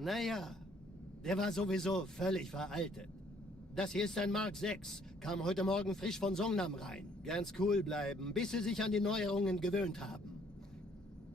Naja, der war sowieso völlig veraltet. Das hier ist ein Mark 6, kam heute Morgen frisch von Songnam rein. Ganz cool bleiben, bis Sie sich an die Neuerungen gewöhnt haben.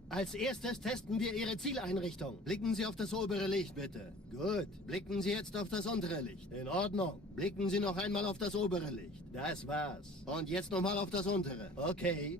Als erstes testen wir Ihre Zieleinrichtung. Blicken Sie auf das obere Licht, bitte. Gut. Blicken Sie jetzt auf das untere Licht. In Ordnung. Blicken Sie noch einmal auf das obere Licht. Das war's. Und jetzt nochmal auf das untere. Okay.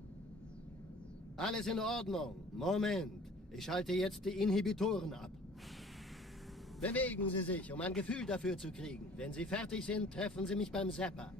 Alles in Ordnung. Moment. Ich schalte jetzt die Inhibitoren ab. Bewegen Sie sich, um ein Gefühl dafür zu kriegen. Wenn Sie fertig sind, treffen Sie mich beim Zapper.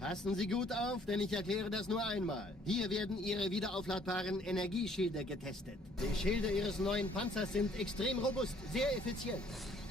Passen Sie gut auf, denn ich erkläre das nur einmal. Hier werden Ihre wiederaufladbaren Energieschilde getestet. Die Schilde Ihres neuen Panzers sind extrem robust, sehr effizient.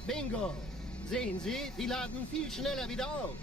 Bingo! Sehen Sie, die laden viel schneller wieder auf.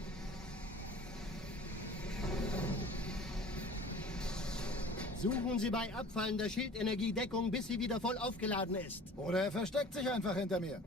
Suchen Sie bei abfallender Schildenergiedeckung, bis sie wieder voll aufgeladen ist. Oder er versteckt sich einfach hinter mir.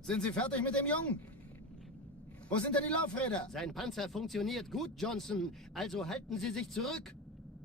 Sind Sie fertig mit dem Jungen? Wo sind denn die Laufräder? Sein Panzer funktioniert gut, Johnson. Also halten Sie sich zurück.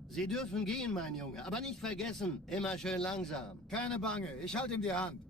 Sie dürfen gehen, mein Junge. Aber nicht vergessen, immer schön langsam. Keine Bange, ich halte ihm die Hand.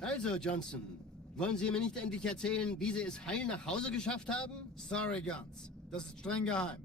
Also, Johnson, wollen Sie mir nicht endlich erzählen, wie Sie es heil nach Hause geschafft haben? Sorry, Guns. Das ist streng geheim.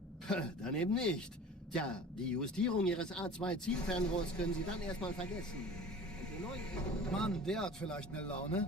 Dann eben nicht. Tja, die Justierung Ihres A2-Zielfernrohrs können Sie dann erstmal vergessen. Und die neuen... Mann, der hat vielleicht eine Laune.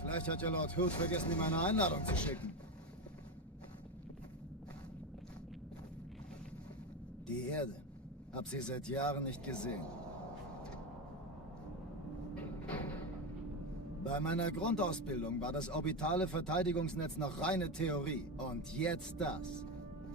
Vielleicht hat ja Lord Hood vergessen, ihm eine Einladung zu schicken. Die Erde. Hab sie seit Jahren nicht gesehen. Bei meiner Grundausbildung war das orbitale Verteidigungsnetz noch reine Theorie. Und jetzt das.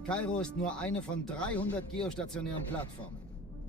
Kairo ist nur eine von 300 geostationären Plattformen.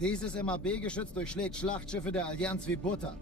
Dieses MAB-Geschütz durchschlägt Schlachtschiffe der Allianz wie Butter.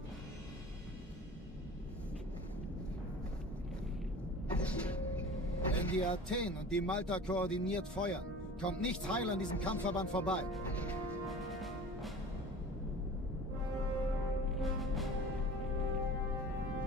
Wenn die Athen und die Malta koordiniert feuern, kommt nichts heil an diesem Kampfverband vorbei.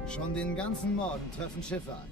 Schon den ganzen Morgen treffen Schiffe ein.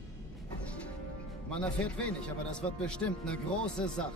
Man erfährt wenig, aber das wird bestimmt eine große Sache.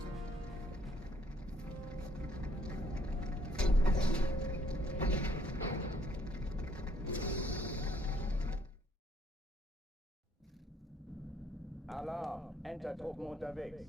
Alarm! Entertruppen unterwegs.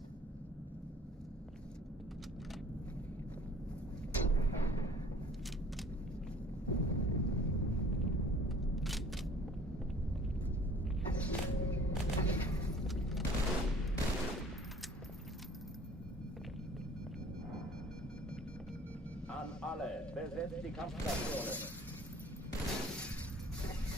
An alle, besetzt die Kampfstationen.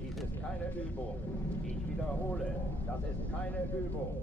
Dies ist keine Übung. Ich wiederhole, das ist keine Übung.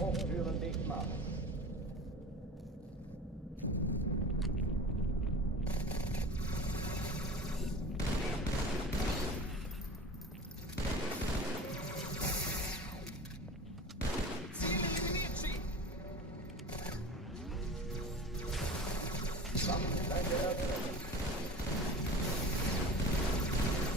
Hochtüren dicht machen.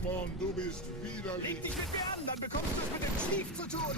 Dämon, du bist widerlich. Leg dich mit mir an, dann bekommst du es mit dem Schlief zu tun.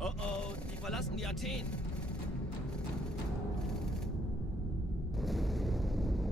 Oh oh, die verlassen die Athen.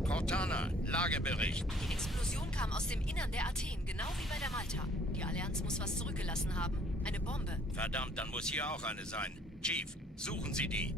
Cortana, Lagebericht. Die Explosion kam aus dem Innern der Athen, genau wie bei der Malta. Die Allianz muss was zurückgelassen haben. Eine Bombe. Verdammt, dann muss hier auch eine sein. Chief, suchen Sie die.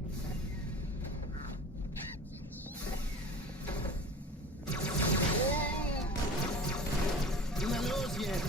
Na los jetzt!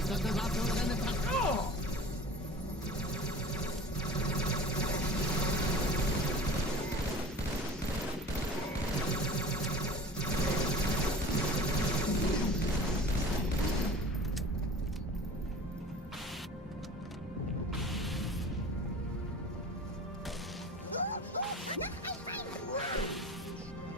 Ist das eine Waffe oder eine Patrone?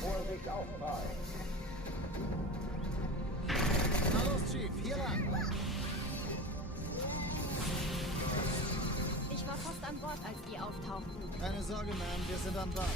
Vorsicht Aufprall. Na los, Chief, hier lang. Ich war fast an Bord, als die auftauchten. Keine Sorge, Ma'am, wir sind an Bord.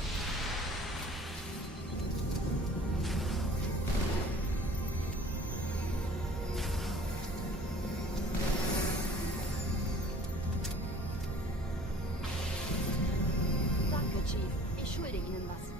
Danke, Chief. Ich schulde Ihnen was.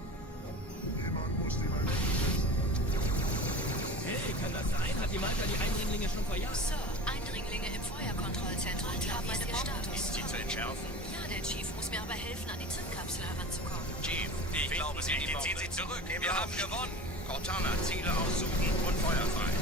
Hey, kann das sein? Hat die Malta die Eindringlinge schon verjagt? Sir, Eindringlinge im Feuerkontrollzentrum haben eine Status. Ist sie zu entschärfen? Ja, der Chief muss mir aber helfen, an die Zündkapsel heranzukommen. Chief, Ich glaube, Sie ziehen sie zurück. Wir haben gewonnen. Cortana, Ziele aussuchen und Feuer frei.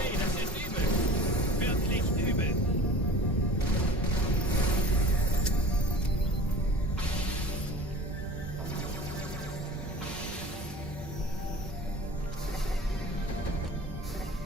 Hey, das ist übel. Wirklich übel.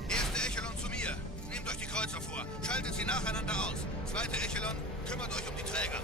Erste Echelon zu mir. Nehmt euch die Kreuzer vor. Schaltet sie nacheinander aus. Zweite Echelon, kümmert euch um die Träger.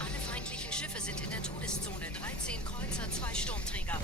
Alle feindlichen Schiffe sind in der Todeszone. 13 Kreuzer, 2 Sturmträger.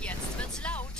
Jetzt wird's laut.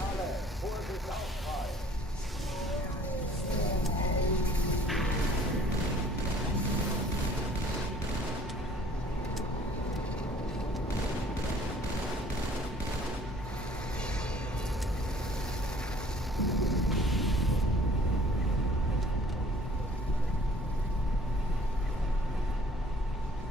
Alle, Vorsicht Aufprall.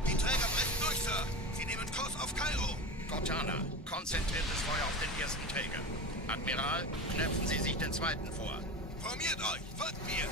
Die Träger brechen durch, Sir. Sie nehmen Kurs auf Kairo. Cortana, konzentriertes Feuer auf den ersten Träger. Admiral, knöpfen Sie sich den zweiten vor. Formiert euch. Folgt mir.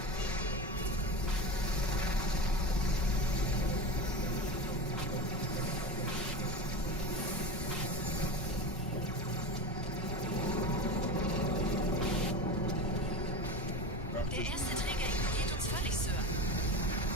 Der erste Träger ignoriert uns völlig, Sir.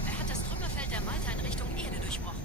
Er hat das Trümmerfeld der Malta in Richtung Erde durchbrochen.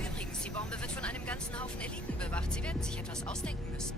Übrigens, die Bombe wird von einem ganzen Haufen Eliten bewacht. Sie werden sich etwas ausdenken müssen.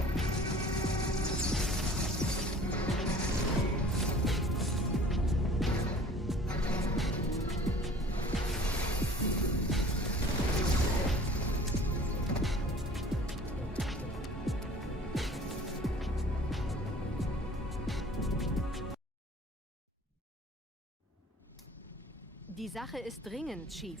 Die Sache ist dringend, Chief.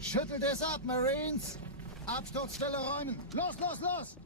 Schüttelt es ab, Marines! Absturzstelle räumen! Los, los, los!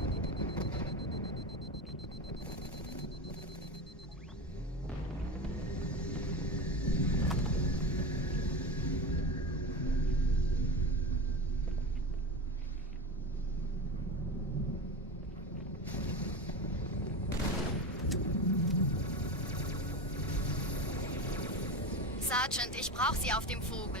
Sergeant, ich brauche Sie auf dem Vogel.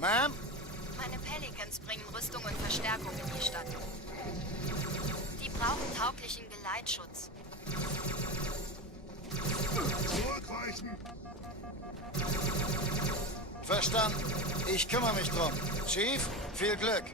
Ma'am? Meine Pelicans bringen Rüstung und Verstärkung in die Stadt. Die brauchen tauglichen Geleitschutz. Zurückweichen! Verstanden. Ich kümmere mich drum. Chief, viel Glück.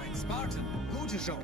Ein Spartan. Gute Show.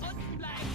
Unten bleiben.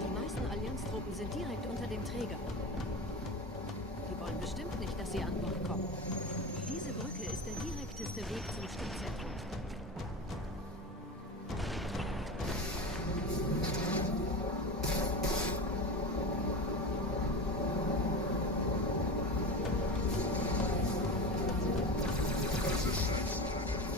Die meisten Allianztruppen sind direkt unter dem Träger. Die wollen bestimmt nicht, dass sie an Bord kommen. Diese Brücke ist der direkteste Weg zum Stadtzentrum.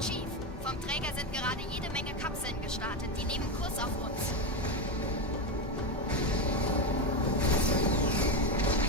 Chief, vom Träger sind gerade jede Menge Kapseln gestartet. Die nehmen Kurs auf uns.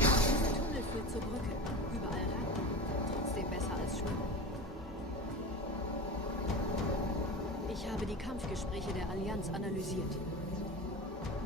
Dieser Tunnel führt zur Brücke. Überall Ratten. Trotzdem besser als Schwimmen. Ich habe die Kampfgespräche der Allianz analysiert.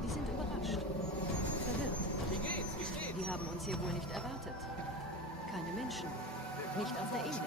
Die sind überrascht. Verwirrt. Wie geht's? Wie steht's? Die haben uns hier wohl nicht erwartet. Keine Menschen. Nicht auf der Insel.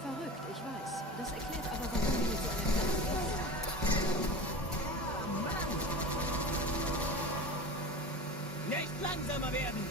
Verrückt, ich weiß. Das erklärt aber, warum wir mit so einer kleinen Flotte haben. Nicht langsamer werden!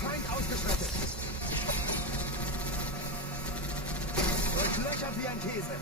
Feind ausgeschaltet! Durchlöchert wie ein Käse!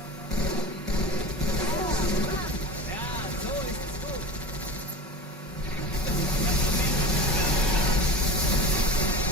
Ja, so ist es gut.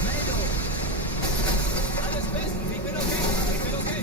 Meldung! Alles bestens, ich bin okay. Ich bin okay.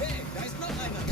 Hey, da ist noch einer.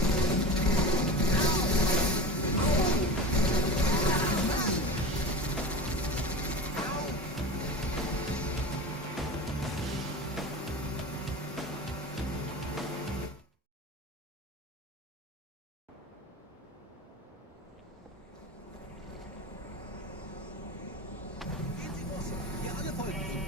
Gehen Sie los. Wir alle folgen Ihnen.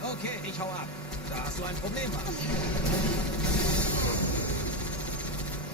Okay, ich hau ab. Da hast du ein Problem, Mann.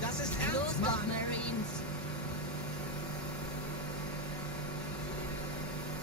Das ist ernst, Mann. Marines!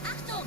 Achtung!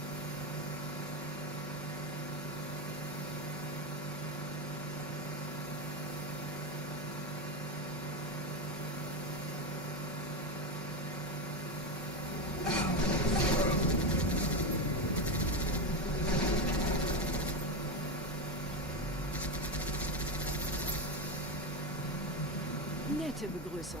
nette Begrüßung.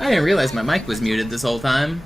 I didn't realize my mic was muted this whole time.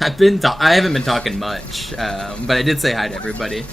I haven't been talking much, but I did say hi to everybody.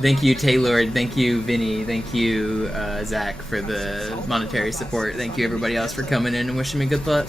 Thank you, Taylor. Thank you, Vinny. Thank you, Zach, for the monetary support. Thank you, everybody else, for coming in and wishing me good luck.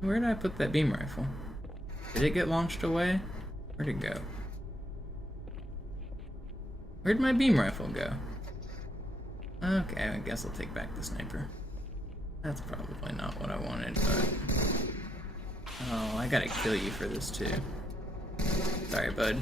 Where did I put that beam rifle? Did it get launched away? Where'd it go? Where'd my beam rifle go? Okay, I guess I'll take back the sniper. That's probably not what I wanted, but... Oh, I gotta kill you for this too. Sorry, bud.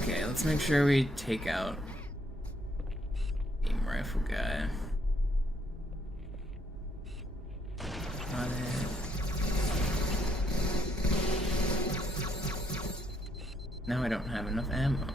Okay, let's make sure we take out beam rifle guy. Got it. Now I don't have enough ammo.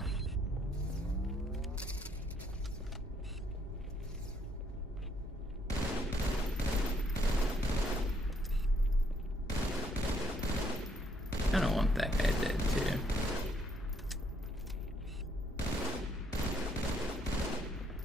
I don't want that guy dead too.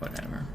Whatever.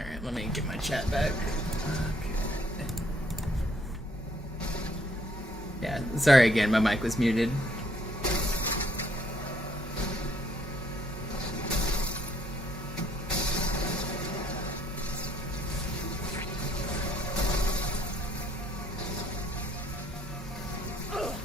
Alright, let me get my chat back. Okay. Yeah, sorry again, my mic was muted.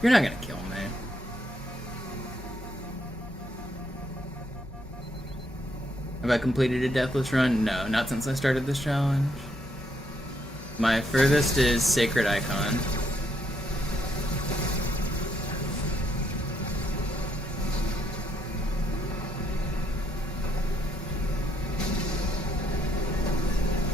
You're not gonna kill me. Have I completed a Deathless run? No, not since I started this challenge. My furthest is Sacred Icon.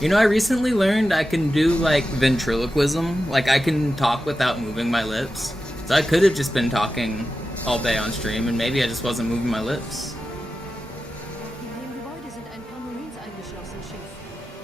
You know, I recently learned I can do, like, ventriloquism. Like, I can talk without moving my lips. So I could have just been talking all day on stream, and maybe I just wasn't moving my lips. In dem Gebäude sind ein paar Marines eingeschlossen, Chef.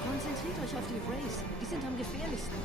Konzentriert euch auf die Wraiths. Die sind am gefährlichsten.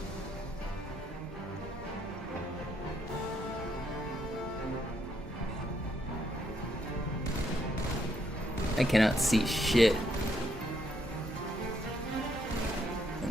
I cannot see shit.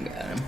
Got him.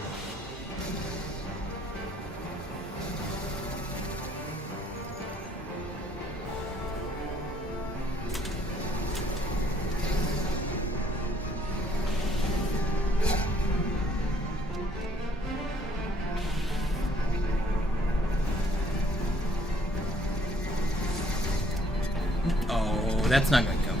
Oh, that's not going to kill me.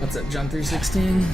What's up, John 316?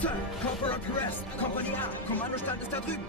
Sir, Corporal Perez, Kompanie A, Kommandostand ist da drüben.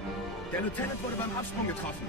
Der Lieutenant wurde beim Absprung getroffen.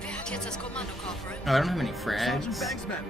Wer hat jetzt das Kommando, Corporal? Oh, I don't have any Sergeant frags. Banksman.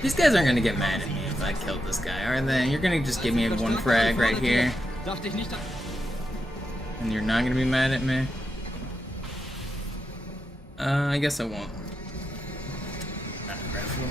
These guys aren't gonna get mad at me if I killed this guy, are they? You're gonna just give me one frag right here. Dachte ich nicht. And you're not gonna be mad at me? I guess I won't. Not rifle.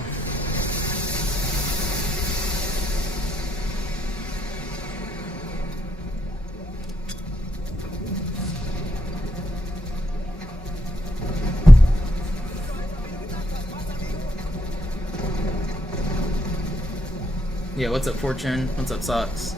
Yeah, what's up, Fortune? What's up, Socks?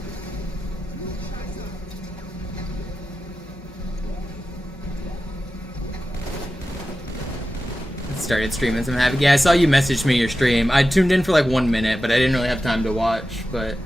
started streaming some Havoc. Yeah, I saw you message me your stream. I tuned in for like 1 minute, but I didn't really have time to watch. But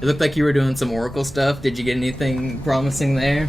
it looked like you were doing some Oracle stuff. Did you get anything promising there?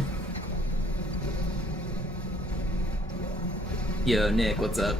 Yo, Nick, what's up?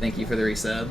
Thank you for the resub.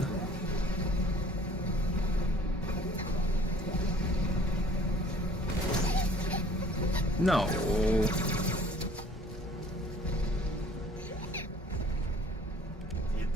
No.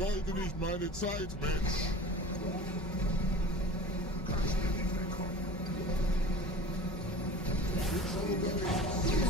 Vergeude nicht meine Zeit, Mensch.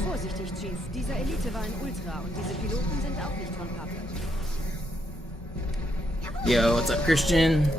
Vorsichtig, Chief. Dieser Elite war ein Ultra und diese Piloten sind auch nicht von Pappe. Yo, what's up, Christian?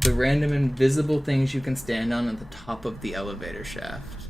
The random invisible things you can stand on at the top of the elevator shaft.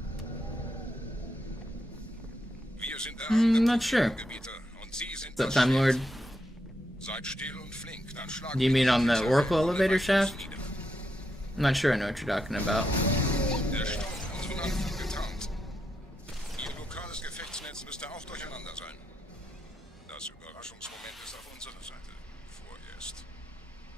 I'm not sure. What's up, Time Lord? Do you mean on the Oracle elevator shaft? I'm not sure I know what you're talking about.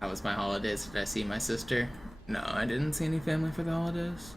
How was my holidays? Did I see my sister? No, I didn't see any family for the holidays.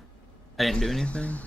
I didn't do anything.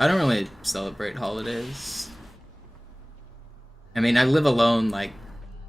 I don't really celebrate holidays. I mean, I live alone like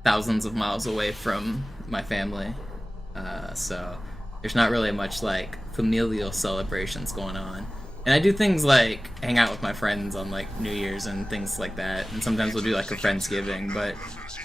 thousands of miles away from my family. So there's not really much like familial celebrations going on. And I do things like hang out with my friends on like New Year's and things like that. And sometimes we'll do like a Friendsgiving, but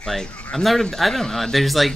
like I don't know, there's like,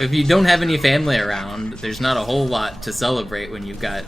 if you don't have any family around, there's not a whole lot to celebrate when you've got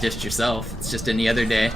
just yourself. It's just any other day.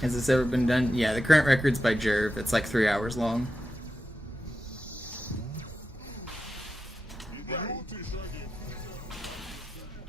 Has this ever been done? Yeah, the current record's by Jerv. It's like 3 hours long.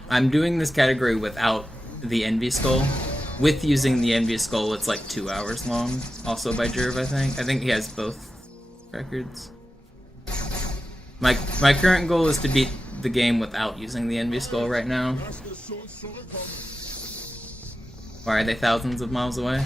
I'm doing this category without the Envy Skull. With using the Envy Skull, it's like 2 hours long. Also by Jerv, I think. I think he has both records. My current goal is to beat the game without using the Envy Skull right now. Why are they thousands of miles away?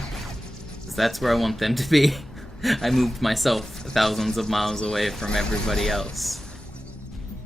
Because that's where I want them to be. I moved myself thousands of miles away from everybody else.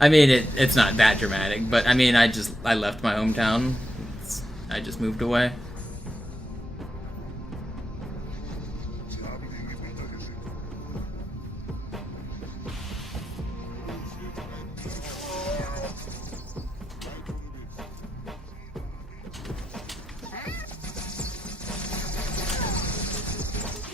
I mean, it's not that dramatic, but I mean, I left my hometown. I just moved away.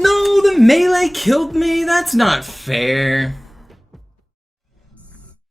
No, the melee killed me? That's not fair.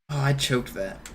Oh, I choked that.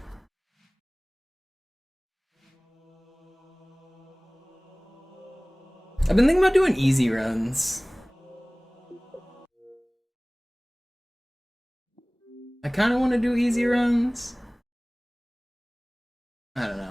I've been thinking about doing easy runs. I kind of want to do easy runs. I don't know.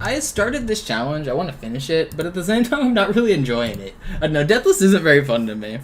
I started this challenge, I want to finish it, but at the same time I'm not really enjoying it. I don't know, Deathless isn't very fun to me.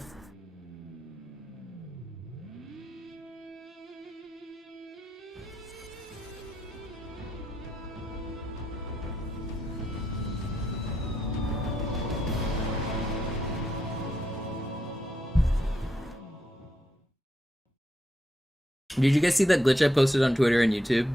Did you guys see that glitch I posted on Twitter and YouTube?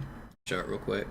Show it real quick.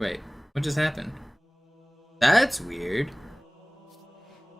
Wait, what just happened? That's weird.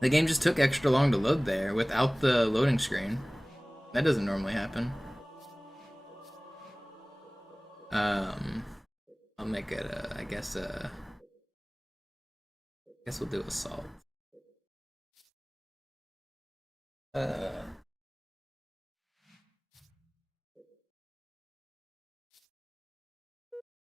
The game just took extra long to load there without the loading screen. That doesn't normally happen. I'll make it I guess we'll do assault.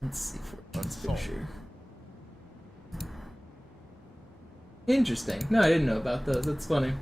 Let's see for one picture. Interesting. No, I didn't know about those. That's funny.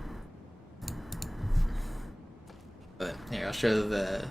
But here, I'll show the.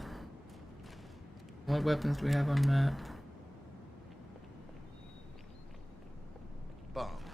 What weapons do we have on map?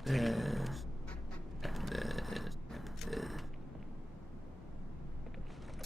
This.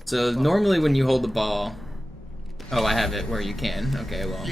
So normally when you hold the ball, oh, I have it where you can. Okay, well,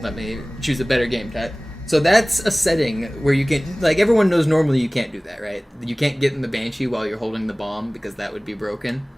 let me choose a better game type. So that's a setting where you can, like, everyone knows normally you can't do that, right? You can't get in the Banshee while you're holding the bomb because that would be broken.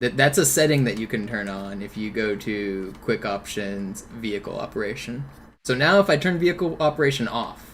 That's a setting that you can turn on if you go to Quick Options, Vehicle Operation. So now if I turn Vehicle Operation off,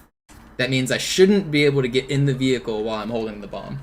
that means I shouldn't be able to get in the vehicle while I'm holding the bomb.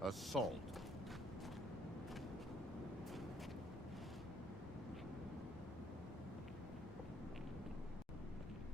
Assault.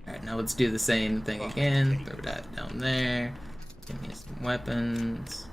Alright, now let's do the same thing again. Throw that down there. Give me some weapons.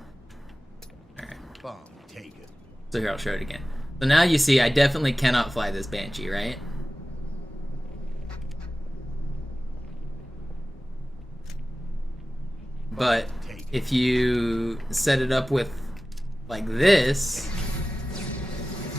Alright. So here, I'll show it again. So now you see I definitely cannot fly this Banshee, right? But if you set it up with like this,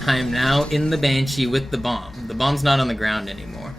I'm now in the Banshee with the bomb. The bomb's not on the ground anymore.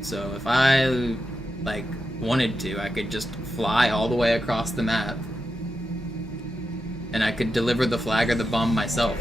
So if I like wanted to, I could just fly all the way across the map and I could deliver the flag or the bomb myself.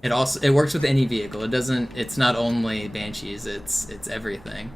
It works with any vehicle. It's not only Banshees, it's everything.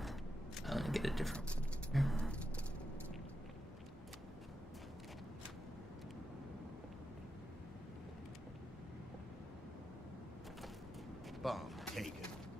Let me get a different one here.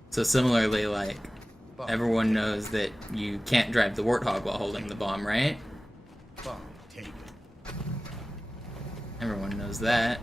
So similarly, like, everyone knows that you can't drive the Warthog while holding the bomb, right? Everyone knows that.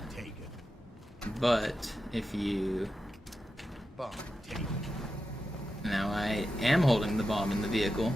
But if you... Now I am holding the bomb in the vehicle.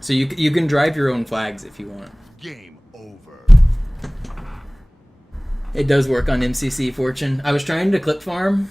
So you can drive your own flags if you want. Game over. It does work on MCC Fortune. I was trying to clip farm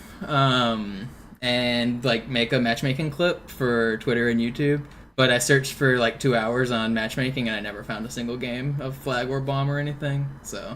and like make a matchmaking clip for Twitter and YouTube, but I searched for like 2 hours on matchmaking and I never found a single game of flag or bomb or anything. So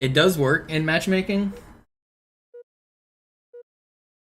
it does work in matchmaking,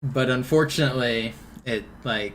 but unfortunately it like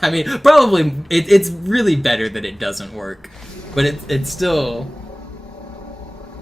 I mean, probably it's really better that it doesn't work, but it's still,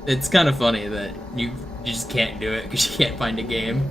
it's kind of funny that you just can't do it because you can't find a game.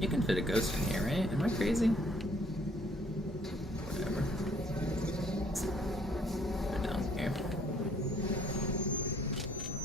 You can fit a ghost in here, right? Am I crazy? Whatever.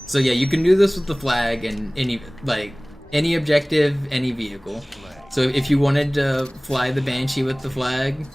So yeah, you can do this with the flag and any objective, any vehicle. So if you wanted to fly the Banshee with the flag,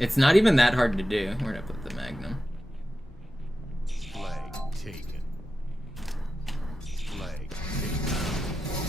it's not even that hard to do. Where did I put the Magnum?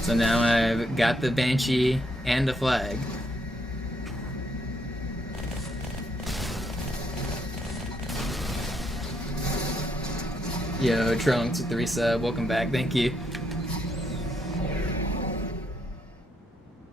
So now I've got the Banshee and a flag. Yo, Trunks with the resub, welcome back, thank you.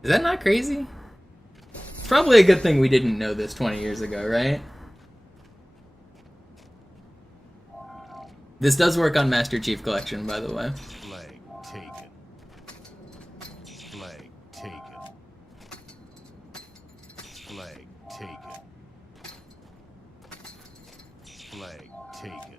Is that not crazy? It's probably a good thing we didn't know this 20 years ago, right? This does work on Master Chief Collection, by the way. Flag taken. Flag taken. Flag taken. Flag taken.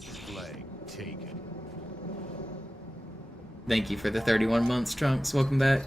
Flag taken. Thank you for the 31 months, Trunks. Welcome back.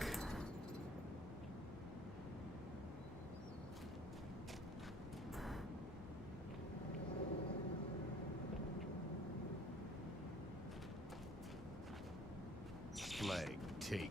Flag taken.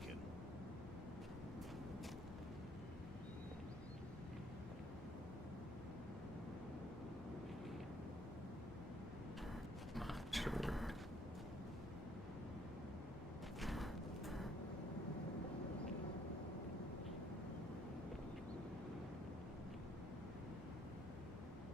Sure.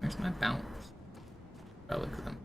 Where's my bounce? Probably because I'm...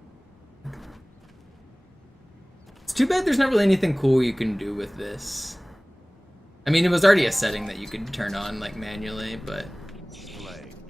It's too bad there's not really anything cool you can do with this. I mean, it was already a setting that you could turn on, like, manually, but...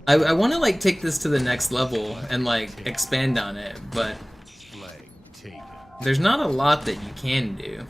I want to, like, take this to the next level and, like, expand on it, but... There's not a lot that you can do.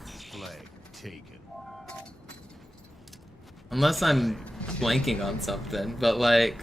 Unless I'm blanking on something, but, like...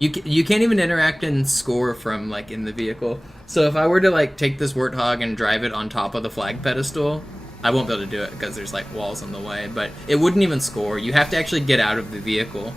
You can't even interact and score from, like, in the vehicle. So if I were to, like, take this Warthog and drive it on top of the flag pedestal, I won't be able to do it because there's, like, walls in the way, but it wouldn't even score. You have to actually get out of the vehicle.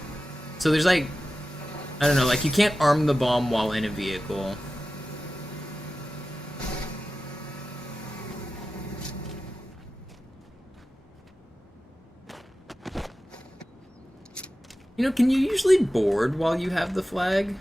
So there's, like, I don't know, like, you can't arm the bomb while in a vehicle. You know, can you usually board while you have the flag?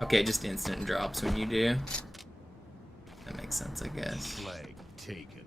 Okay, just instant drops when you do. That makes sense, I guess. Flag taken.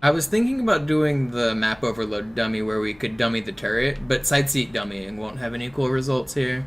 I was thinking about doing the map overload dummy where we could dummy the turret, but side seat dummying won't have any cool results here.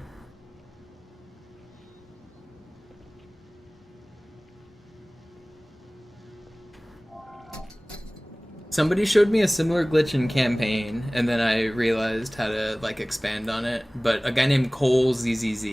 Somebody showed me a similar glitch in campaign, and then I realized how to, like, expand on it. But a guy named Cole ZZZ,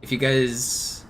if you guys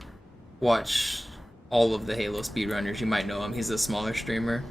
watch all of the Halo speedrunners, you might know him. He's a smaller streamer.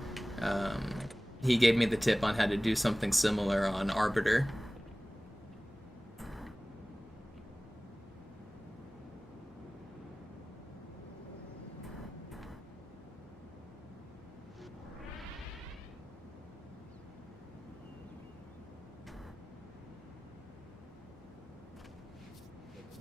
He gave me the tip on how to do something similar on Arbiter.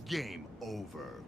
Game over.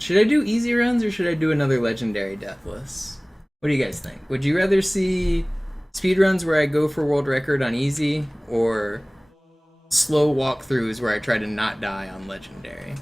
Should I do easy runs or should I do another legendary Deathless? What do you guys think? Would you rather see speedruns where I go for world record on easy, or slow walkthroughs where I try to not die on legendary?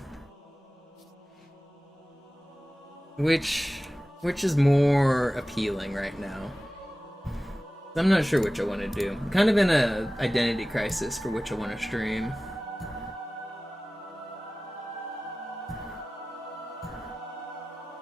Which is more appealing right now? I'm not sure which I want to do. I'm kind of in a identity crisis for which I want to stream.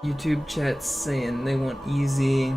YouTube chat's saying they want easy.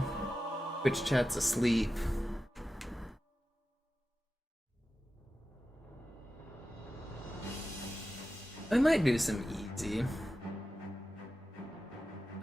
Twitch chat's asleep. I might do some easy.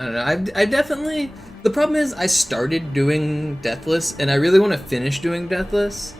I don't know, I definitely... The problem is I started doing Deathless, and I really want to finish doing Deathless,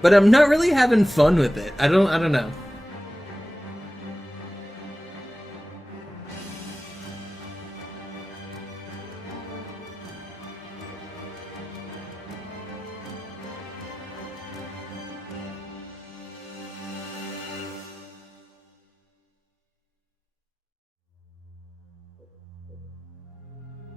but I'm not really having fun with it. I don't know.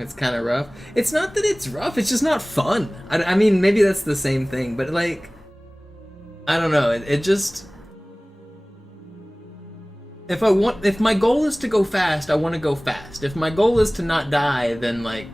It's kind of rough. It's not that it's rough, it's just not fun. I mean, maybe that's the same thing, but, like, I don't know, it just... If my goal is to go fast, I want to go fast. If my goal is to not die, then, like,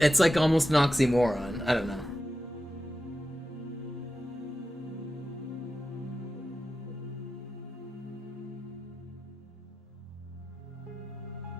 it's like almost an oxymoron. I don't know.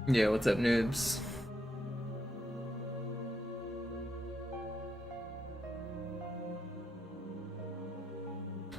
Yeah, what's up, noobs?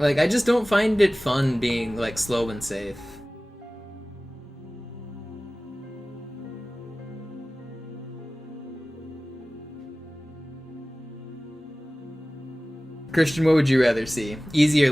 Like, I just don't find it fun being, like, slow and safe. Christian, what would you rather see? Easy or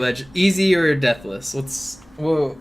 Deathless? Whoa.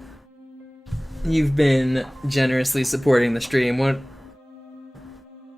You've been generously supporting the stream.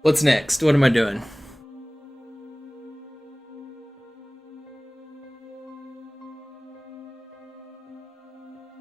What's next? What am I doing?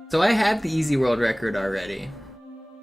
So I have the easy world record already,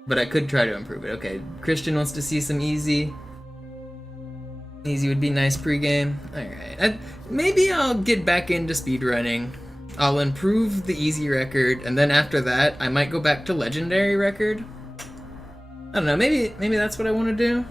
but I could try to improve it. Okay, Christian wants to see some easy. Easy would be nice pregame. Alright, maybe I'll get back into speedrunning. I'll improve the easy record, and then after that, I might go back to legendary record. I don't know, maybe that's what I want to do.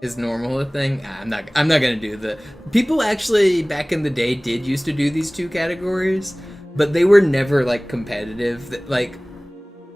Is normal a thing? I'm not gonna do the... People actually, back in the day, did used to do these two categories, but they were never, like, competitive. Like,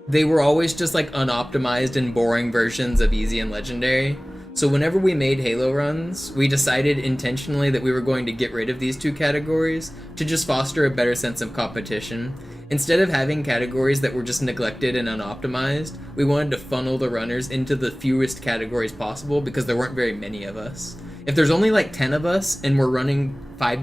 they were always just, like, unoptimized and boring versions of easy and legendary. So whenever we made Halo runs, we decided intentionally that we were going to get rid of these two categories to just foster a better sense of competition. Instead of having categories that were just neglected and unoptimized, we wanted to funnel the runners into the fewest categories possible because there weren't very many of us. If there's only like 10 of us and we're running 5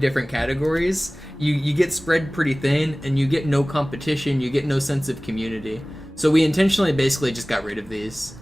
different categories, you get spread pretty thin and you get no competition, you get no sense of community. So we intentionally basically just got rid of these.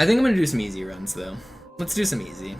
I think I'm gonna do some easy runs though. Let's do some easy.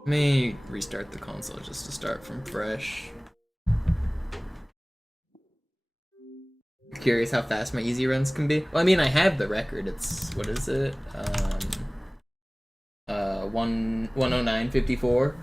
Let me restart the console just to start from fresh. Curious how fast my easy runs can be. Well, I mean, I have the record. It's, what is it? 109.54.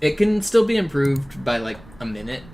It can still be improved by like a minute.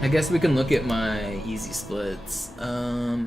I guess we can look at my easy splits. Halo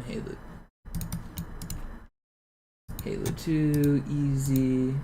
2, easy.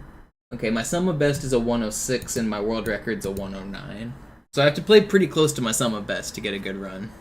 Okay, my sum of best is a 106 and my world record's a 109. So I have to play pretty close to my sum of best to get a good run.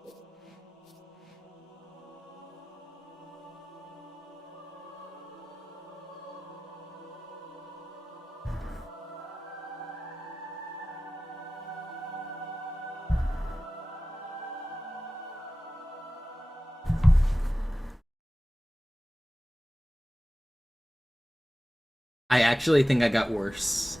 I actually think I got worse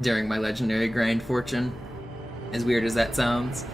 during my legendary grind fortune, as weird as that sounds.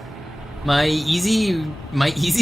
My easy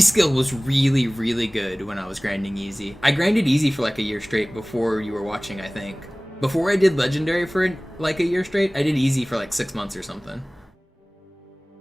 skill was really, really good when I was grinding easy. I grinded easy for like a year straight before you were watching, I think. Before I did legendary for like a year straight, I did easy for like 6 months or something.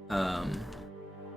And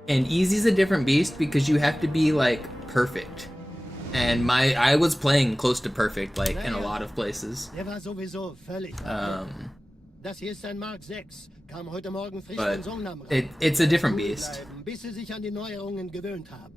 easy's a different beast because you have to be like perfect. And I was playing close to perfect, like, in a lot of places. Das hier ist ein Mark 6. Kam heute Morgen frisch von Songnam rein. It's a different beast. Bis sie sich an die Neuerungen gewöhnt haben.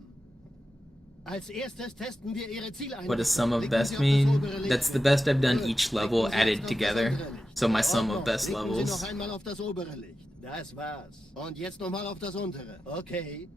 Als erstes testen wir ihre Zieleinheit. What does sum of best mean? That's the best I've done each level added together. So my sum of best levels. Noch einmal auf das obere Licht. Das war's. Und jetzt nochmal auf das untere. Okay.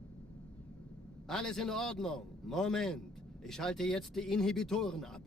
Alles in Ordnung. Moment. Ich schalte jetzt die Inhibitoren ab.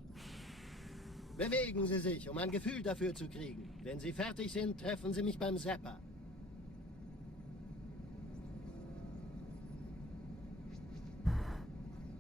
Bewegen Sie sich, um ein Gefühl dafür zu kriegen. Wenn Sie fertig sind, treffen Sie mich beim Zapper.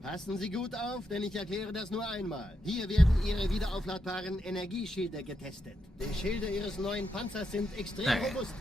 Passen Sie gut auf, denn ich erkläre das nur einmal. Hier werden Ihre wiederaufladbaren Energieschilde getestet. Die Schilde Ihres neuen Panzers sind extrem robust.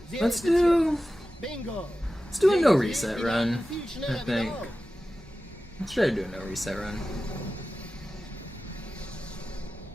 Bingo! Let's do a no reset run, I think. Let's try to do a no reset run.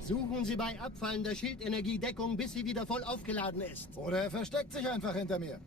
Suchen Sie bei abfallender Schildenergiedeckung, bis sie wieder voll aufgeladen ist. Oder er versteckt sich einfach hinter mir.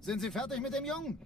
Sind Sie fertig mit dem Jungen?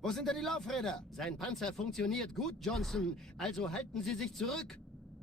Wo sind denn die Laufräder? Sein Panzer funktioniert gut, Johnson. Also halten Sie sich zurück.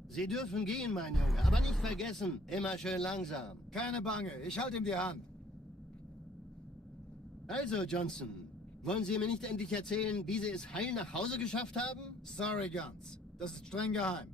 Sie dürfen gehen, mein Junge. Aber nicht vergessen, immer schön langsam. Keine Bange, ich halte ihm die Hand. Also, Johnson, Wollen Sie mir nicht endlich erzählen, wie Sie es heil nach Hause geschafft haben? Sorry, Guns. Das ist streng geheim.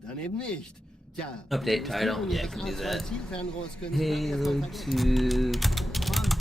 Dann eben nicht. Tja, Update title. Yeah, I can do that. Halo 2. Mann,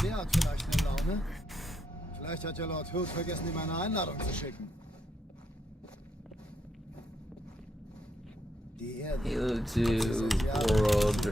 der hat vielleicht eine Laune. Vielleicht hat ja Lord Hood vergessen, ihm eine Einladung zu schicken. Die Erde. Halo 2 World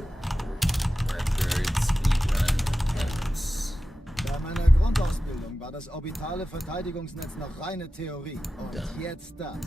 Record Speedrun Attempts. Bei meiner Grundausbildung war das orbitale Verteidigungsnetz noch reine Theorie. Und jetzt das.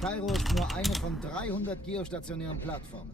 Kairo ist nur eine von 300 geostationären Plattformen.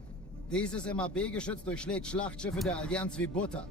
Dieses MAB-Geschütz durchschlägt Schlachtschiffe der Allianz wie Butter.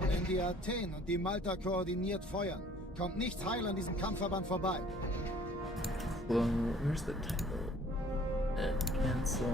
Wenn die Athen und die Malta koordiniert feuern, kommt nichts heil an diesem Kampfverband vorbei. Well, where's the title? Cancel.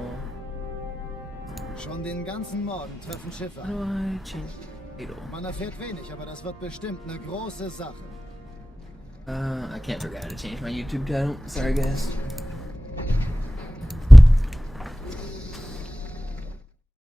Schon den ganzen Morgen treffen Schiffe How do an. I change title? Man erfährt wenig, aber das wird bestimmt eine große Sache. I can't figure out how to change my YouTube title. Sorry, guys.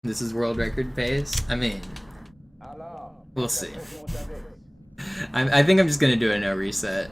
This is world record pace. I mean, we'll see. I think I'm just gonna do a no reset.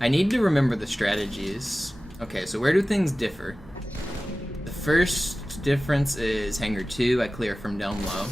I need to remember the strategies. Okay, so where do things differ? The first difference is Hangar 2, I clear from down low.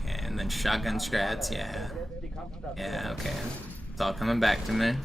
Okay, and then shotgun strats, yeah. Yeah, okay. It's all coming back to me.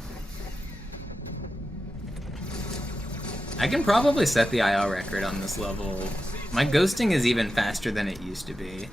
I can probably set the IL record on this level. My ghosting is even faster than it used to be.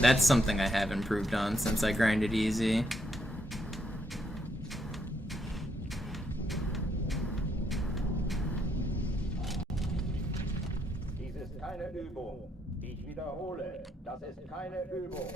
That's something I have improved on since I grinded easy. Dies ist keine Übung. Ich wiederhole, das ist keine Übung.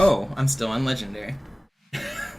Oh, I'm still on Legendary.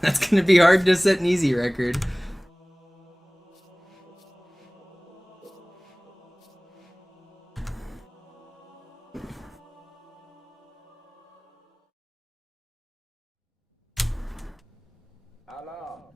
That's gonna be hard to set an easy record.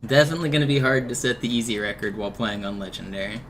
Definitely gonna be hard to set the easy record while playing on Legendary.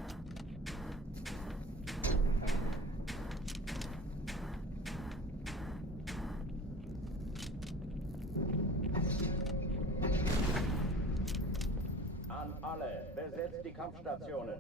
An alle, besetzt die Kampfstationen.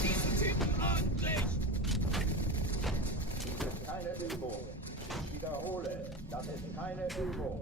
Dies ist keine Übung. Ich wiederhole, das ist keine Übung.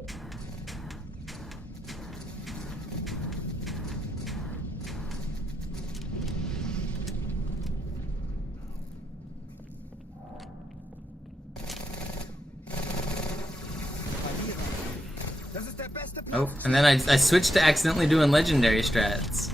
Oh, and then I switched to accidentally doing Legendary strats.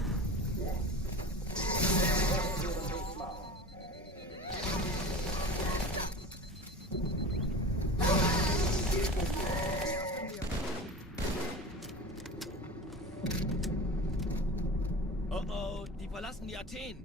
Oh, die verlassen die Athen.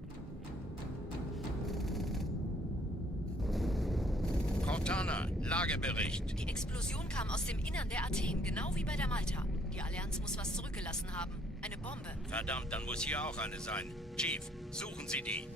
Cortana, Lagebericht. Die Explosion kam aus dem Innern der Athen, genau wie bei der Malta. Die Allianz muss was zurückgelassen haben. Eine Bombe. Verdammt, dann muss hier auch eine sein. Chief, suchen Sie die.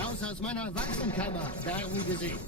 Raus aus meiner Waffenkammer, Darben gesehen.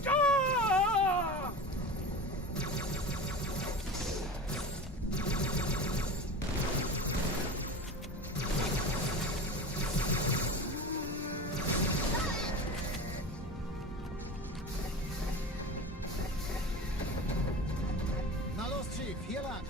Na los, Chief, hier lang.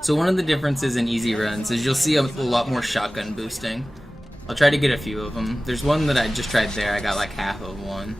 So one of the differences in easy runs is you'll see a lot more shotgun boosting. I'll try to get a few of them. There's one that I just tried there, I got like half of one.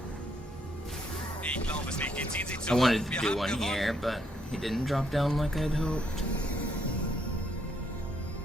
I wanted to do one here, but he didn't drop down like I'd hoped.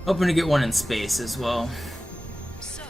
Hoping to get one in space as well. Sir,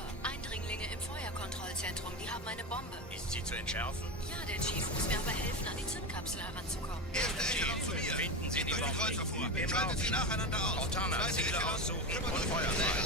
eine Bombe. Ist sie zu entschärfen? Ja, der Chief muss mir aber helfen, an die Zündkapsel heranzukommen. Erste Echelon zu mir. Finden Sie die Nehmt euch die Bombe. Kreuzer vor. Schaltet sie nacheinander aus. Cortana, Zweite Ziele Echelon, aussuchen kümmert und euch um Feuer die frei.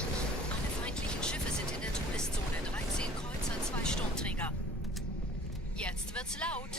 Alle feindlichen Schiffe sind in der Todeszone. 13 Kreuzer, 2 Sturmträger. Jetzt wird's laut.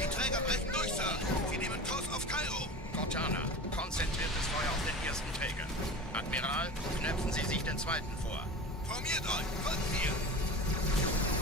Die Träger brechen durch, Sir. Sie nehmen Kurs auf Kairo. Cortana, konzentriertes Feuer auf den ersten Träger. Admiral, knöpfen Sie sich den zweiten vor. Formiert euch. Folgt mir.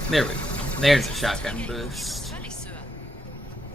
There we go. There's a shotgun boost. Völlig, Sir.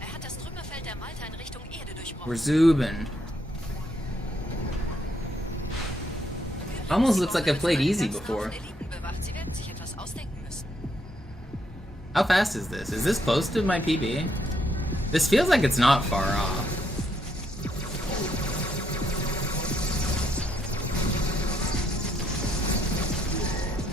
Er hat das Trümmerfeld der Malta in Richtung Erde durchbrochen. We're zooming. Almost looks like I played easy before. Sie werden sich etwas ausdenken müssen. How fast is this? Is this close to my PB? This feels like it's not far off.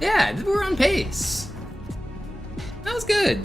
Yeah, we're on pace. That was good.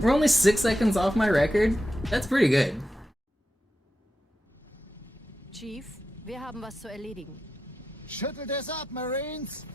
We're only 6 seconds off my record. That's pretty good. Chief, wir haben was zu erledigen. Schüttelt es ab, Marines!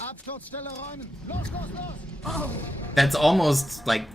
Absturzstelle räumen! Los, los, los! Oh. That's almost like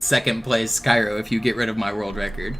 second place Cairo if you get rid of my world record.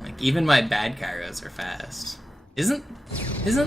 Like even my bad Kairos are fast. Isn't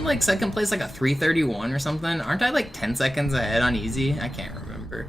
like second place like a 3:31 or something? Aren't I like 10 seconds ahead on easy? I can't remember.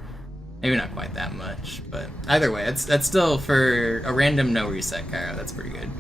Maybe not quite that much, but either way, that's still for a random no reset Cairo. That's pretty good.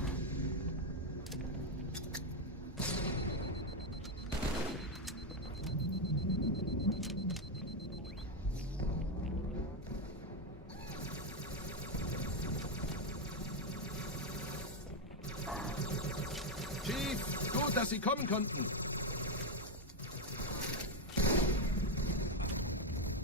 Chief, gut, dass Sie kommen konnten.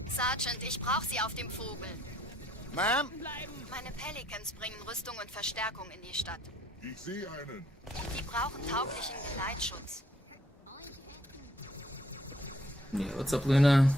Sergeant, ich brauche Sie auf dem Vogel. Ma'am? Meine Pelicans bringen Rüstung und Verstärkung in die Stadt. Ich sehe einen. Die brauchen tauglichen Geleitschutz. Yeah, what's up, Luna?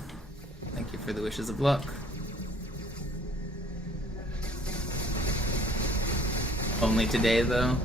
Thank you for the wishes of luck. Only today, though.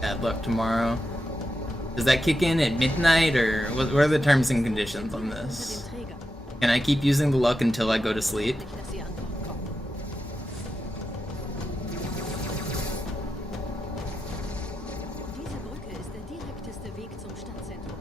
Bad luck tomorrow. Does that kick in at midnight, or what are the terms and conditions on this? Can I keep using the luck until I go to sleep? Diese Brücke ist der direkteste Weg zum Stadtzentrum.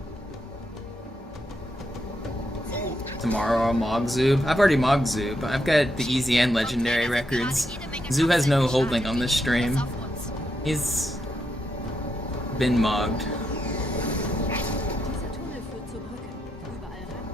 Tomorrow I'll Mog Zoob. I've already Mog Zoob. I've got the easy and legendary records. Zoo has no holding on this stream. He's been mogged. Dieser Tunnel führt zur Brücke. Überall ran.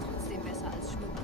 Trotzdem besser als schwimmen.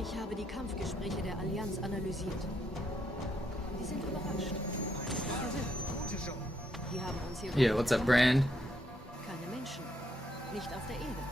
Ich habe die Kampfgespräche der Allianz analysiert. Die sind überrascht. Die haben uns hier... Yeah, what's up, Brand? Keine Menschen. Nicht auf der Erde.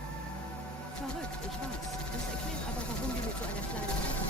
Verrückt, ich weiß. Das erklärt aber, warum die mit so einer kleinen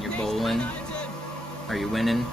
You're bowling. Are you winning?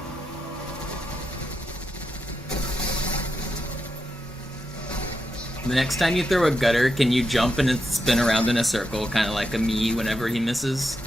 The next time you throw a gutter, can you jump and spin around in a circle, kind of like a me whenever he misses?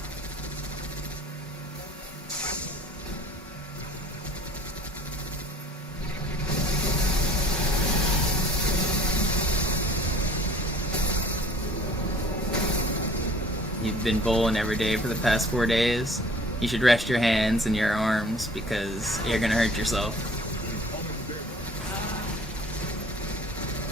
You've been bowling every day for the past 4 days. You should rest your hands and your arms because you're gonna hurt yourself.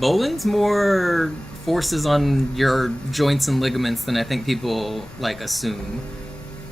Bowling's more forces on your joints and ligaments than I think people like assume.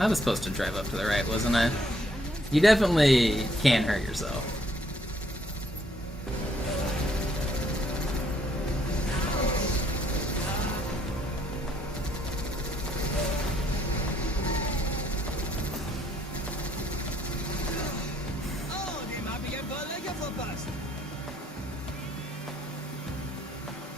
I was supposed to drive up to the right, wasn't I? You definitely can hurt yourself.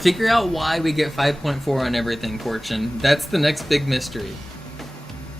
Figure out why we get 5.4 on everything, Fortune. That's the next big mystery.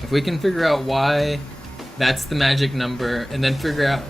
If we can figure out why that's the magic number, and then figure out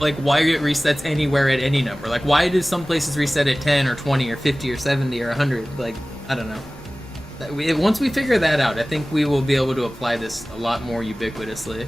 like why it resets anywhere at any number. Like why do some places reset at 10 or 20 or 50 or 70 or 100? Like, I don't know. Once we figure that out, I think we will be able to apply this a lot more ubiquitously.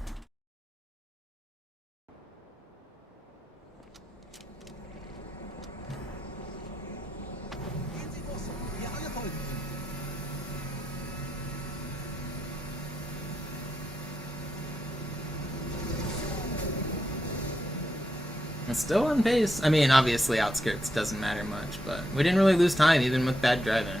It's still on pace. I mean, obviously outskirts doesn't matter much, but we didn't really lose time even with bad driving.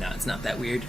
No, it's not that weird.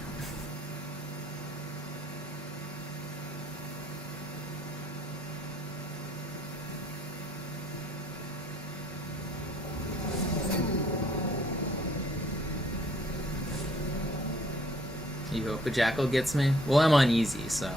You hope a jackal gets me? Well, I'm on easy, so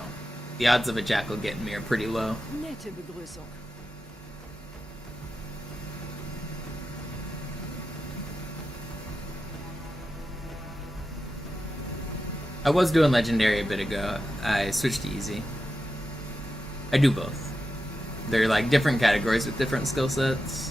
the odds of a jackal getting me are pretty low. Nette Begrüßung. I was doing legendary a bit ago. I switched to easy. I do both. They're like different categories with different skill sets.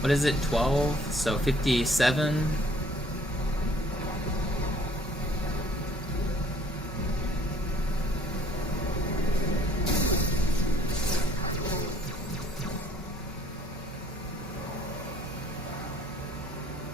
What is it, 12? So 57?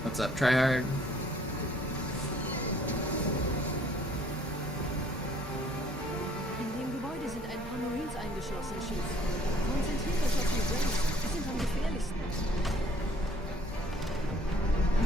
What's up, tryhard? In dem Gebäude sind ein paar Marines eingeschlossen, Chief. Konzentriert euch auf die Brains. Die sind am gefährlichsten.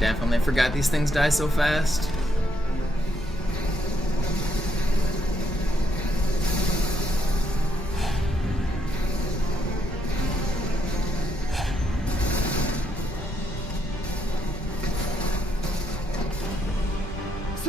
Definitely forgot these things die so fast.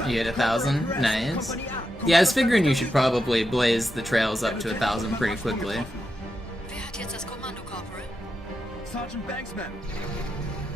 You hit 1,000? Nice. Yeah, I was figuring you should probably blaze the trails up to 1,000 pretty quickly. Wer hat jetzt das Kommando, Corporal? Sergeant Banksman.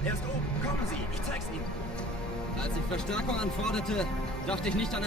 Er ist oben. Kommen Sie, ich zeig's Ihnen. Als ich Verstärkung anforderte, dachte ich nicht an...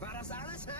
War das alles, hä?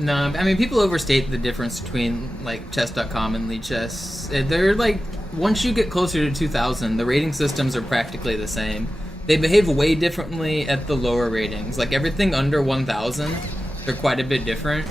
No, I mean, people overstate the difference between, like, chess.com and Lead Chess. They're, like, once you get closer to 2,000, the rating systems are practically the same. They behave way differently at the lower ratings. Like, everything under 1,000, they're quite a bit different.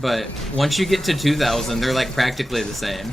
But once you get to 2,000, they're, like, practically the same.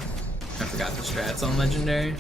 I forgot the strats on Legendary.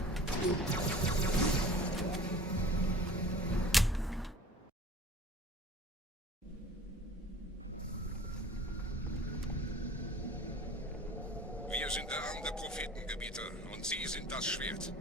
Wir sind der Arm der Prophetengebiete und Sie sind das Schwert.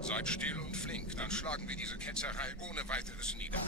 Seid still und flink, dann schlagen wir diese Ketzerei ohne weiteres nieder.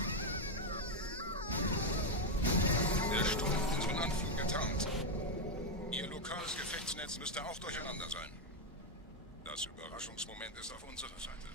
Der Sturm hat unseren Anflug getarnt. Ihr lokales Gefechtsnetz müsste auch durcheinander sein. Das Das Überraschungsmoment ist auf unserer Seite.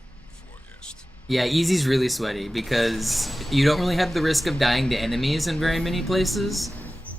Vorerst. Yeah, easy's really sweaty because you don't really have the risk of dying to enemies in very many places.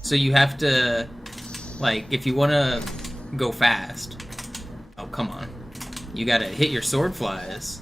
So you have to, like, if you want to go fast. Oh, come on. You gotta hit your sword flies.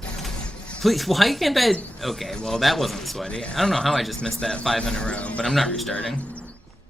Please, why can't I? Okay, well, that wasn't sweaty. I don't know how I just missed that 5 in a row, but I'm not restarting.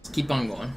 Just keep on going.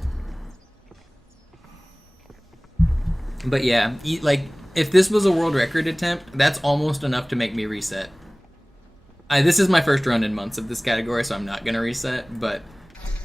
But yeah, like, if this was a world record attempt, that's almost enough to make me reset. This is my first run in months of this category, so I'm not gonna reset, but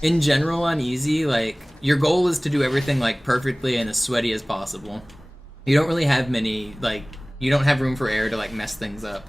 in general on easy, like, your goal is to do everything, like, perfectly and as sweaty as possible. You don't really have many, like, you don't have room for error to, like, mess things up.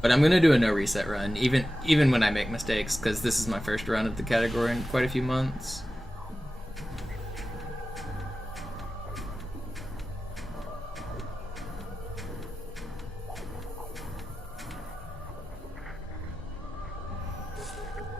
But I'm gonna do a no reset run, even when I make mistakes, because this is my first run of the category in quite a few months.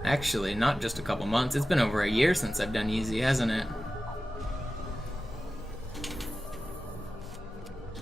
Actually, not just a couple months, it's been over a year since I've done easy, hasn't it?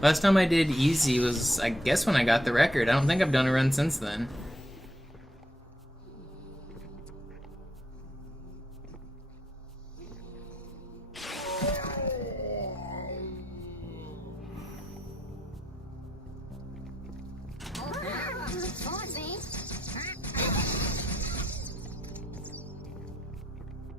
Last time I did easy was, I guess, when I got the record. I don't think I've done a run since then.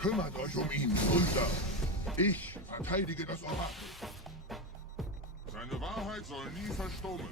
Kümmert euch ihn, runter. Ich verteidige das Orakel. Seine Wahrheit soll nie verstummen.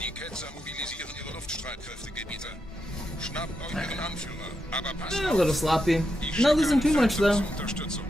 Die Ketzer mobilisieren ihre Luftstreitkräfte, Gebieter. Schnappt euch ihren Anführer, aber passt A little sloppy. Not losing too much though. Unterstützung.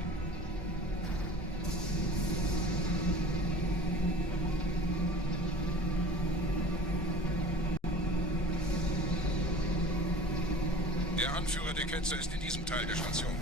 Der Anführer der Ketzer ist in diesem Teil der Station.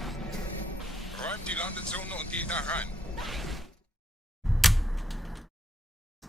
Räumt die Landezone und geht da rein.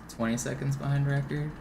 20 seconds behind record.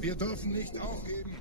Wir dürfen nicht aufgeben.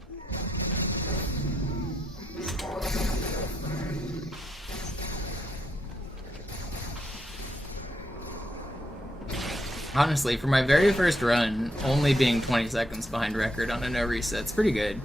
Honestly, for my very first run, only being 20 seconds behind record on a no reset's pretty good.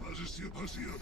Was ist hier passiert?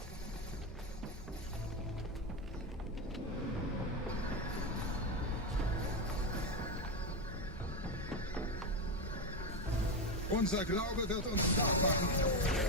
Unser Glaube wird uns stark machen.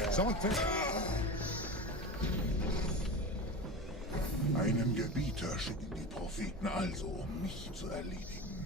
Sorgfältig. Einen Gebieter schicken die Propheten also, um mich zu erledigen.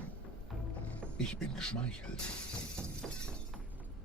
Ich bin geschmeichelt.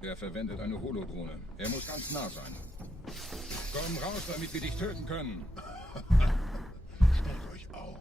Er verwendet eine Holodrohne. Er muss ganz nah sein. Komm raus, damit wir dich töten können. Stellt euch auf.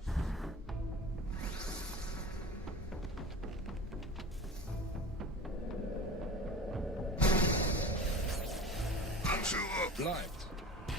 Anführer! Bleibt.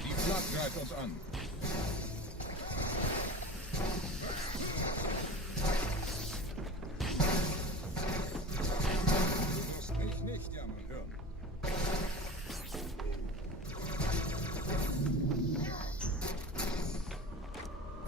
Die Flak greift uns an.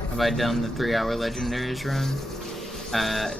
Have I done the 3-hour legendaries run?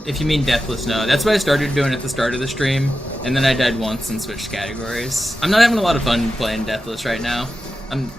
If you mean Deathless, no. That's what I started doing at the start of the stream, and then I died once and switched categories. I'm not having a lot of fun playing Deathless right now. I'm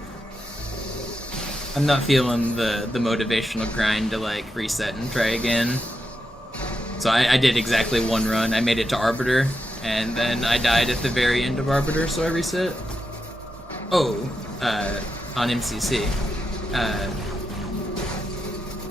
not feeling the motivational grind to, like, reset and try again. So I did exactly one run. I made it to Arbiter, and then I died at the very end of Arbiter, so I reset. Oh, on MCC.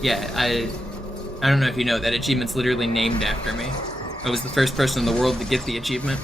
Yeah, I don't know if you know, that achievement's literally named after me. I was the first person in the world to get the achievement.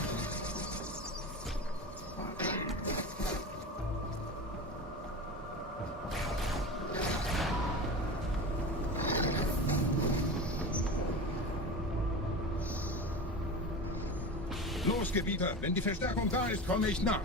Los, Gebieter, wenn die Verstärkung da ist, komme ich nach.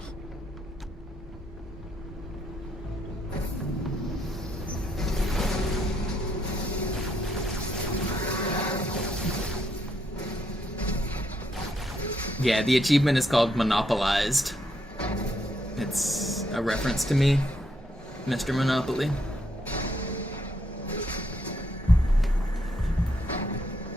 Yeah, the achievement is called Monopolized. It's a reference to me, MisterMonopoli.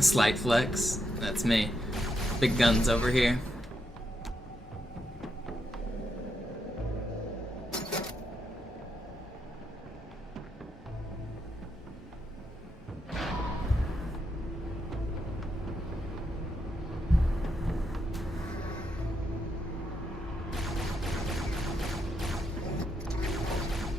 Slight flex, that's me. Big guns over here.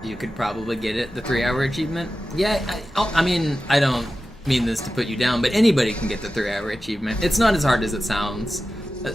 You could probably get it, the 3-hour achievement. Yeah, I mean, I don't mean this to put you down, but anybody can get the 3-hour achievement. It's not as hard as it sounds.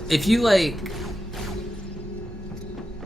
If you, like,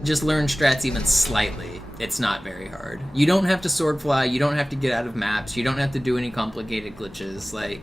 just learn strats even slightly, it's not very hard. You don't have to sword fly, you don't have to get out of maps, you don't have to do any complicated glitches. Like,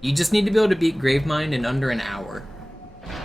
you just need to be able to beat Gravemind in under an hour.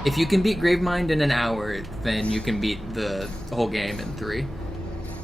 If you can beat Gravemind in an hour, then you can beat the whole game in 3.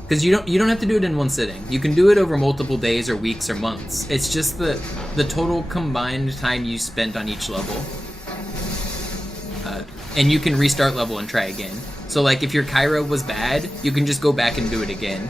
Because you don't have to do it in one sitting. You can do it over multiple days or weeks or months. It's just the total combined time you spent on each level. And you can restart level and try again. So like if your Cairo was bad, you can just go back and do it again.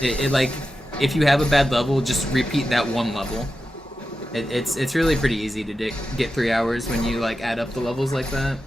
It like if you have a bad level, just repeat that one level. It's really pretty easy to get 3 hours when you like add up the levels like that.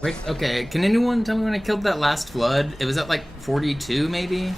Wait, okay, can anyone tell me when I killed that last flood? It was at like 42 maybe?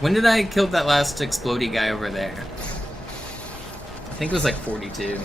When did I kill that last explodey guy over there? I think it was like 42.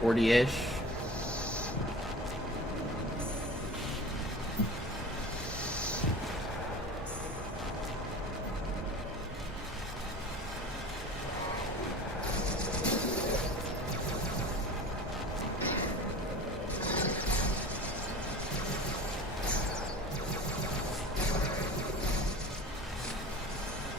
$40-ish.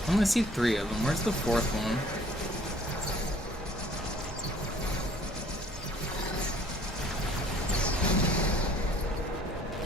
I only see 3 of them. Where's the 4th one?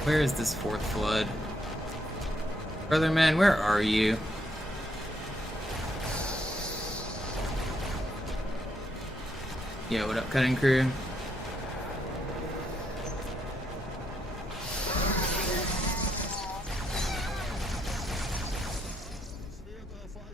Where is this 4th flood? Brother man, where are you? Yeah, what up, cutting crew?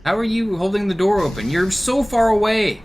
How are you holding the door open? You're so far away!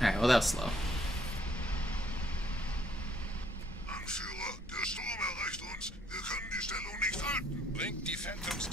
Alright, well that was slow. Anführer, der Sturm erreicht uns. Wir können die Stellung nicht halten. Bringt die Phantoms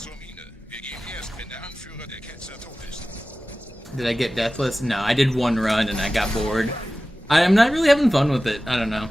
der Anführer der Ketzer tot ist. Did I get Deathless? No, I did one run and I got bored. I'm not really having fun with it. I don't know.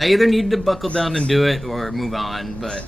I either need to buckle down and do it or move on, but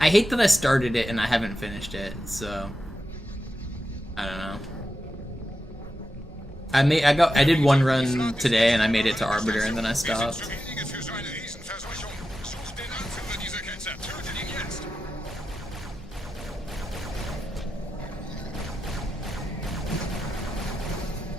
I hate that I started it and I haven't finished it, so I don't know. I did one run today and I made it to Arbiter and then I stopped.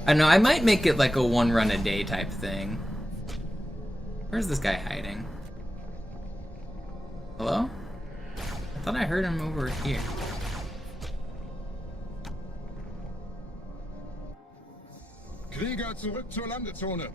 I know, I might make it like a one run a day type thing. Where's this guy hiding? Hello? I thought I heard him over here. Krieger, zurück zur Landezone.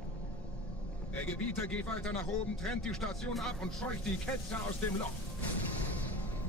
Der Gebieter geht weiter nach oben, trennt die Station ab und scheucht die Ketzer aus dem Loch.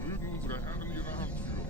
Mögen unsere Herren ihre Hand führen.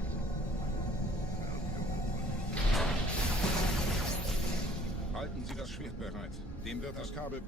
Halten Sie das Schwert bereit. Dem wird das Kabel...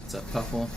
What's up, Puffle?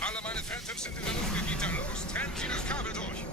Alle meine Phantoms sind in der Luft, Gebieter. Los, trennt Sie das Kabel durch.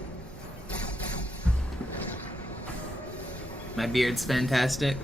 My beard's fantastic.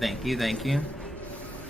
Thank you, thank you.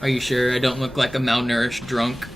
Are you sure I don't look like a malnourished drunk?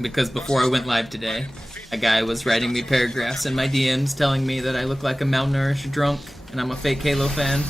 Because before I went live today, a guy was writing me paragraphs in my DMs telling me that I look like a malnourished drunk and I'm a fake Halo fan.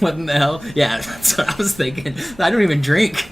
What in the hell? Yeah, that's what I was thinking. I don't even drink.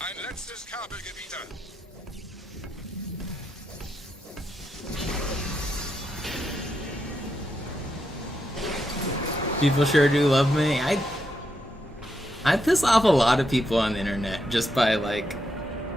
Ein letztes Kabel, Gebieter. People sure do love me. I piss off a lot of people on the internet just by like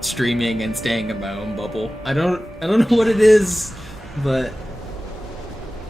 streaming and staying in my own bubble. I don't know what it is, but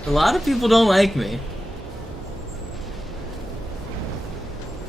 a lot of people don't like me.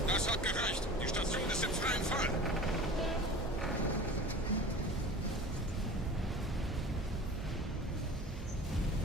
Das hat gereicht. Die Station ist im freien Fall.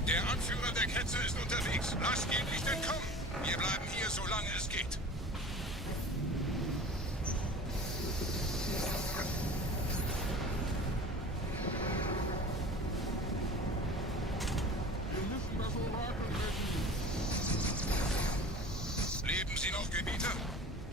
Der Anführer der Ketze ist unterwegs. Lasst ihn nicht entkommen. Wir bleiben hier, solange es geht. Leben Sie noch, Gebieter?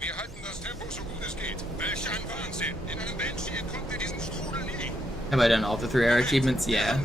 Wir halten das Tempo so gut es geht. Welch ein Wahnsinn! In einem Banshee entkommt ihr diesem Strudel nie. Have I done all the 3-hour achievements? Yeah.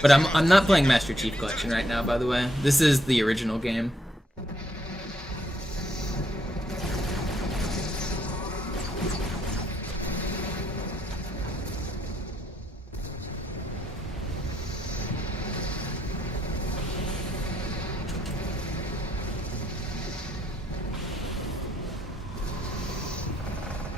But I'm not playing Master Chief Collection right now, by the way. This is the original game.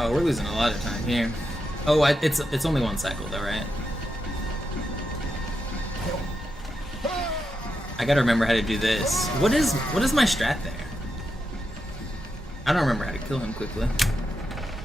Oh, we're losing a lot of time here. Oh, it's only one cycle though, right? I gotta remember how to do this. What is my strat there? I don't remember how to kill him quickly.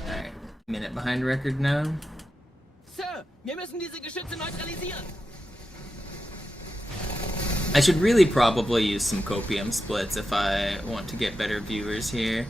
Alright, minute behind record now. Sir, wir müssen diese Geschütze neutralisieren. I should really probably use some copium splits if I want to get better viewers here.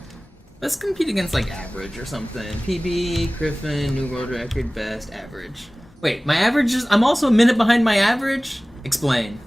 Let's compete against like average or something. PB, Griffin, new world record, best, average. Wait, my average is... I'm also a minute behind my average? Explain.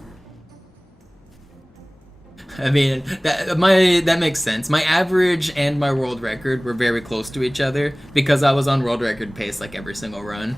I mean, that makes sense. My average and my world record were very close to each other because I was on world record pace like every single run.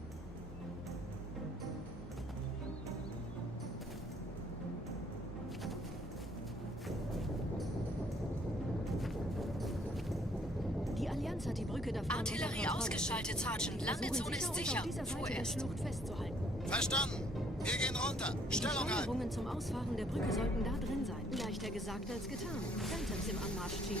Brücke davon. Artillerie ausgeschaltet, Sergeant. Landezone ist sicher. Vorerst. Festzuhalten. Verstanden. Wir gehen runter. Stellung halten. Steuerungen zum Ausfahren der Brücke sollten da drin sein. Leichter gesagt als getan. Phantoms im Anmarsch, Chief.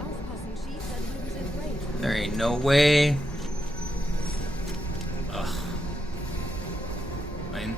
Aufpassen, Chief, da drüben sind Wraith. There ain't no way. Ugh. Fine.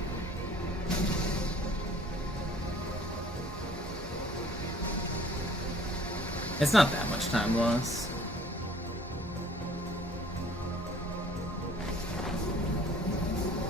It's not that much time loss.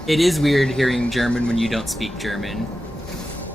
It is weird hearing German when you don't speak German.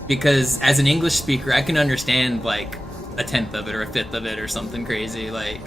Because as an English speaker, I can understand like a tenth of it or a fifth of it or something crazy. Like,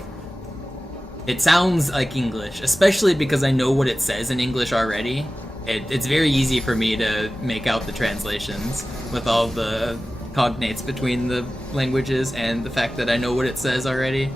it sounds like English, especially because I know what it says in English already. It's very easy for me to make out the translations with all the cognates between the languages and the fact that I know what it says already.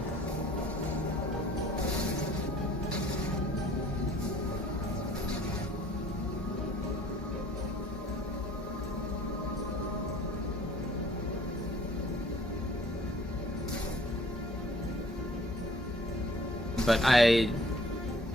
But I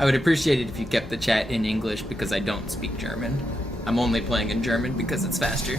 would appreciate it if you kept the chat in English because I don't speak German. I'm only playing in German because it's faster.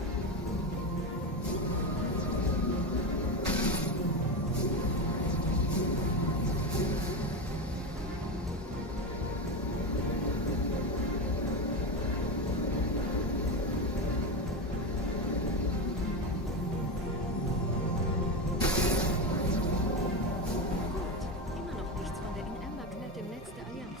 Immer noch nichts von der in Amber Knett im Netz der Allianz.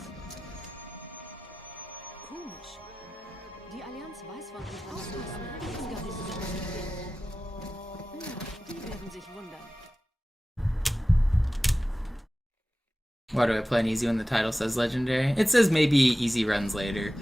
Komisch. Die Allianz weiß von unserer Ausrüstung. Na, die werden sich wundern. Why do I play an easy when the title says legendary? It says maybe easy runs later.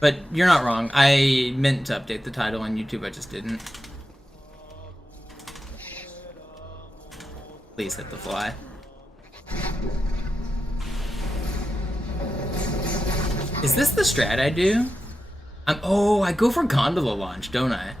But you're not wrong. I meant to update the title on YouTube, I just didn't. Please hit the fly. Is this the strat I do? Oh, I go for gondola launch, don't I?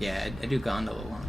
Yeah, I do gondola launch.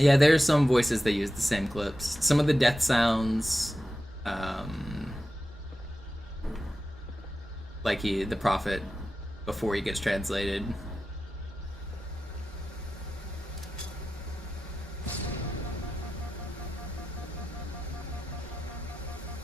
Yeah, there are some voices that use the same clips. Some of the death sounds, like the prophet before he gets translated.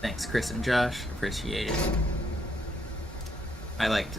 Thanks, Chris and Josh. Appreciate it.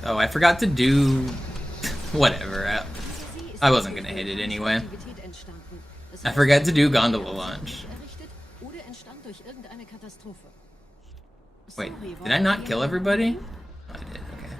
Oh, I forgot to do whatever. I wasn't gonna hit it anyway. I forgot to do gondola launch. Wait, did I not kill everybody? Oh, I did, okay.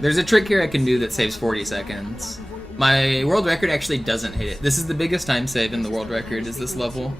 There's a trick here I can do that saves 40 seconds. My world record actually doesn't hit it. This is the biggest time save in the world record, is this level.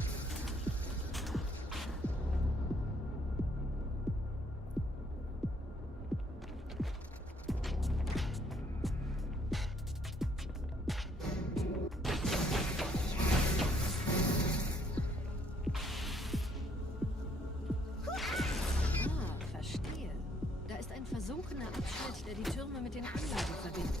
versunkener Abschnitt, der die Türme mit den Anlagen verbindet.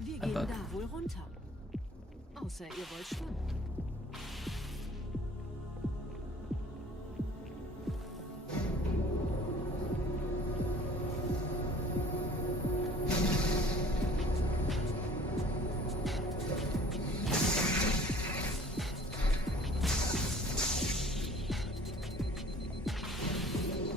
Wir gehen da wohl runter. Außer ihr wollt schwimmen.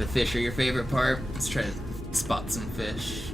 The fish are your favorite part? Let's try to spot some fish.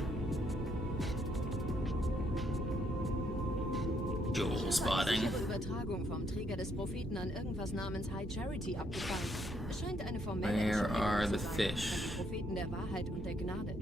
Joel spotting. Ihre Übertragung vom Träger des Propheten an irgendwas namens High Charity abgefallen. Es scheint eine formelle Where are Entscheidung the zu sein, fish? an die Propheten der Wahrheit und der Gnade.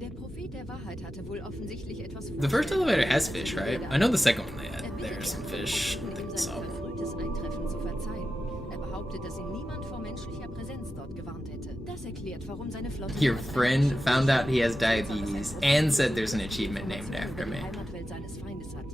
Der Prophet der Wahrheit hatte wohl offensichtlich etwas The first elevator has fish, right? I know the second one they had. Er bittet There's some den fish. I Propheten, think ihm I sein saw. verfrühtes Eintreffen zu verzeihen. Er behauptet, dass ihn niemand vor menschlicher Präsenz dort gewarnt hätte. Das erklärt, warum seine Flotte... Your friend found out he has diabetes and said there's an achievement named after me. Heimatwelt seines Feindes hat.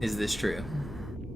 Is this true?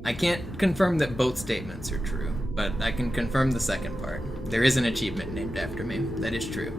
I can't confirm that both statements are true, but I can confirm the second part. There is an achievement named after me. That is true.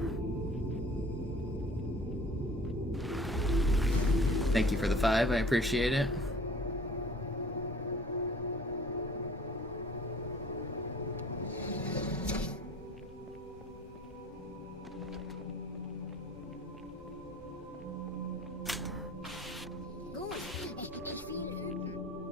Thank you for the 5, I appreciate it.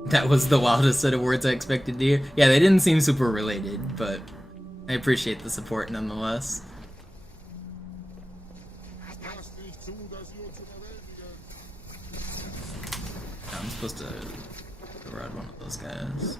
That was the wildest set of words I expected to hear. Yeah, they didn't seem super related, but I appreciate the support nonetheless. I'm supposed to ride one of those guys.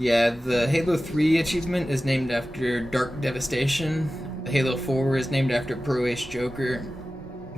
Yeah, the Halo 3 achievement is named after Dark Devastation. The Halo 4 is named after Pro Ace Joker.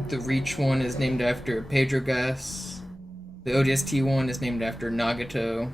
The Reach one is named after Pedro Gas. The ODST one is named after Nagato.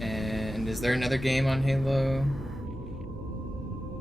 And is there another game on Halo?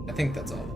I think that's all.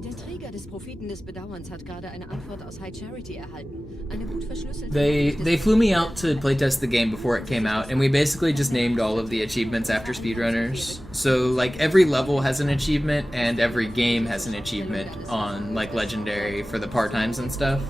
Der Träger des Propheten des Bedauerns hat gerade eine Antwort aus High Charity erhalten. Eine gut verschlüsselte... They flew me out to playtest the game before it came out, and we basically just named all of the achievements after speedrunners. So, like, every level has an achievement, and every game has an achievement on, like, Legendary for the part-times and stuff.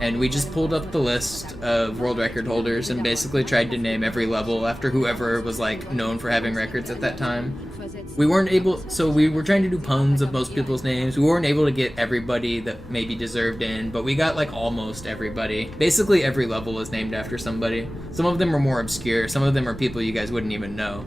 And we just pulled up the list of world record holders and basically tried to name every level after whoever was, like, known for having records at that time. We weren't able, so we were trying to do puns of most people's names. We weren't able to get everybody that maybe deserved in, but we got like almost everybody. Basically every level is named after somebody. Some of them are more obscure, some of them are people you guys wouldn't even know.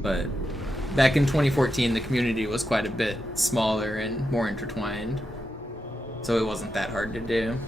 But back in 2014, the community was quite a bit smaller and more intertwined. So it wasn't that hard to do.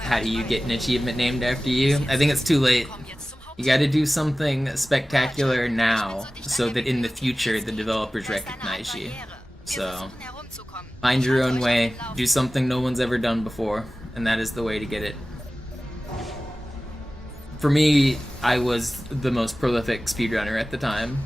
How do you get an achievement named after you? I think it's too late. You gotta do something spectacular now, so that in the future the developers recognize you. So, find your own way, do something no one's ever done before, and that is the way to get it. For me, I was the most prolific speedrunner at the time.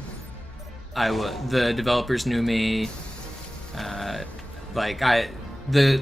The developers knew me,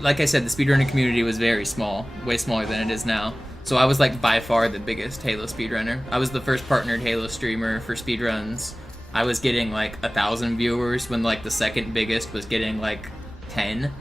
like I said, the speedrunning community was very small, way smaller than it is now. So I was like by far the biggest Halo speedrunner. I was the first partnered Halo streamer for speedruns. I was getting like 1,000 viewers when like the second biggest was getting like 10.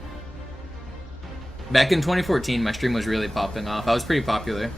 Back in 2014, my stream was really popping off. I was pretty popular.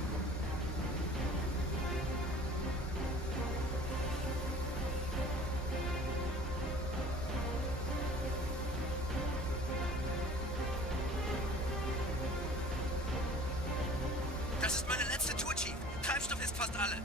Das ist meine letzte Tour, Chief. Treibstoff ist fast alle.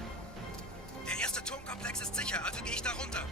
Der erste Turmkomplex ist sicher, also gehe ich da runter.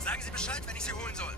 Sagen Sie Bescheid, wenn ich Sie holen soll.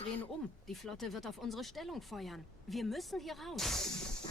drehen um. Die Flotte wird auf unsere Stellung feuern. Wir müssen hier raus.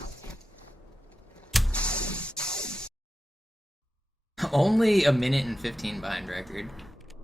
Only a minute and 15 behind record.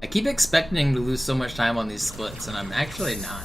I keep expecting to lose so much time on these splits, and I'm actually not.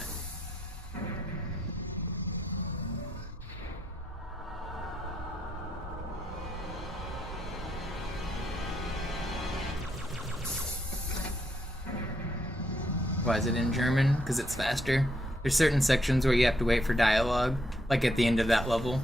Why is it in German? Because it's faster. There's certain sections where you have to wait for dialogue, like at the end of that level,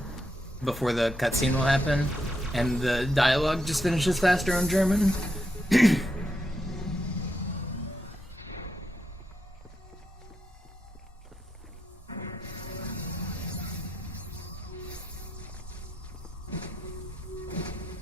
before the cutscene will happen, and the dialogue just finishes faster in German.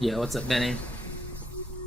Yeah, what's up, Benny?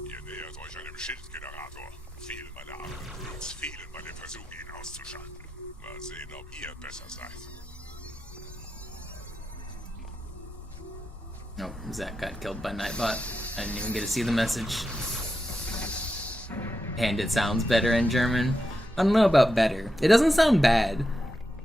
Ihr nähert euch einem Schildgenerator. Viele meiner Upgrades fehlen bei dem Versuch, ihn auszuschalten. Mal sehen, ob ihr besser seid. Nope, Zach got killed by Nightbot. I didn't even get to see the message. And it sounds better in German. I don't know about better. It doesn't sound bad.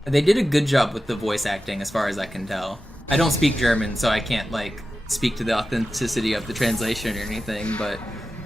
They did a good job with the voice acting as far as I can tell. I don't speak German, so I can't, like, speak to the authenticity of the translation or anything, but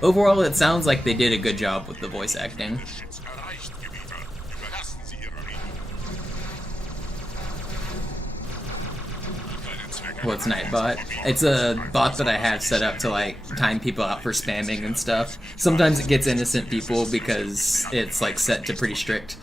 overall it sounds like they did a good job with the voice acting. What's Nightbot? It's a bot that I have set up to like time people out for spamming and stuff. Sometimes it gets innocent people because it's like set to pretty strict.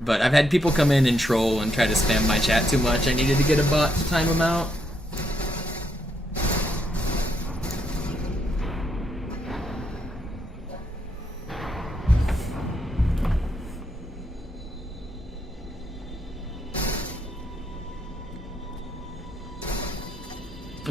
But I've had people come in and troll and try to spam my chat too much. I needed to get a bot to time them out.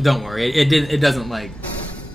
Don't worry, it doesn't like,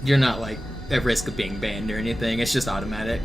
you're not like at risk of being banned or anything, it's just automatic.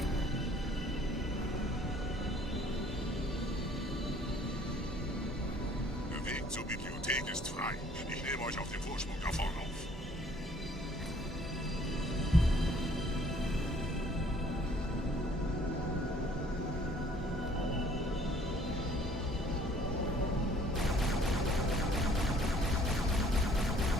Der Weg zur Bibliothek ist frei. Ich nehme euch auf dem Vorsprung da vorne auf.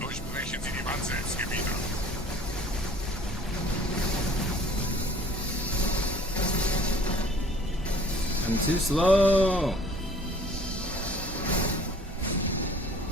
Durchbrechen Sie die Wand selbst, Gebieter. I'm too slow.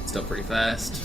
Still pretty fast.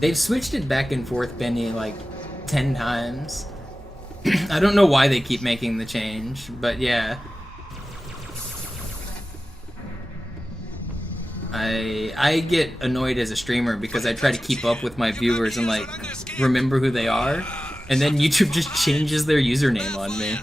They've switched it back and forth, Benny, like 10 times. I don't know why they keep making the change, but yeah. I get annoyed as a streamer because I try to keep up with my viewers and like remember who they are, and then YouTube just changes their username on me.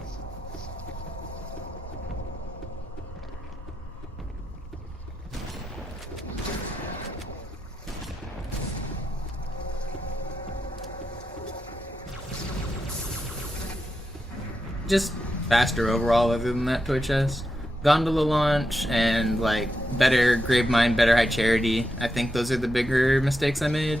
Just faster overall other than that toy chest. Gondola launch and like better grave mine, better high charity. I think those are the bigger mistakes I made.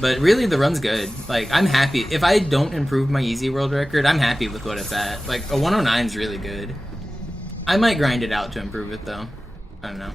But really the run's good. Like I'm happy. If I don't improve my easy world record, I'm happy with what it's at. Like a 109 is really good. I might grind it out to improve it though. I don't know.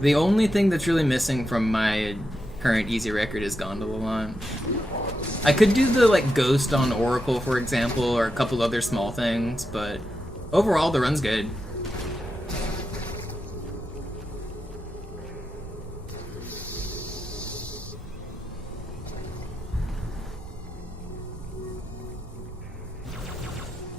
The only thing that's really missing from my current easy record is gondola launch. I could do the like ghost on Oracle, for example, or a couple other small things, but overall the run's good.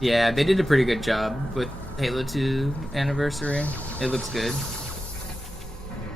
Yeah, they did a pretty good job with Halo 2 Anniversary. It looks good.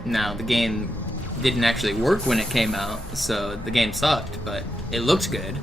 Now, the game didn't actually work when it came out, so the game sucked, but it looked good.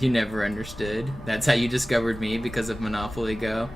You never understood. That's how you discovered me, because of Monopoly Go.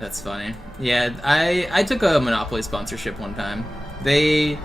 That's funny. Yeah, I took a Monopoly sponsorship one time. They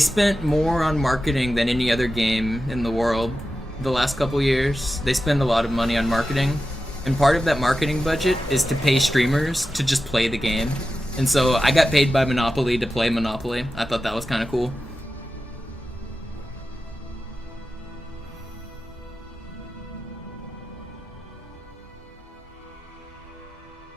spent more on marketing than any other game in the world the last couple years. They spend a lot of money on marketing, and part of that marketing budget is to pay streamers to just play the game. And so I got paid by Monopoly to play Monopoly. I thought that was kind of cool.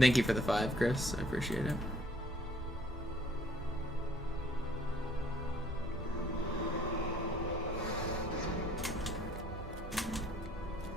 Thank you for the 5, Chris. I appreciate it.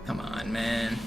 Come on, man.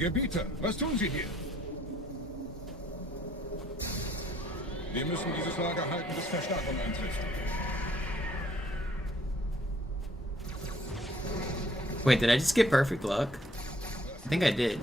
Gebieter, was tun Sie hier? Wir müssen dieses Lager halten, bis Verstärkung eintrifft. Wait, did I just get perfect luck? I think I did.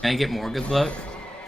Can I get more good luck?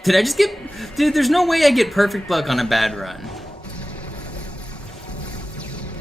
Did I just get... Dude, there's no way I get perfect luck on a bad run.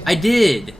I did.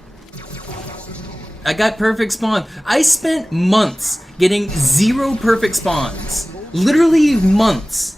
I got perfect spawn. I spent months getting 0 perfect spawns. Literally months.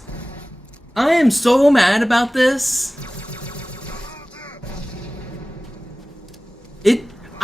I am so mad about this.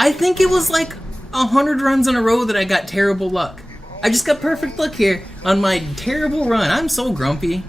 I think it was like 100 runs in a row that I got terrible luck. I just got perfect luck here on my terrible run. I'm so grumpy.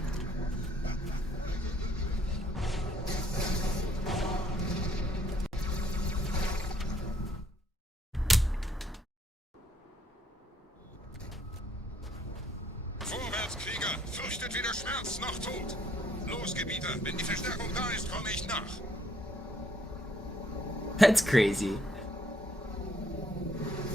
That's crazy.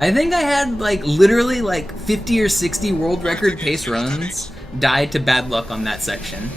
I think I had like literally like 50 or 60 world record pace runs died to bad luck on that section.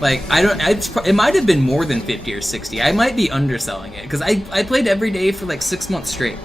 Like it might have been more than 50 or 60. I might be underselling it because I played every day for like 6 months straight.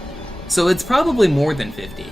So it's probably more than 50.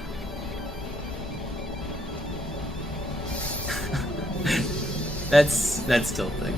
That's tilting.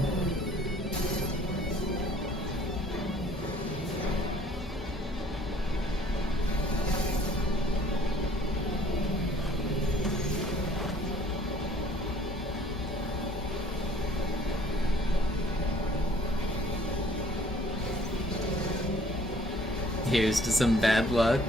Here's to some bad luck.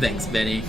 Thanks, Benny.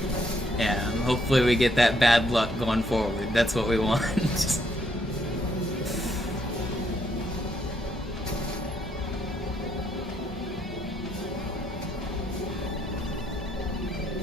Yeah, hopefully we get that bad luck going forward. That's what we want.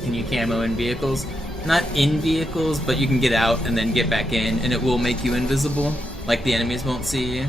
Can you camo in vehicles? Not in vehicles, but you can get out and then get back in, and it will make you invisible. Like the enemies won't see you.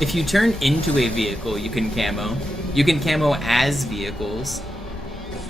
If you turn into a vehicle, you can camo. You can camo as vehicles,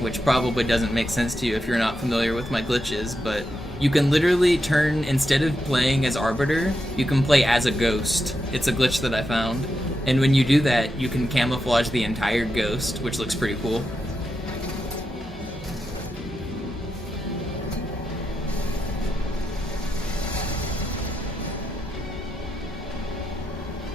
which probably doesn't make sense to you if you're not familiar with my glitches, but you can literally turn, instead of playing as Arbiter, you can play as a ghost. It's a glitch that I found. And when you do that, you can camouflage the entire ghost, which looks pretty cool.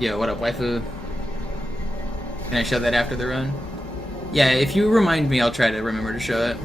Yo, what up, waifu? Can I show that after the run? Yeah, if you remind me, I'll try to remember to show it.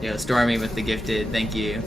Yo, Stormy with the gifted, thank you.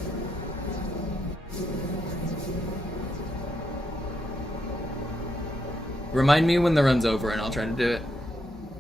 Remind me when the run's over and I'll try to do it.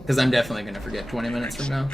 Because I'm definitely going to forget 20 minutes from now.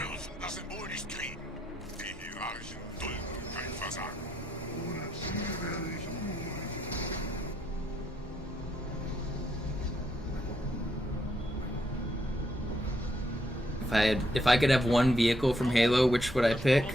If I could have one vehicle from Halo, which would I pick?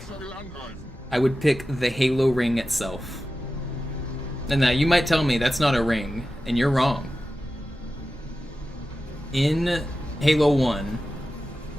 I would pick the Halo ring itself. And now you might tell me that's not a ring, and you're wrong. In Halo 1,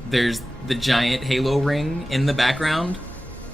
there's the giant Halo ring in the background.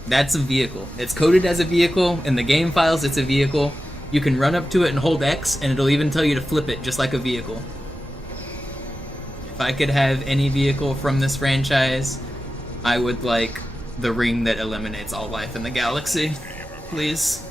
That's a vehicle. It's coded as a vehicle. In the game files, it's a vehicle. You can run up to it and hold X, and it'll even tell you to flip it just like a vehicle. If I could have any vehicle from this franchise, I would like the ring that eliminates all life in the galaxy. Please.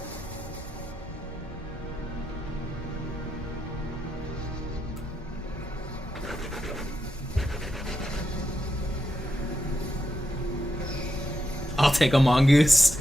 I'll take a mongoose.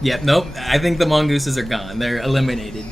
Yep, nope. I think the mongooses are gone. They're eliminated.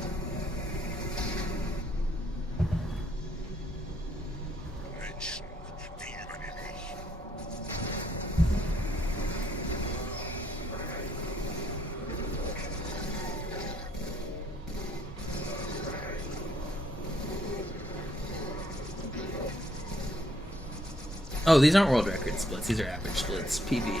Oh, these aren't world record splits. These are average splits. PvE.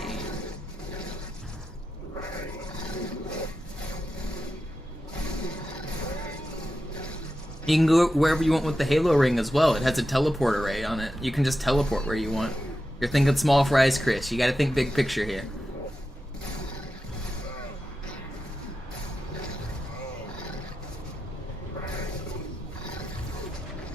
You can go wherever you want with the Halo ring as well. It has a teleport array on it. You can just teleport where you want. You're thinking small fries, Chris. You gotta think big picture here.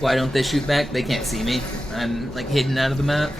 Why don't they shoot back? They can't see me. I'm like hidden out of the map.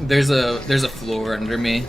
There's a floor under me.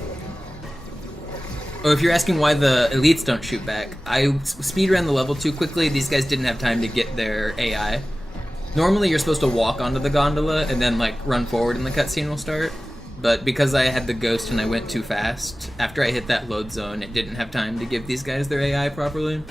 Oh, if you're asking why the elites don't shoot back, I speedran the level too quickly. These guys didn't have time to get their AI. Normally you're supposed to walk onto the gondola and then like run forward and the cutscene will start. But because I had the ghost and I went too fast, after I hit that load zone, it didn't have time to give these guys their AI properly.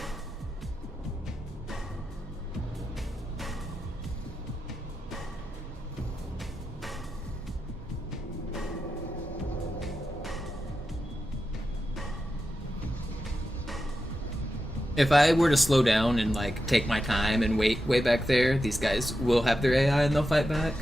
If I were to slow down and like take my time and wait way back there, these guys will have their AI and they'll fight back.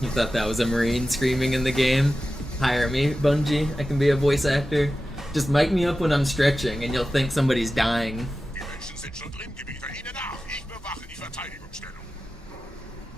You thought that was a Marine screaming in the game? Hire me, Bungie. I can be a voice actor. Just mic me up when I'm stretching and you'll think somebody's dying.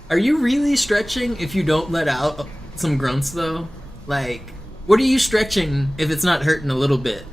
Are you really stretching if you don't let out some grunts though? Like, what are you stretching if it's not hurting a little bit?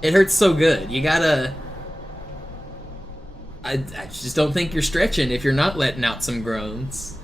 It hurts so good. You gotta... I just don't think you're stretching if you're not letting out some groans.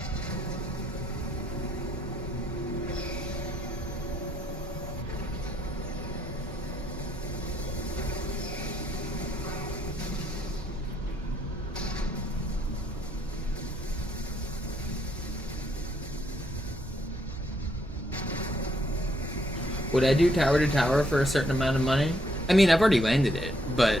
Would I do tower to tower for a certain amount of money? I mean, I've already landed it, but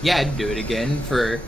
yeah, I'd do it again for...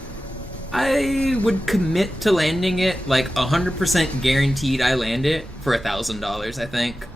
I would commit to landing it, like 100% guaranteed I land it for $1,000, I think.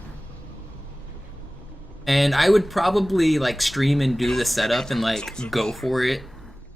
And I would probably like stream and do the setup and like go for it,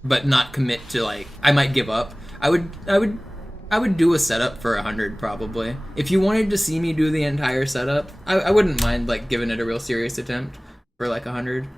but not commit to like, I might give up. I would do a setup for 100 probably. If you wanted to see me do the entire setup, I wouldn't mind like giving it a real serious attempt for like 100.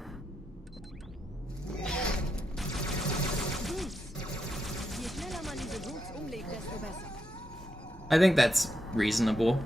Je schneller I think that's reasonable.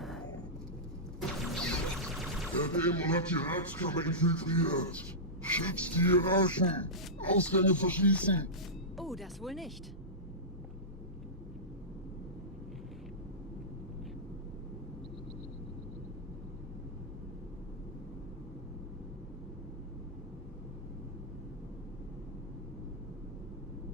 Der Dämon hat die Ratskammer infiltriert. Schützt die Hierarchen. Ausgänge verschließen. Oh, das wohl nicht.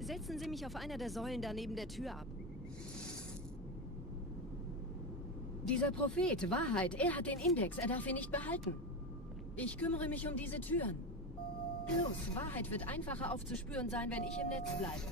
Setzen Sie mich auf einer der Säulen da neben der Tür ab. Dieser Prophet, Wahrheit, er hat den Index, er darf ihn nicht behalten. Ich kümmere mich um diese Türen. Los, Wahrheit wird einfacher aufzuspüren sein, wenn ich im Netz bleibe.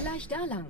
Gleich da lang.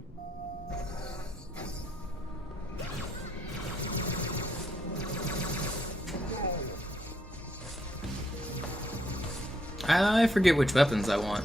I forget which weapons I want.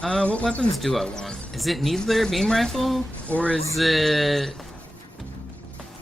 What weapons do I want? Is it Needler beam rifle? Or is it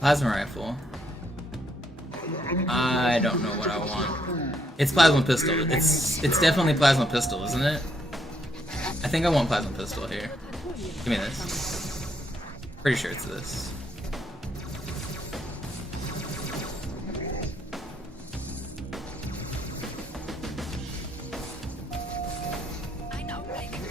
plasma rifle? I don't know what I want. It's plasma pistol. It's definitely plasma pistol, isn't it? I think I want plasma pistol here. Give me this. Pretty sure it's this.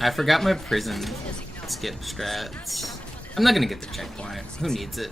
I forgot my prison skip strats. I'm not gonna get the checkpoint. Who needs it?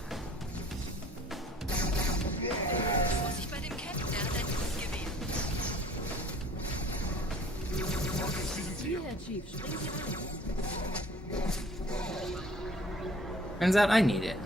Turns out I need it.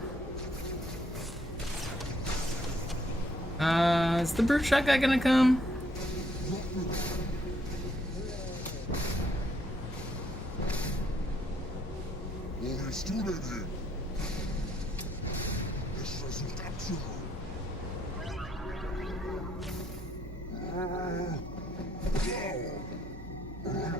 Is the brute shot guy gonna come?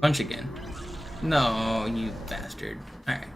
Punch again. No, you bastard. Alright.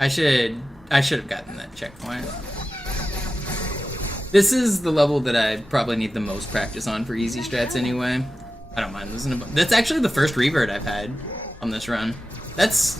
I should have gotten that checkpoint. This is the level that I probably need the most practice on for easy strats anyway. I don't mind losing a That's actually the first revert I've had on this run. That's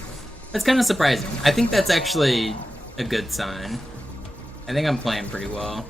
kind of surprising. I think that's actually a good sign. I think I'm playing pretty well.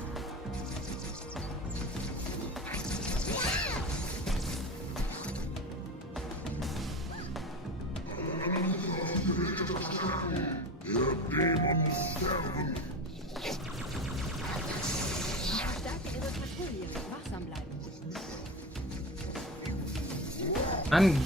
I'm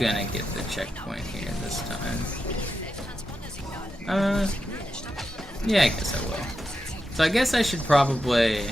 gonna get the checkpoint here this time. Yeah, I guess I will. So I guess I should probably...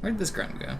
Where'd this grunt go?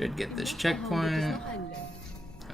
Should get this checkpoint.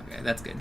Okay, that's good.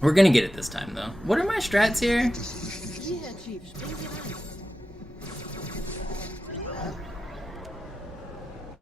We're gonna get it this time, though. What are my strats here?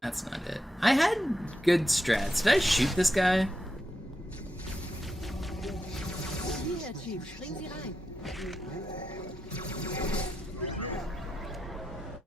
That's not it. I had good strats. Did I shoot this guy?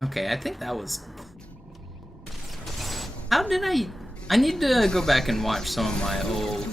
Okay, I think that was... How did I need to go back and watch some of my old...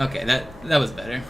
Okay, that was better.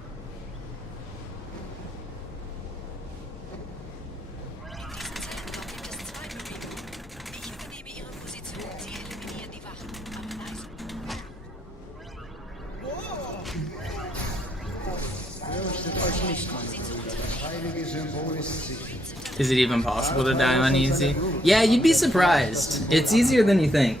Is it even possible to die on easy? Yeah, you'd be surprised. It's easier than you think.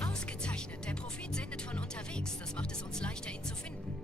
Ausgezeichnet. Der Prophet sendet von unterwegs. Das macht es uns leichter, ihn zu finden.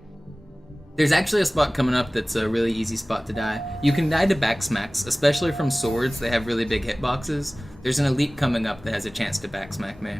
There's actually a spot coming up that's a really easy spot to die. You can die to backsmacks, especially from swords. They have really big hitboxes. There's an elite coming up that has a chance to backsmack me.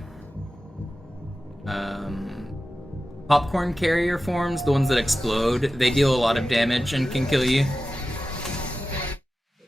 Popcorn carrier forms, the ones that explode, they deal a lot of damage and can kill you.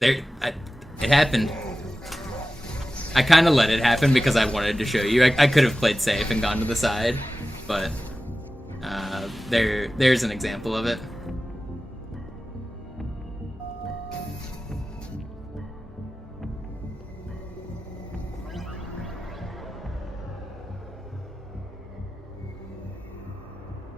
It happened. I kind of let it happen because I wanted to show you. I could have played safe and gone to the side, but there's an example of it.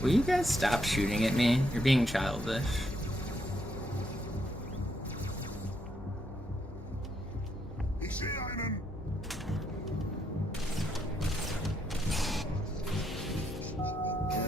Will you guys stop shooting at me? You're being childish. Ich sehe einen.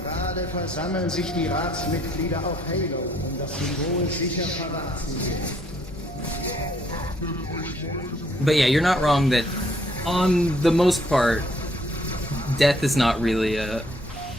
Gerade versammeln sich die Ratsmitglieder auf Halo, um das Symbol sicher parat zu sehen. But yeah, you're not wrong that on the most part, death is not really a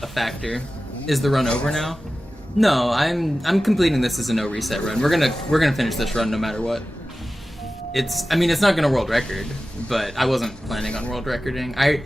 factor. Is the run over now? No, I'm completing this as a no reset run. We're gonna finish this run no matter what. I mean it's not gonna world record, but I wasn't planning on world recording. I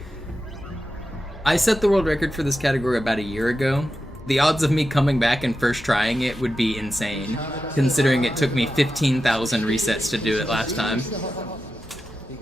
set the world record for this category about a year ago. The odds of me coming back and first trying it would be insane, considering it took me 15,000 resets to do it last time.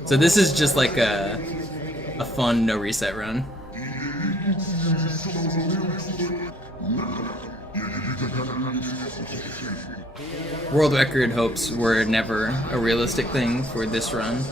So this is just like a fun no reset run. World record hopes were never a realistic thing for this run.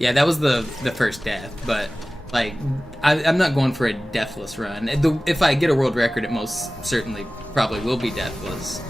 Yeah, that was the first death, but like I'm not going for a deathless run. If I get a world record, it most certainly probably will be deathless.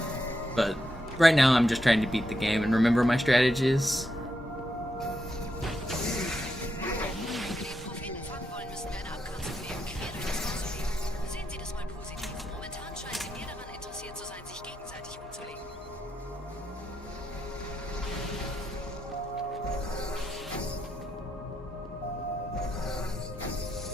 But right now, I'm just trying to beat the game and remember my strategies.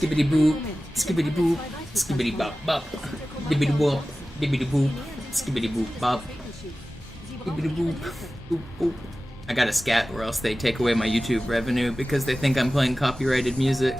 Skibbity boop, skibbity boop, skibbity bop bop, dibbity boop, dibbity boop, skibbity boop bop, dibbity boop, boop boop. I gotta scat or else they take away my YouTube revenue because they think I'm playing copyrighted music.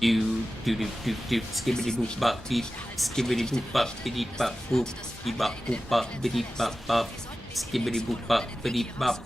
Do skibbity boop bop beep, skibbity boop bop biddy bop boop, bee bop boop bop biddy bop bop, skibbity boop bop biddy bop.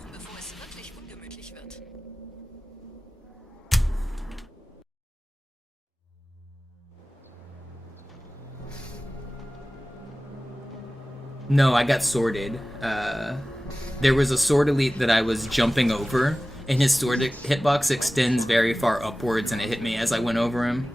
No, I got sorted. There was a sword elite that I was jumping over, and his sword hitbox extends very far upwards, and it hit me as I went over him.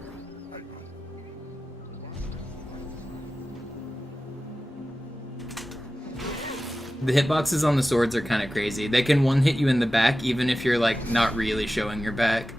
The hitboxes on the swords are kind of crazy. They can one-hit you in the back, even if you're, like, not really showing your back.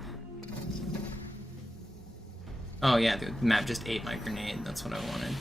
Oh yeah, the map just ate my grenade. That's what I wanted.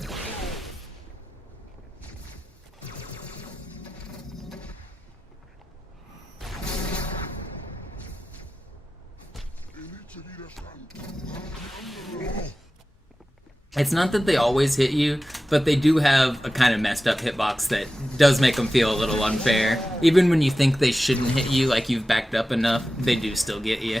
It's not that they always hit you, but they do have a kind of messed up hitbox that does make them feel a little unfair. Even when you think they shouldn't hit you, like you've backed up enough, they do still get you.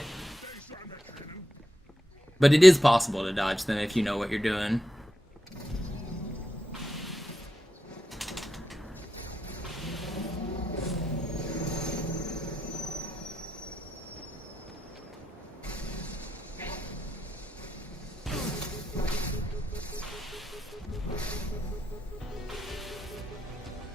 But it is possible to dodge them if you know what you're doing.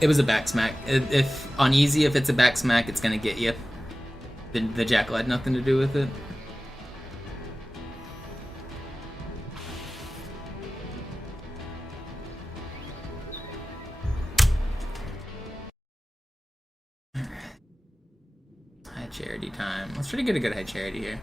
It was a back smack. If on easy, if it's a back smack, it's gonna get you. The jackal had nothing to do with it. High charity time. Let's try to get a good high charity here.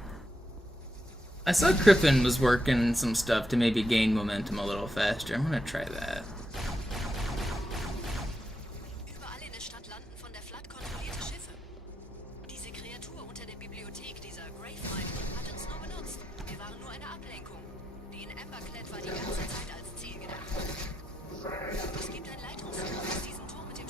I saw Crippen was working some stuff to maybe gain momentum a little faster. I'm gonna try that.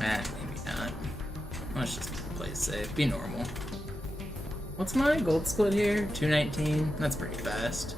Maybe not. Let's just play safe. Be normal. What's my gold split here? 219? That's pretty fast.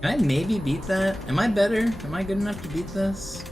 Can I maybe beat that? Am I better? Am I good enough to beat this?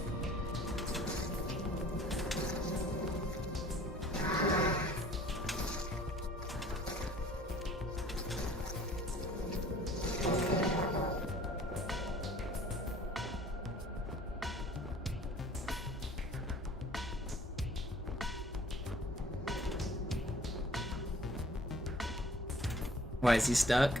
Why is he stuck?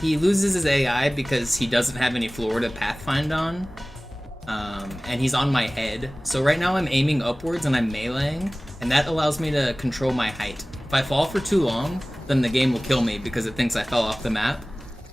He loses his AI because he doesn't have any floor to pathfind on. And he's on my head. So right now I'm aiming upwards and I'm meleeing, and that allows me to control my height. If I fall for too long, then the game will kill me because it thinks I fell off the map.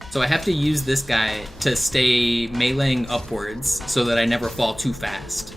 So I have to use this guy to stay meleeing upwards so that I never fall too fast.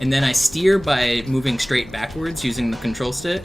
And then I steer by moving straight backwards using the control stick.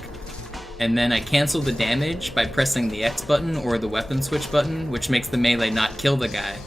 And then I cancel the damage by pressing the X button or the weapon switch button, which makes the melee not kill the guy.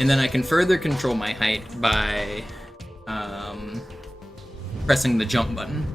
And then I can further control my height by pressing the jump button.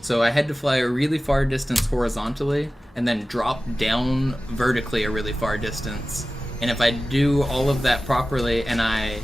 So I had to fly a really far distance horizontally and then drop down vertically a really far distance. And if I do all of that properly and I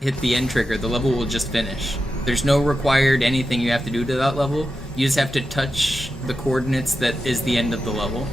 hit the end trigger, the level will just finish. There's no required anything you have to do to that level. You just have to touch the coordinates that is the end of the level.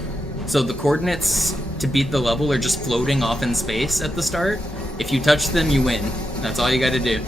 So the coordinates to beat the level are just floating off in space at the start. If you touch them, you win. That's all you gotta do.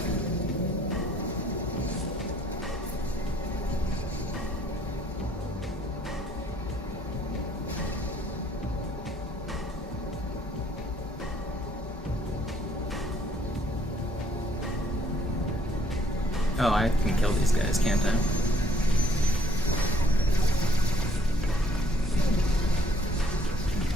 Oh, I can kill these guys, can't I?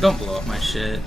Don't blow up my shit.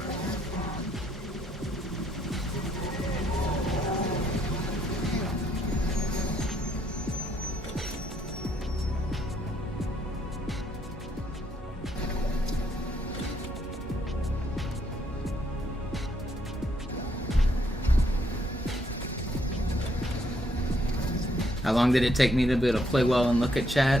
How long did it take me to be able to play well and look at chat?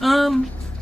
I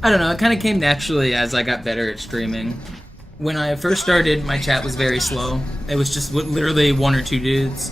don't know, it kind of came naturally as I got better at streaming. When I first started, my chat was very slow. It was just literally 1 or 2 dudes.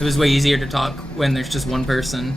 It was way easier to talk when there's just one person.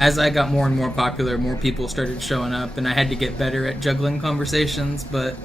As I got more and more popular, more people started showing up, and I had to get better at juggling conversations, but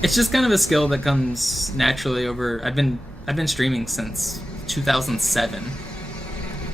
it's just kind of a skill that comes naturally over... I've been streaming since 2007.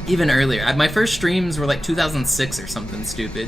Even earlier. My first streams were like 2006 or something stupid.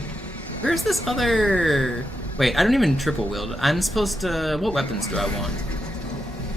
Where's this other... Wait, I don't even triple wield. I'm supposed to... What weapons do I want?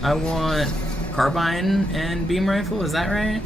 I want carbine and beam rifle, is that right?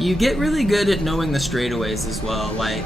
You get really good at knowing the straightaways as well, like...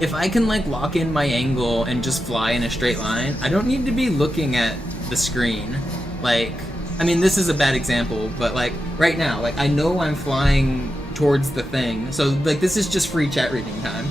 If I can, like, lock in my angle and just fly in a straight line, I don't need to be looking at the screen. Like, I mean, this is a bad example, but, like, right now, like, I know I'm flying towards the thing, so, like, this is just free chat reading time.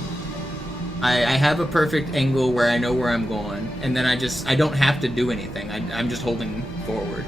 I have a perfect angle where I know where I'm going, and then I don't have to do anything. I'm just holding forward.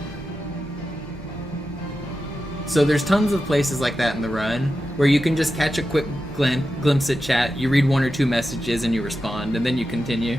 So there's tons of places like that in the run, where you can just catch a quick glimpse at chat, you read 1 or 2 messages and you respond, and then you continue.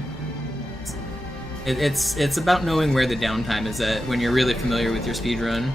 It's about knowing where the downtime is at when you're really familiar with your speedrun.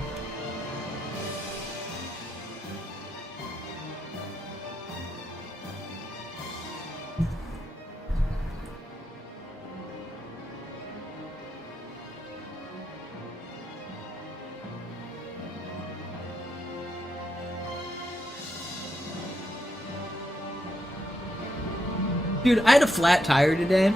Dude, I had a flat tire today,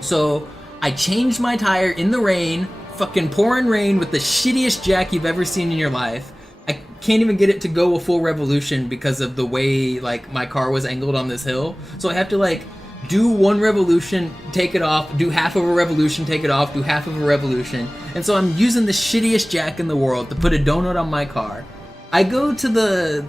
so I changed my tire in the rain, fucking pouring rain with the shittiest jack you've ever seen in your life. I can't even get it to go a full revolution because of the way, like, my car was angled on this hill. So I have to, like, do 1 revolution, take it off, do half of a revolution, take it off, do half of a revolution. And so I'm using the shittiest jack in the world to put a donut on my car. I go to the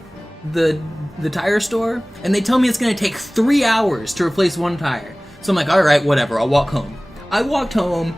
tire store, and they tell me it's gonna take 3 hours to replace 1 tire. So I'm like, alright, whatever, I'll walk home. I walked home,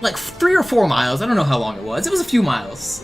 like 3 or 4 miles, I don't know how long it was a few miles.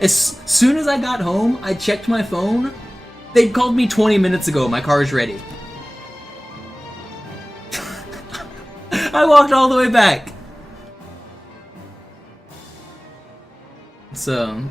As soon as I got home, I checked my phone, they'd called me 20 minutes ago, my car's ready. I walked all the way back. So,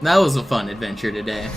that was a fun adventure today.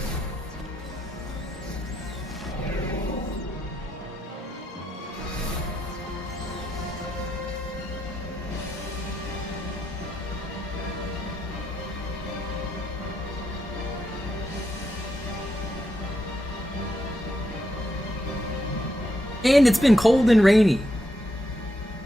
And it's been cold and rainy.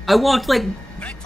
I walked like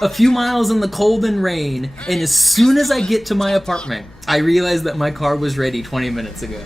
a few miles in the cold and rain, and as soon as I get to my apartment, I realized that my car was ready 20 minutes ago.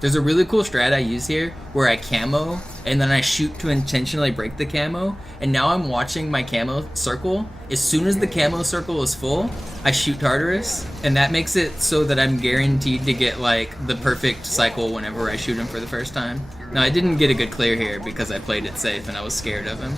There's a really cool strat I use here where I camo and then I shoot to intentionally break the camo, and now I'm watching my camo circle. As soon as the camo circle is full, I shoot Tartarus, and that makes it so that I'm guaranteed to get like the perfect cycle whenever I shoot him for the first time. Now I didn't get a good clear here because I played it safe and I was scared of him,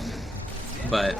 but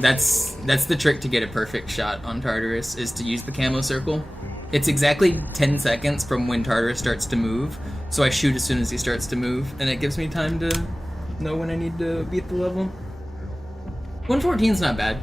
that's the trick to get a perfect shot on Tartarus, is to use the camo circle. It's exactly 10 seconds from when Tartarus starts to move, so I shoot as soon as he starts to move, and it gives me time to know when I need to beat the level. 114's not bad.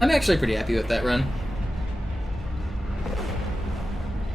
I'm actually pretty happy with that run.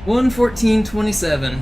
114.27.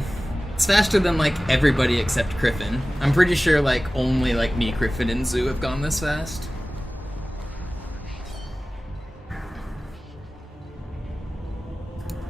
It's faster than, like, everybody except Griffin. I'm pretty sure, like, only, like, me, Griffin, and Zoo have gone this fast.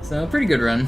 So, pretty good run.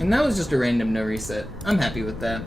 And that was just a random no reset. I'm happy with that.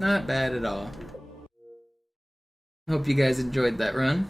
Not bad at all. Hope you guys enjoyed that run.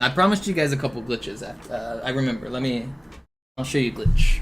I promised you guys a couple glitches. After, I remember. I'll show you glitch.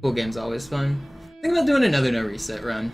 Full game's always fun. Think about doing another no reset run.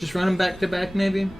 Just run them back to back, maybe.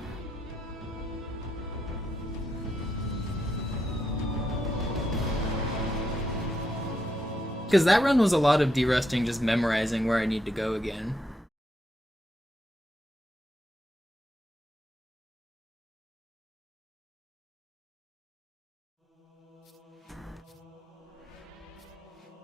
Because that run was a lot of derusting, just memorizing where I need to go again.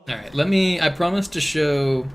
Alright, I promised to show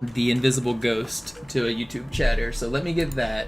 the invisible ghost to a YouTube chatter, so let me get that.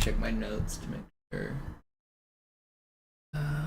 Check my notes to make sure.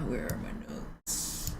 Where are my notes?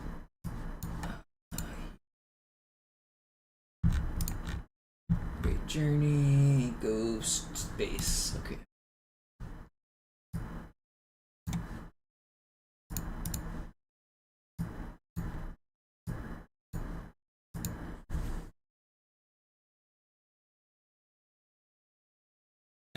Great Journey, Ghost, Base. Okay.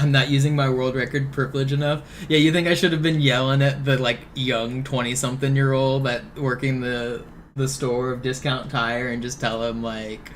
I'm not using my world record privilege enough. Yeah, you think I should have been yelling at the like young 20-something-year-old that working the store of Discount Tire and just tell him like,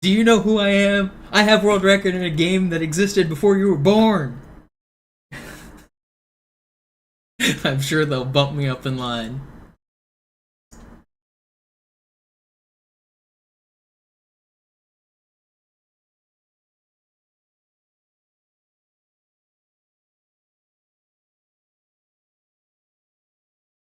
do you know who I am? I have world record in a game that existed before you were born. I'm sure they'll bump me up in line.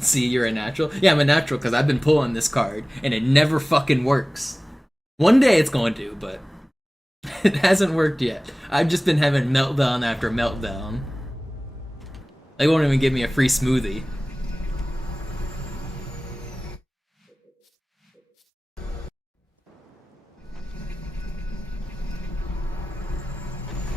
See, you're a natural? Yeah, I'm a natural because I've been pulling this card, and it never fucking works. One day it's going to, but it hasn't worked yet. I've just been having meltdown after meltdown. They won't even give me a free smoothie.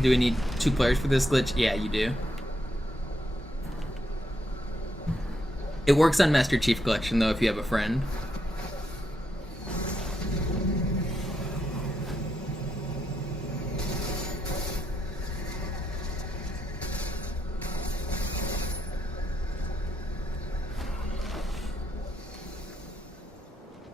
Do we need 2 players for this glitch? Yeah, you do. It works on Master Chief Collection, though, if you have a friend.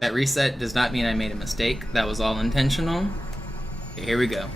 That reset does not mean I made a mistake. That was all intentional. Okay, here we go.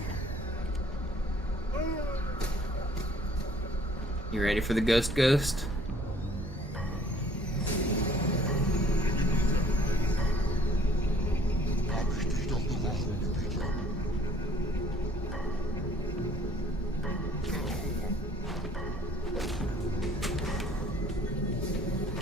You ready for the ghost?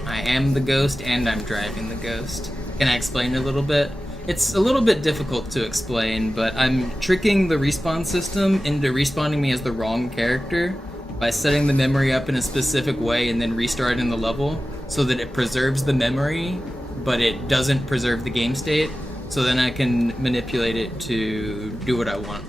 I am the ghost and I'm driving the ghost. Can I explain a little bit? It's a little bit difficult to explain, but I'm tricking the respawn system into respawning me as the wrong character by setting the memory up in a specific way and then restarting the level so that it preserves the memory, but it doesn't preserve the game state, so then I can manipulate it to do what I want.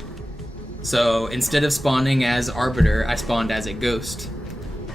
So instead of spawning as Arbiter, I spawned as a ghost.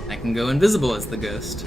I can go invisible as the ghost.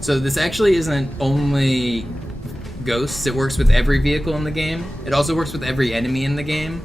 So this actually isn't only ghosts, it works with every vehicle in the game. It also works with every enemy in the game.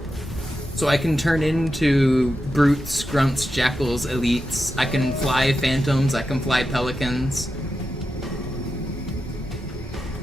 So I can turn into brutes, grunts, jackals, elites. I can fly phantoms, I can fly pelicans.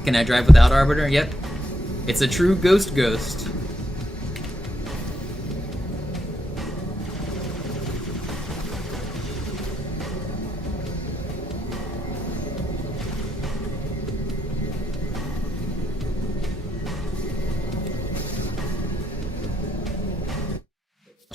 Can I drive without Arbiter? Yep. It's a true ghost.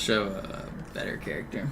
show a better character.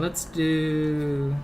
Let's do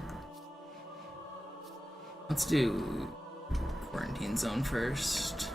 quarantine zone first.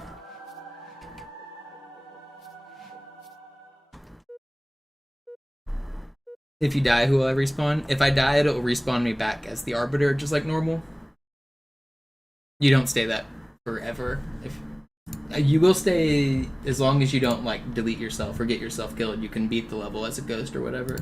If you die, who will I respawn? If I die, it'll respawn me back as the Arbiter, just like normal. You don't stay that forever. If you will stay as long as you don't like delete yourself or get yourself killed. You can beat the level as a ghost or whatever,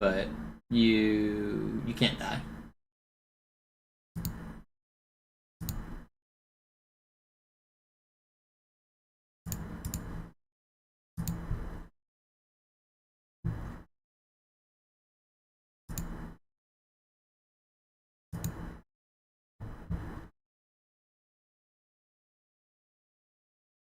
but you can't die.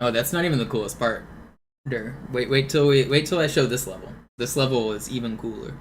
Oh, that's not even the coolest part. Wait till I show this level. This level is even cooler.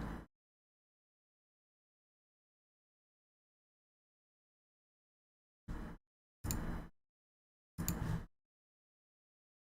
As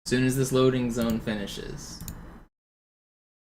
soon as this loading zone finishes,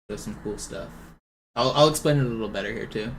there's some cool stuff. I'll explain it a little better here too.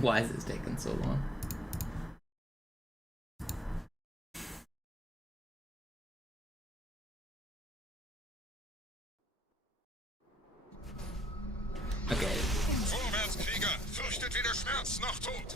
Why is this taking so long? Okay. Vorwärts, Krieger! Fürchtet weder Schmerz noch Tod!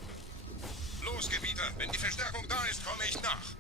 Los, Gebieter! Wenn die Verstärkung da ist, komme ich nach!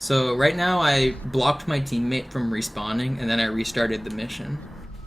So right now I blocked my teammate from respawning and then I restarted the mission.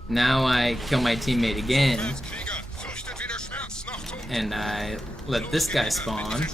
Now I kill my teammate again and I let this guy spawn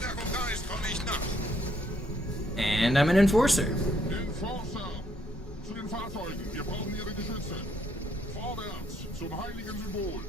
and I'm an enforcer. Enforcer! Zu den Fahrzeugen! Wir brauchen ihre Geschütze! Vorwärts! Zum heiligen Symbol!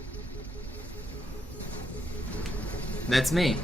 That's me.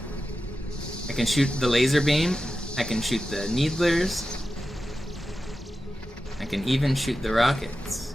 I can shoot the laser beam, I can shoot the needlers, I can even shoot the rockets.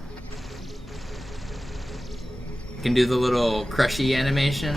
I can do the little crushy animation.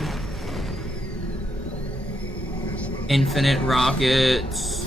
Infinite rockets.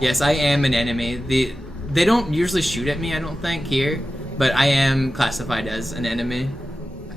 Yes, I am an enemy. They don't usually shoot at me, I don't think, here, but I am classified as an enemy.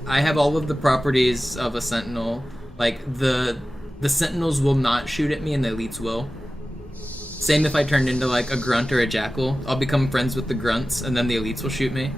I have all of the properties of a sentinel. Like, the sentinels will not shoot at me and the elites will. Same if I turned into like a grunt or a jackal. I'll become friends with the grunts and then the elites will shoot me.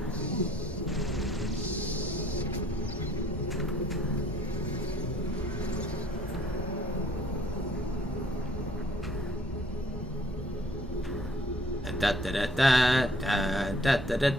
Da da da da da da da da da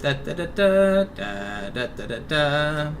da da da da da da da da.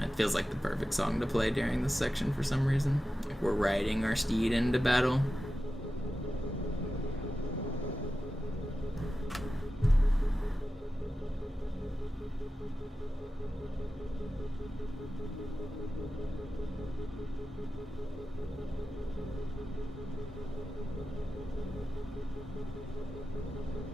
It feels like the perfect song to play during this section for some reason. Like we're riding our steed into battle.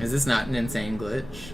Is this not an insane glitch?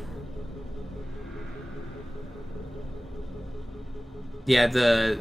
Yeah, the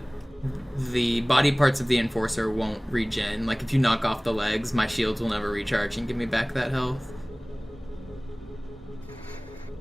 body parts of the Enforcer won't regen. Like, if you knock off the legs, my shields will never recharge and give me back that health.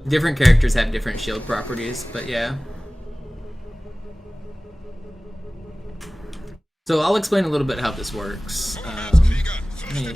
Different characters have different shield properties, but yeah. So I'll explain a little bit how this works. Hey.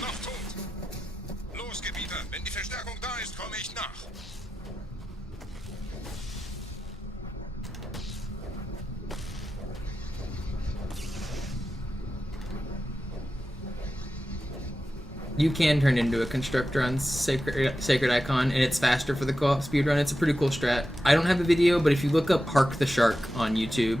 You can turn into a constructor on Sacred Icon, and it's faster for the co-op speedrun. It's a pretty cool strat. I don't have a video, but if you look up Hark the Shark on YouTube,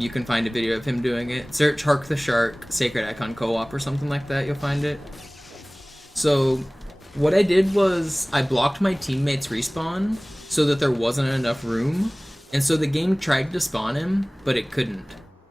you can find a video of him doing it. Search Hark the Shark Sacred Icon co-op or something like that, you'll find it. So what I did was I blocked my teammates' respawn so that there wasn't enough room, and so the game tried to spawn him, but it couldn't.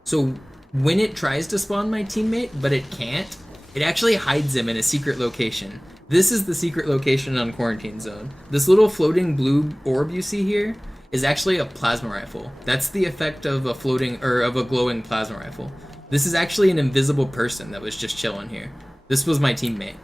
So when it tries to spawn my teammate, but it can't, it actually hides him in a secret location. This is the secret location on Quarantine Zone. This little floating blue orb you see here is actually a plasma rifle. That's the effect of a floating, or of a glowing plasma rifle. This is actually an invisible person that was just chilling here. This was my teammate.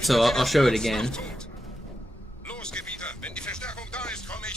So I'll show it again.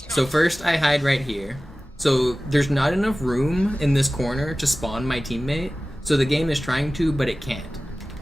So first I hide right here. So there's not enough room in this corner to spawn my teammate, so the game is trying to, but it can't.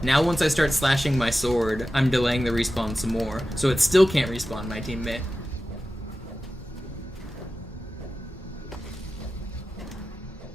Now once I start slashing my sword, I'm delaying the respawn some more, so it still can't respawn my teammate.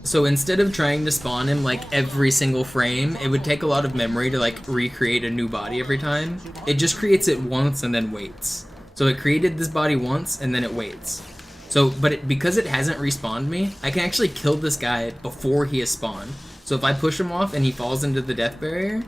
So instead of trying to spawn him like every single frame, it would take a lot of memory to like recreate a new body every time. It just creates it once and then waits. So it created this body once and then it waits. So, but because it hasn't respawned me, I can actually kill this guy before he is spawned. So if I push him off and he falls into the death barrier,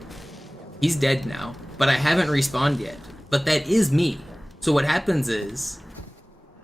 he's dead now. But I haven't respawned yet. But that is me. So what happens is,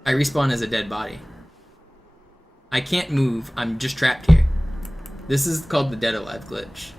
I respawn as a dead body. I can't move, I'm just trapped here. This is called the Dead Alive glitch.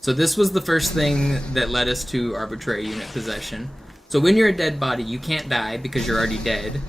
So this was the first thing that led us to arbitrary unit possession. So when you're a dead body, you can't die because you're already dead.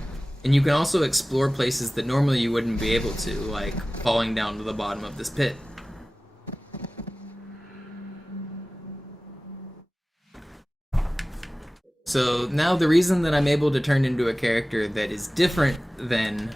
And you can also explore places that normally you wouldn't be able to, like falling down to the bottom of this pit. So now the reason that I'm able to turn into a character that is different than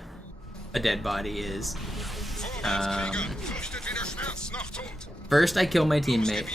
a dead body is, first I kill my teammate,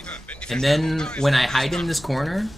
and then when I hide in this corner,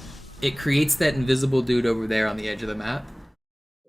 it creates that invisible dude over there on the edge of the map.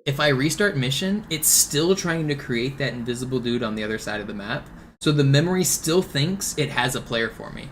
If I restart mission, it's still trying to create that invisible dude on the other side of the map, so the memory still thinks it has a player for me.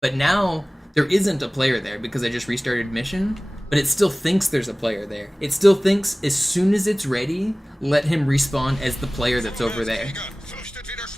But now, there isn't a player there because I just restarted mission, but it still thinks there's a player there. It still thinks as soon as it's ready, let him respawn as the player that's over there.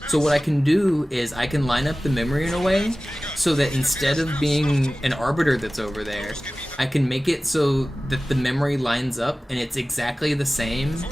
So what I can do is I can line up the memory in a way so that instead of being an arbiter that's over there, I can make it so that the memory lines up and it's exactly the same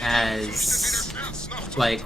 as, like,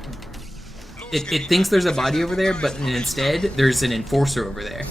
it thinks there's a body over there, but instead there's an enforcer over there.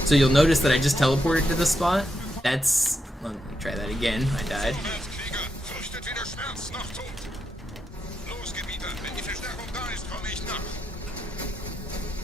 So you'll notice that I just teleported to the spot. That's, let me try that again, I died.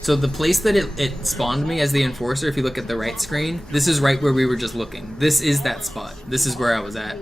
So the place that it spawned me as the enforcer, if you look at the right screen, this is right where we were just looking. This is that spot. This is where I was at.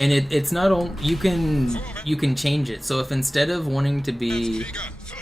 And it's not only, you can change it. So if instead of wanting to be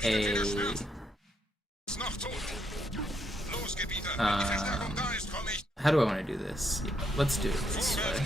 a how do I want to do this? Yeah, let's do it this way.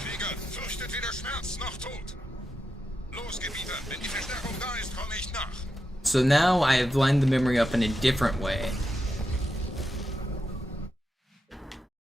So now I have lined the memory up in a different way.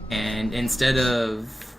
And instead of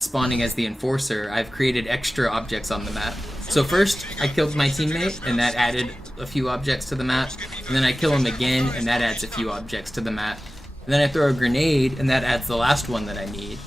spawning as the enforcer, I've created extra objects on the map. So first, I killed my teammate, and that added a few objects to the map. And then I kill him again, and that adds a few objects to the map. And then I throw a grenade, and that adds the last one that I need.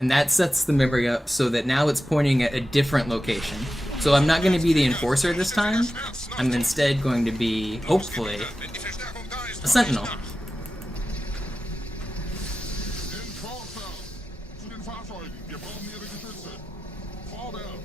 And that sets the memory up so that now it's pointing at a different location. So I'm not going to be the enforcer this time. I'm instead going to be, hopefully, a sentinel.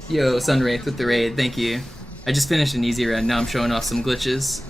Yo, Sunwraith with the raid, thank you. I just finished an easy run, now I'm showing off some glitches.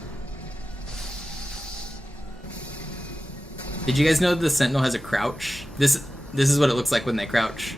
Did you guys know that the sentinel has a crouch? This is what it looks like when they crouch.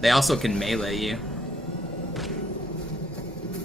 They also can melee you.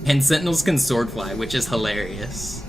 And Sentinels can sword fly, which is hilarious.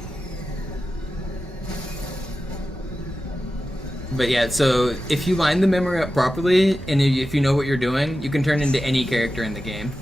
But yeah, so if you line the memory up properly, and if you know what you're doing, you can turn into any character in the game.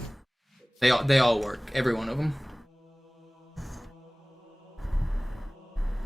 They all work, every one of them.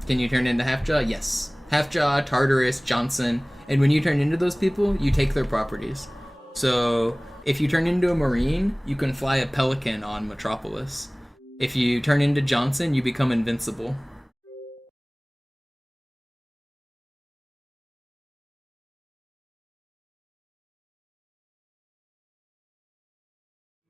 Can you turn into Halfjaw? Yes. Halfjaw, Tartarus, Johnson, and when you turn into those people, you take their properties. So if you turn into a Marine, you can fly a Pelican on Metropolis. If you turn into Johnson, you become invincible.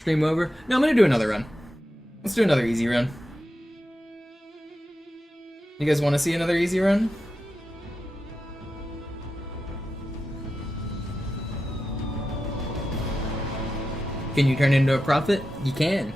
Stream over? No, I'm gonna do another run. Let's do another easy run. You guys want to see another easy run? Can you turn into a prophet? You can.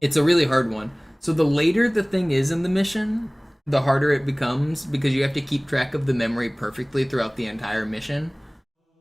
It's a really hard one. So the later the thing is in the mission, the harder it becomes because you have to keep track of the memory perfectly throughout the entire mission.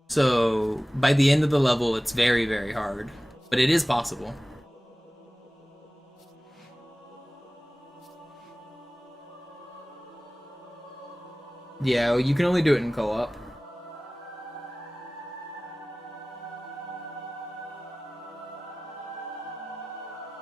So by the end of the level, it's very, very hard. But it is possible. Yeah, well, you can only do it in co-op.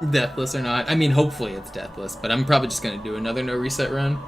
Deathless or not. I mean, hopefully it's deathless, but I'm probably just gonna do another no reset run.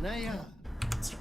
Naja,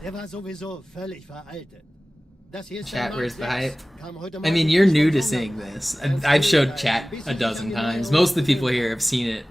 der war sowieso völlig veraltet. Das hier ist Chat, where's the hype? Kam heute I mean, you're new to seeing this. I've showed chat a dozen times. Most of the people here have seen it.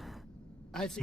But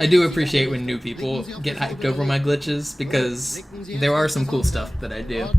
I do appreciate when new people get hyped over my glitches, because there are some cool stuff that I do.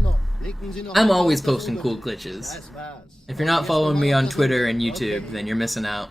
I'm always posting cool glitches. If you're not following me on Twitter and YouTube, then you're missing out.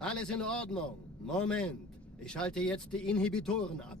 Alles in Ordnung. Moment. Ich schalte jetzt die Inhibitoren ab.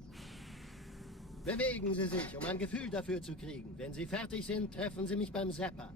Bewegen Sie sich, um ein Gefühl dafür zu kriegen. Wenn Sie fertig sind, treffen Sie mich beim Zapper.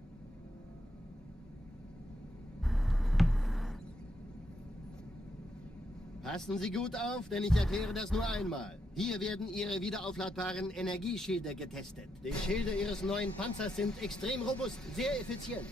Passen Sie gut auf, denn ich erkläre das nur einmal. Hier werden Ihre wiederaufladbaren Energieschilde getestet. Die Schilde Ihres neuen Panzers sind extrem robust, sehr effizient.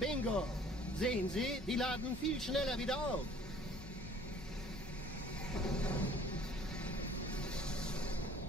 Bingo! Sehen Sie, die laden viel schneller wieder auf.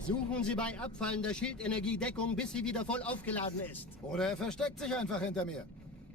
Suchen Sie bei abfallender Schildenergie Deckung, bis sie wieder voll aufgeladen ist. Oder er versteckt sich einfach hinter mir.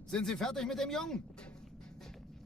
Sind Sie fertig mit dem Jungen?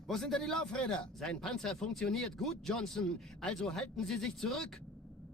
Wo sind denn die Laufräder? Sein Panzer funktioniert gut, Johnson. Also halten Sie sich zurück.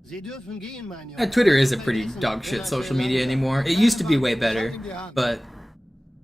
Sie dürfen gehen, mein Junge. Twitter isn't pretty dog shit social media anymore. It used to be way better, but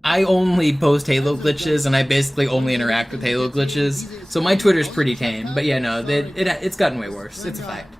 I only post Halo glitches and I basically only interact with Halo glitches. So my Twitter's pretty tame, but yeah, no, it's gotten way worse. It's a fact.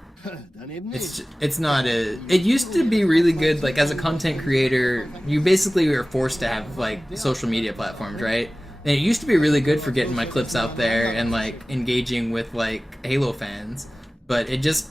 It's not a. It used to be really good. Like as a content creator, you basically were forced to have like social media platforms, right? And it used to be really good for getting my clips out there and like engaging with like Halo fans. But it just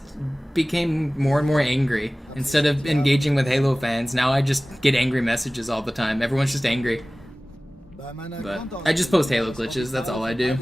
became more and more angry. Instead of engaging with Halo fans, now I just get angry messages all the time. Everyone's just angry. But I just post Halo glitches. That's all I do.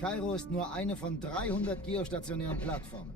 Kairo ist nur eine von 300 geostationären Plattformen.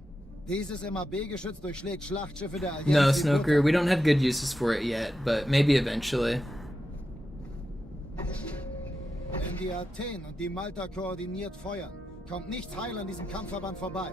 Dieses MAB-Geschütz durchschlägt Schlachtschiffe der Allianz. No, Snoker, we don't have good uses for it yet, but maybe eventually. Wenn die Athen und die Malta koordiniert feuern, kommt nichts heil an diesem Kampfverband vorbei.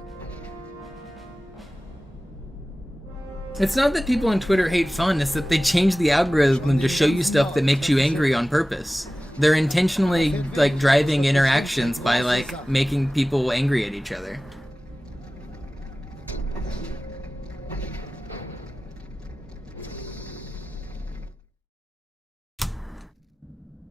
It's not that people on Twitter hate fun, it's that they change the algorithm to show you stuff that makes you angry on purpose. They're intentionally like driving interactions by like making people angry at each other.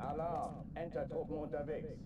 Alarm, Entertruppen unterwegs.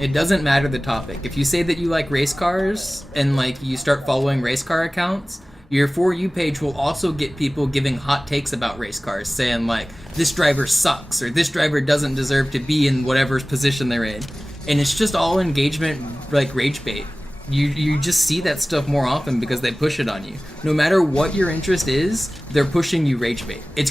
It doesn't matter the topic. If you say that you like race cars and like you start following race car accounts, your For You page will also get people giving hot takes about race cars, saying like, this driver sucks, or this driver doesn't deserve to be in whatever position they're in. And it's just all engagement, like rage bait. You just see that stuff more often because they push it on you. No matter what your interest is, they're pushing you rage bait. It's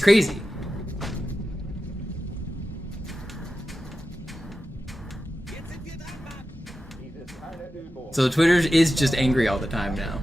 crazy. So Twitter is just angry all the time now.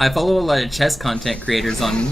I follow a lot of chess content creators on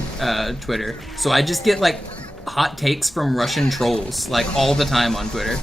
Twitter, so I just get like hot takes from Russian trolls like all the time on Twitter.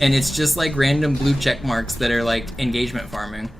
And it's just like random blue check marks that are like engagement farming.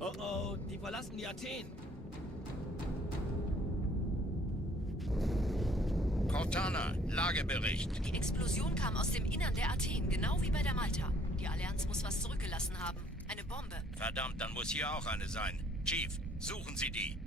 Oh, die verlassen die Athen. Cortana, Lagebericht. Die Explosion kam aus dem Innern der Athen, genau wie bei der Malta. Die Allianz muss was zurückgelassen haben. Eine Bombe. Verdammt, dann muss hier auch eine sein. Chief, suchen Sie die.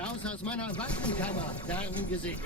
Raus aus meiner Waffenkammer, Darmgesicht.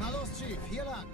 Na los, Chief, hier lang.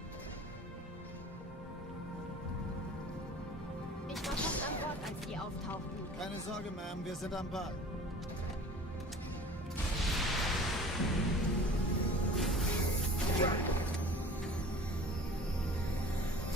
Ich war fast an Bord, als die auftauchten. Keine Sorge, Ma'am, wir sind am Ball.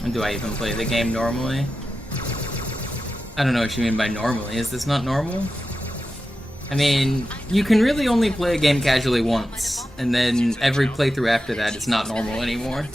And do I even play the game normally? I don't know what you mean by normally. Is this not normal? I mean, you can really only play a game casually once, and then every playthrough after that is not normal anymore.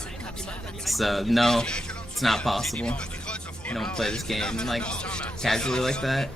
So, no, it's not possible. I don't play this game, like, casually like that.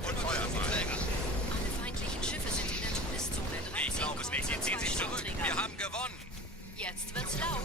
Jetzt wird's laut.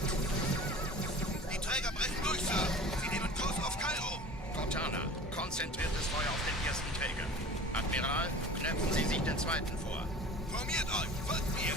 Die Träger brechen durch, Sir. Sie nehmen Kurs auf Kairo. Cortana, konzentriertes Feuer auf den ersten Träger. Admiral, knöpfen Sie sich den zweiten vor. Formiert euch, folgt mir.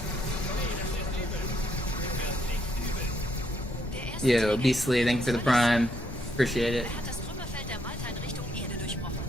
Yo, Beastly, thank you for the prime. Appreciate it. Er hat das Trümmerfeld der Malta in Richtung Erde durchbrochen.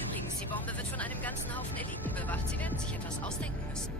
Übrigens, die Bombe wird von einem ganzen Haufen Eliten bewacht. Sie werden sich etwas ausdenken müssen.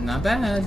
Not bad.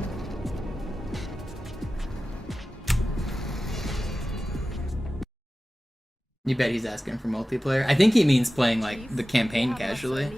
You bet he's asking for multiplayer? I think he means playing, like, the campaign casually.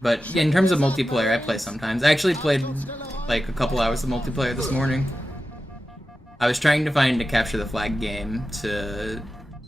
But in terms of multiplayer, I play sometimes. I actually played, like, a couple hours of multiplayer this morning. I was trying to find a Capture the Flag game to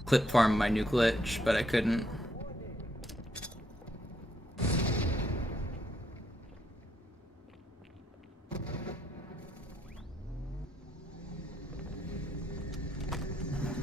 clip farm my new glitch, but I couldn't.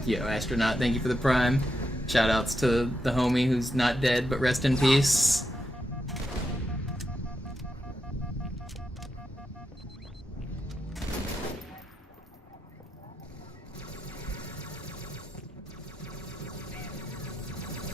Yo, Astronaut, thank you for the prime. Shoutouts to the homie who's not dead, but rest in peace.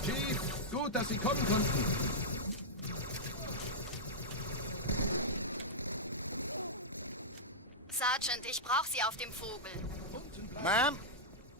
Chief, gut, dass Sie kommen konnten. Sergeant, ich brauche Sie auf dem Vogel. Ma'am?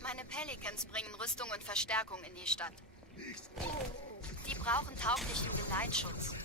Meine Pelicans bringen Rüstung und Verstärkung in die Stadt. Die brauchen tauglichen Geleitschutz.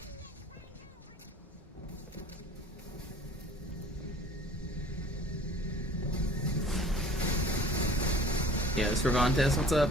Yo, Cervantes, what's up?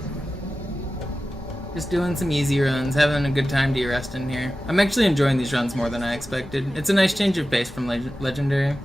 Just doing some easy runs, having a good time de-resting here. I'm actually enjoying these runs more than I expected. It's a nice change of pace from Legendary.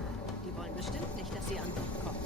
Die wollen bestimmt nicht, dass sie an Bord kommen.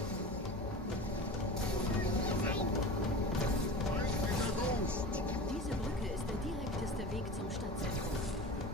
Diese Brücke ist der direkteste Weg zum Stadtzentrum.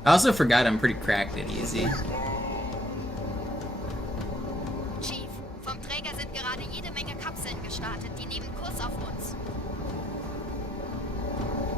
I also forgot I'm pretty cracked at easy.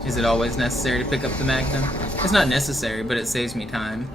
Is it always necessary to pick up the Magnum? It's not necessary, but it saves me time.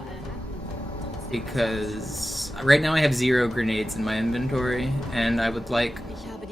Because right now I have 0 grenades in my inventory, and I would like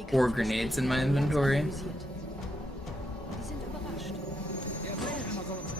4 grenades in my inventory.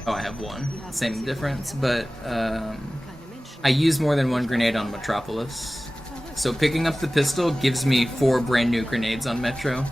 Oh, I have 1. Same difference, but I use more than 1 grenade on Metropolis. So picking up the pistol gives me 4 brand new grenades on Metro.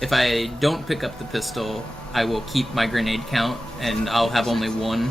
If I don't pick up the pistol, I will keep my grenade count, and I'll have only 1.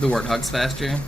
The Warthog's faster.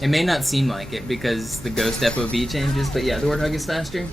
It may not seem like it because the Ghost FOV changes, but yeah, the Warthog is faster.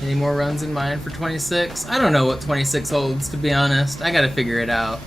Any more runs in mind for 26? I don't know what 26 holds, to be honest. I gotta figure it out.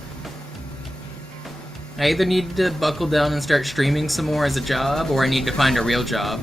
I either need to buckle down and start streaming some more as a job, or I need to find a real job.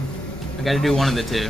I gotta do one of the two.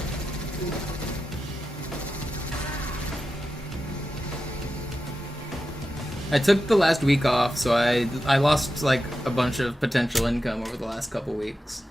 I took the last week off, so I lost like a bunch of potential income over the last couple weeks.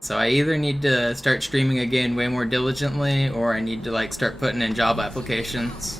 So I either need to start streaming again way more diligently, or I need to like start putting in job applications.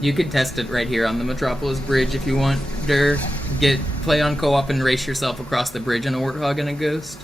You could test it right here on the Metropolis bridge if you want, Der. Play on co-op and race yourself across the bridge in a Warthog and a Ghost.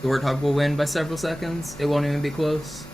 The Warthog will win by several seconds. It won't even be close.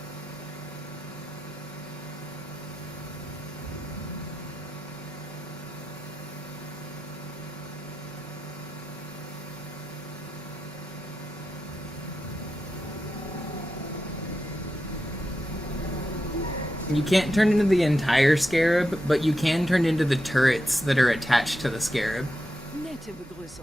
You can't turn into the entire Scarab, but you can turn into the turrets that are attached to the Scarab. Nette Begrüßung.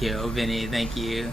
Yo, Vinny, thank you.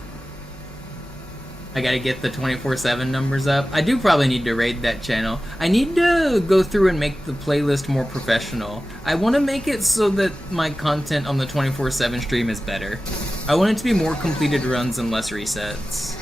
I gotta get the 24/7 numbers up. I do probably need to raid that channel. I need to go through and make the playlist more professional. I want to make it so that my content on the 24/7 stream is better. I want it to be more completed runs and less resets.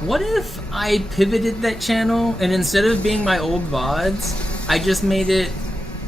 What if I pivoted that channel and instead of being my old VODs, I just made it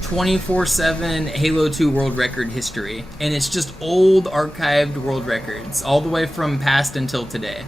24/7 Halo 2 world record history, and it's just old archived world records, all the way from past until today.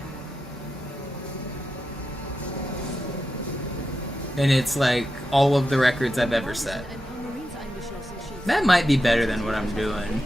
And it's like all of the records I've ever set. That might be better than what I'm doing.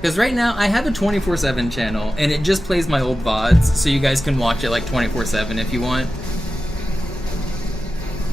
Because right now, I have a 24/7 channel, and it just plays my old VODs, so you guys can watch it like 24/7 if you want.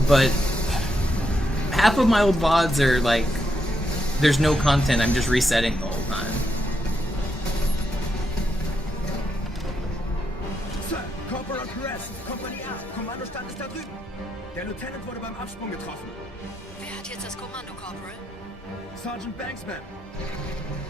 But half of my old VODs are like, there's no content, I'm just resetting the whole time. Sir, Corporal Perez, Kompanie A, Kommandostand ist da drüben. Der Lieutenant wurde beim Absprung getroffen. Wer hat jetzt das Kommando, Corporal? Sergeant Banksman.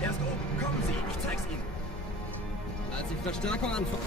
Er ist oben. Kommen Sie, ich zeig's Ihnen. Als ich Verstärkung anforderte...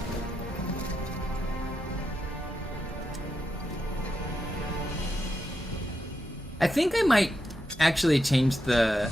I think I might actually change the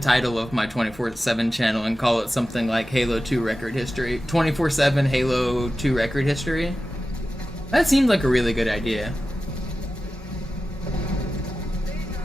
title of my 24/7 channel and call it something like Halo 2 Record History. 24/7 Halo 2 Record History. That seems like a really good idea.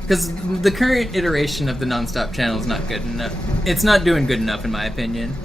Because the current iteration of the Nonstop channel is not good enough. It's not doing good enough in my opinion.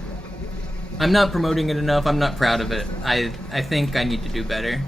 I'm not promoting it enough, I'm not proud of it. I think I need to do better.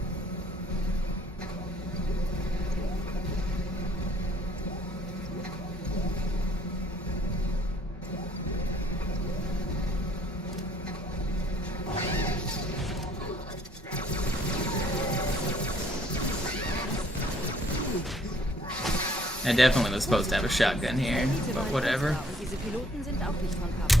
I definitely was supposed to have a shotgun here, but whatever. Diese Piloten sind auch nicht von Pappe.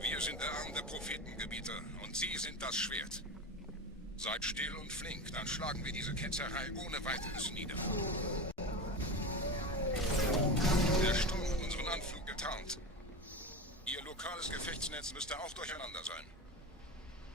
Wir sind der Arm der Prophetengebieter und Sie sind das Schwert. Seid still und flink, dann schlagen wir diese Ketzerei ohne weiteres nieder. Der Sturm hat unseren Anflug getarnt. Ihr lokales Gefechtsnetz müsste auch durcheinander sein.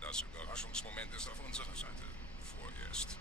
Das Überraschungsmoment ist auf unserer Seite. Vorerst.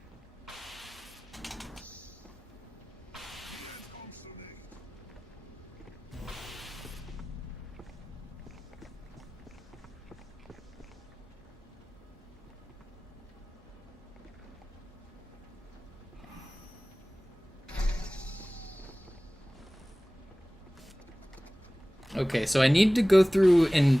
Okay, so I need to go through and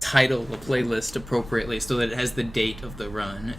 title the playlist appropriately so that it has the date of the run.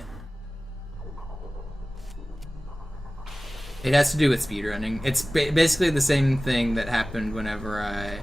It has to do with speedrunning. It's basically the same thing that happened whenever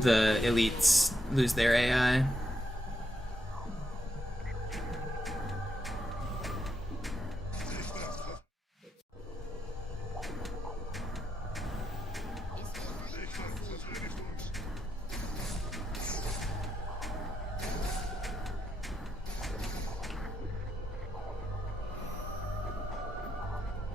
the elites lose their AI.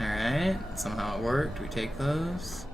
Alright, somehow it worked. We take those.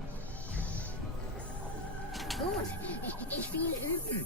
Gut, ich will üben.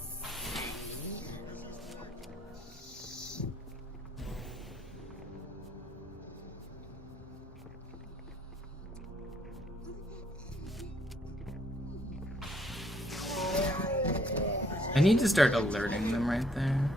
I need to start alerting them right there.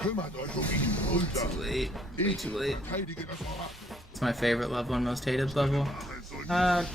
Kümmert euch ihn, Brüder. Too late. Way too late. Verteidige das Orakel. It's my favorite level and most hated level.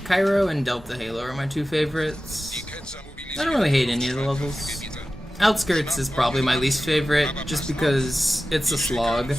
Cairo and Delta Halo are my two favorites. I don't really hate any of the levels. Outskirts is probably my least favorite, just because it's a slog.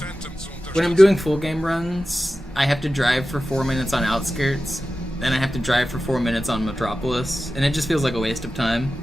When I'm doing full game runs, I have to drive for 4 minutes on Outskirts, then I have to drive for 4 minutes on Metropolis, and it just feels like a waste of time.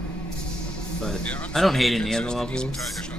But I don't hate any of the levels.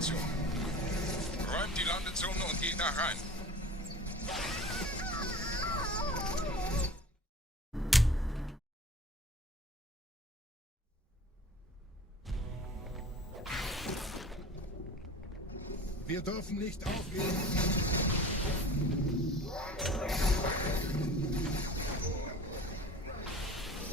Wir dürfen nicht aufgeben.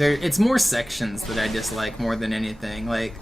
It's more sections that I dislike more than anything. Like,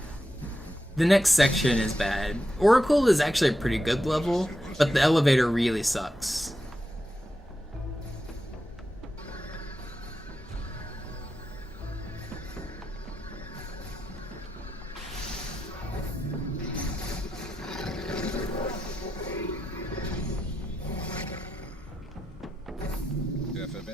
the next section is bad. Oracle is actually a pretty good level, but the elevator really sucks.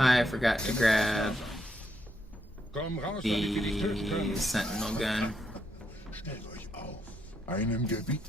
I forgot to grab the Sentinel gun. Stellt euch auf. Einem Gebiet.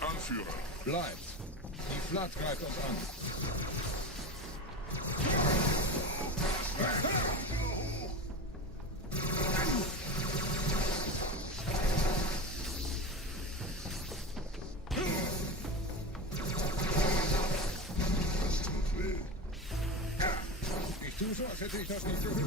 Anführer, bleibt. Die Flat greift uns an. Ich tue so, als hätte ich das nicht gehört.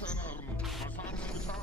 Was haben Sie getan?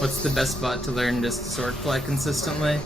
What's the best spot to learn to swordfly consistently?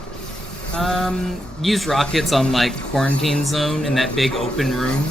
Use rockets on like quarantine zone in that big open room.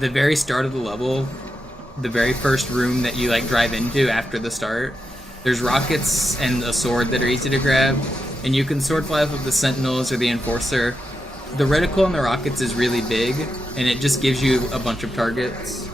The very start of the level, the very first room that you like drive into after the start, there's rockets and a sword that are easy to grab, and you can swordfly off of the sentinels or the enforcer. The reticle on the rockets is really big, and it just gives you a bunch of targets.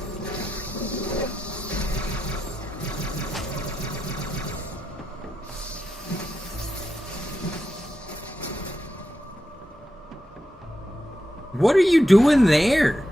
What are you doing there?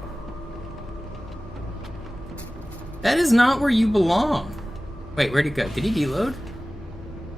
That is not where you belong. Wait, where'd he go? Did he deload?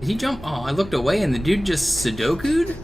Did he jump? Oh, I looked away and the dude just Sudoku'd?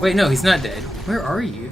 Wait, no, he's not dead. Where are you?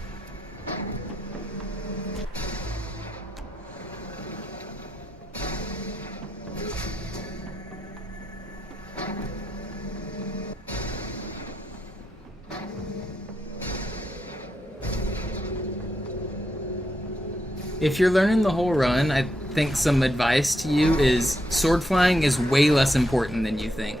If you're learning the whole run, I think some advice to you is sword flying is way less important than you think.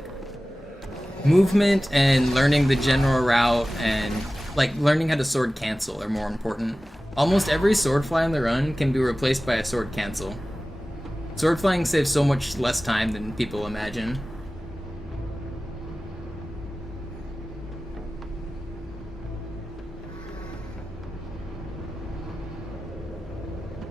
Movement and learning the general route and like learning how to sword cancel are more important. Almost every sword fly in the run can be replaced by a sword cancel. Sword flying saves so much less time than people imagine.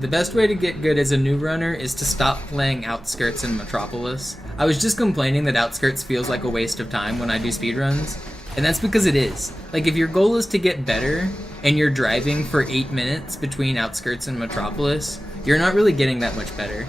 The best way to get good as a new runner is to stop playing Outskirts and Metropolis. I was just complaining that Outskirts feels like a waste of time when I do speedruns, and that's because it is. Like, if your goal is to get better, and you're driving for 8 minutes between Outskirts and Metropolis, you're not really getting that much better.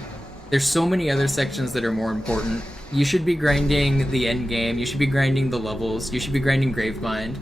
There's so many other sections that are more important. You should be grinding the end game, you should be grinding the levels, you should be grinding Gravemind,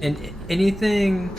and anything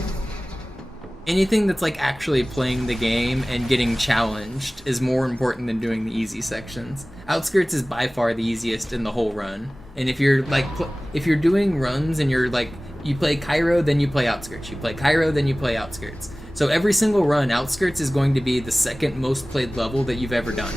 that's like actually playing the game and getting challenged is more important than doing the easy sections. Outskirts is by far the easiest in the whole run. And if you're like, if you're doing runs and you're like, you play Cairo, then you play Outskirts. You play Cairo, then you play Outskirts. So every single run, Outskirts is going to be the second most played level that you've ever done.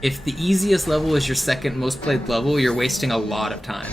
If the easiest level is your second most played level, you're wasting a lot of time.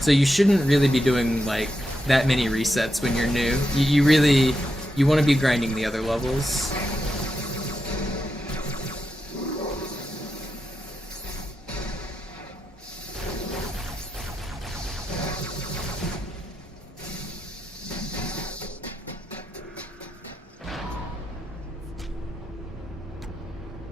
So you shouldn't really be doing like that many resets when you're new. You want to be grinding the other levels.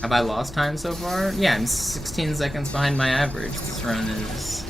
Have I lost time so far? Yeah, I'm 16 seconds behind my average. This run is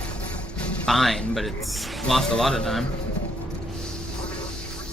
fine, but it's lost a lot of time.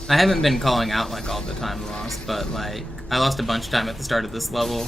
I haven't been calling out like all the time lost, but like I lost a bunch of time at the start of this level.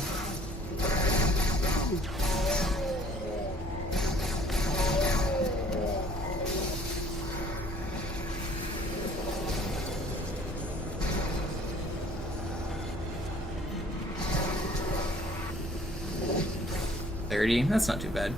30. That's not too bad.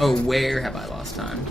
Oh, where have I lost time?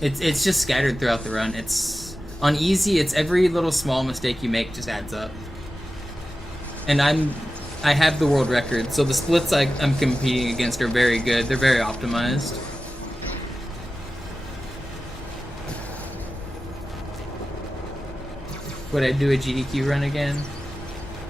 It's just scattered throughout the run. It's on easy. It's every little small mistake you make just adds up. And I have the world record, so the splits I'm competing against are very good. They're very optimized. Would I do a GDQ run again?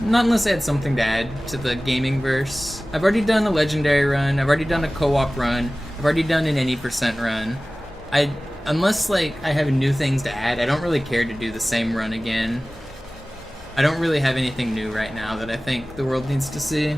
Not unless I had something to add to the gaming verse. I've already done a legendary run. I've already done a co-op run. I've already done an any % run. Unless like I have new things to add, I don't really care to do the same run again. I don't really have anything new right now that I think the world needs to see.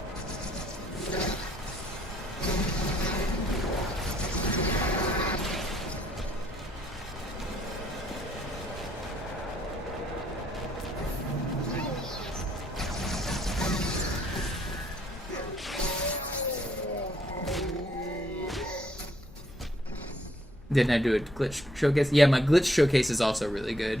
Didn't I do a glitch showcase? Yeah, my glitch showcase is also really good.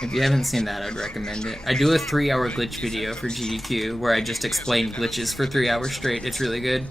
If you haven't seen that, I'd recommend it. I do a 3-hour glitch video for GDQ where I just explain glitches for 3 hours straight. It's really good.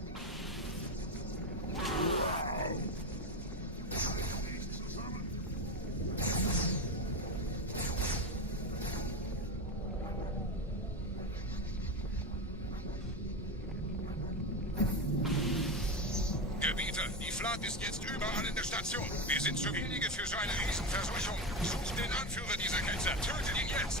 Ist jetzt überall in der Station. Wir sind zu wenige für so eine Riesenverseuchung. Sucht den Anführer dieser Ketzer. Tötet ihn jetzt!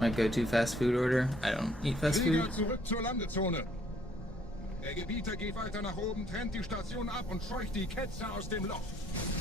My go-to fast food order? I don't eat fast food. Zurück zur Landezone. Der Gebieter geht weiter nach oben, trennt die Station ab und scheucht die Ketzer aus dem Loch.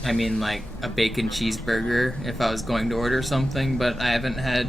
I mean, like a bacon cheeseburger if I was going to order something, but I haven't had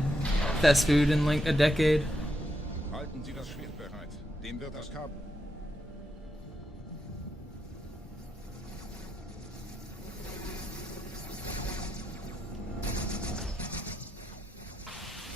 fast food in like a decade. Halten Sie das Schwert bereit. Dem wird das Kabel.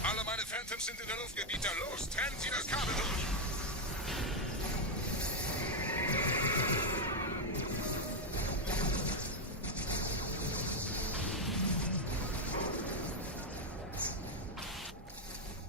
Alle meine Phantoms sind in der Luft, Gebieter. Los, trennen Sie das Kabel durch.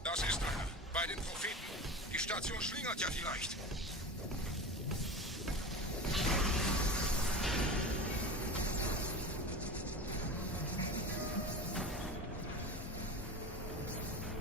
Das ist einer. Bei den Propheten. Die Station schlingert ja vielleicht.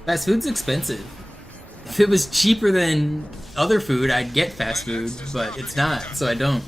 Fast food's expensive. If it was cheaper than other food, I'd get fast food, but it's not, so I don't.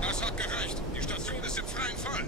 Das hat gereicht. Die Station ist im freien Fall.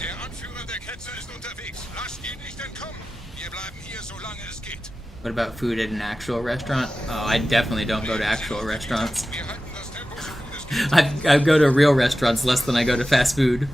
Der Anführer der Ketzer ist unterwegs. Lasst ihn nicht entkommen. Wir bleiben hier, solange es geht. What about food at an actual restaurant? Oh, I definitely don't go to actual restaurants. Wir halten das Tempo so gut es geht. I go to real restaurants less than I go to fast food.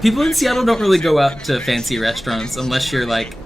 People in Seattle don't really go out to fancy restaurants unless you're like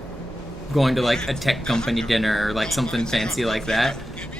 going to like a tech company dinner or like something fancy like that.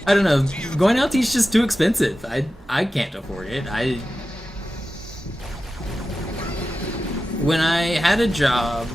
I don't know. Going out to eat's just too expensive. I can't afford it. When I had a job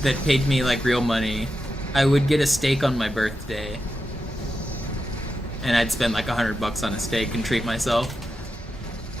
that paid me like real money, I would get a steak on my birthday, and I'd spend like $100 on a steak and treat myself.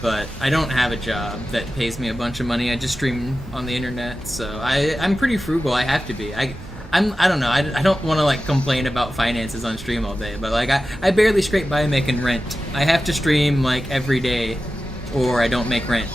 But I don't have a job that pays me a bunch of money. I just stream on the internet, so I'm pretty frugal. I have to be. I don't know. I don't want to like complain about finances on stream all day, but like I barely scrape by making rent. I have to stream like every day, or I don't make rent.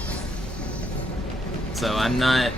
So I'm not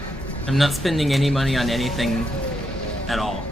spending any money on anything at all.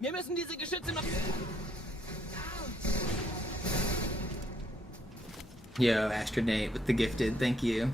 Wir müssen diese Geschütze noch... Yo, Astronate with the gifted, thank you.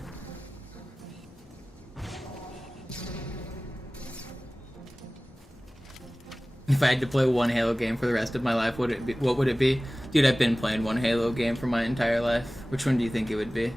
If I had to play one Halo game for the rest of my life, what would it be? Dude, I've been playing one Halo game for my entire life. Which one do you think it would be?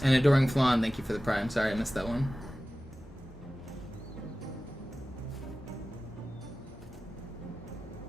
And Adoring Flan, thank you for the Prime. Sorry, I missed that one.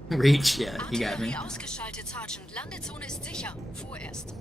Reach, yeah, you got me. Ausgeschaltet, Sergeant. Landezone ist sicher. Vorerst.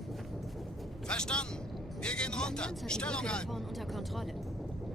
Verstanden. Wir gehen runter. Stellung halten. Unter Kontrolle.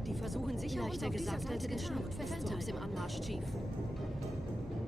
Die versuchen sicher, leichter gesagt als getan, Phantoms im Anmarsch, Chief.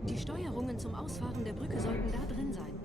Die Steuerungen zum Ausfahren der Brücke sollten da drin sein.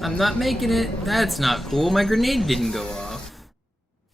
I'm not making it. That's not cool. My grenade didn't go off.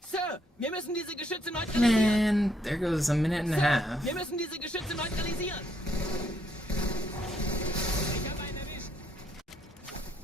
Sir, wir müssen diese Geschütze neutralisieren. Man, there goes a minute and a half. Wir müssen diese Geschütze neutralisieren.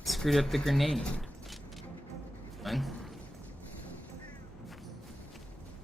Screwed up the grenade. Fine.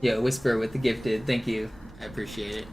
Yo, Whisper with the gifted. Thank you. I appreciate it.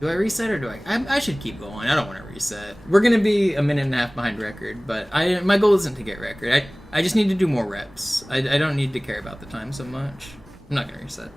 Do I reset or do I should keep going. I don't want to reset. We're gonna be a minute and a half behind record, but my goal isn't to get record. I just need to do more reps. I don't need to care about the time so much. I'm not gonna reset.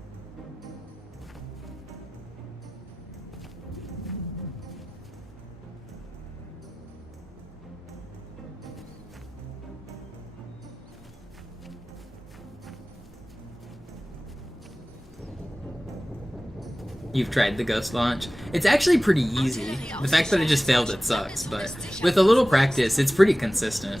You've tried the ghost launch. It's actually pretty easy. The fact that it just failed, it sucks, but with a little practice, it's pretty consistent.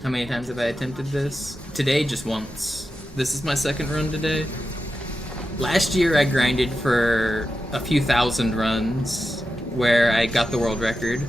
How many times have I attempted this? Today, just once. This is my second run today. Last year, I grinded for a few thousand runs, where I got the world record,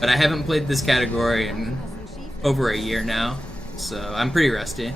but I haven't played this category in over a year now, so I'm pretty rusty.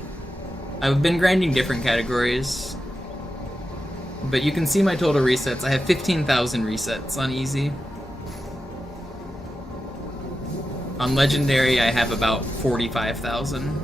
I've been grinding different categories, but you can see my total resets. I have 15,000 resets on easy. On legendary, I have about 45,000.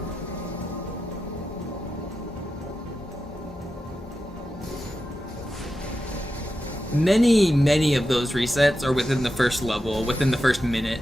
Many of those resets are within the first level, within the first minute.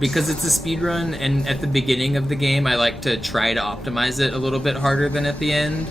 Because it's a speedrun, and at the beginning of the game, I like to try to optimize it a little bit harder than at the end.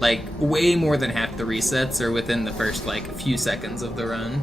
Like, way more than half the resets are within the first, like, few seconds of the run.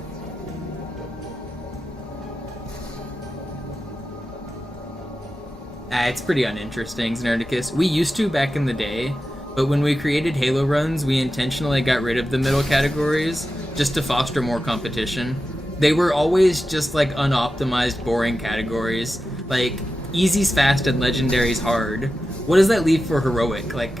It's pretty uninteresting, Xenerdicus. We used to back in the day, but when we created Halo runs, we intentionally got rid of the middle categories just to foster more competition. They were always just like unoptimized, boring categories. Like, easy's fast and legendary's hard. What does that leave for heroic? Like,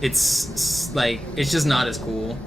it's just not as cool.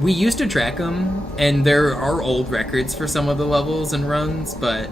We used to track them, and there are old records for some of the levels and runs, but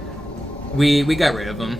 we got rid of them.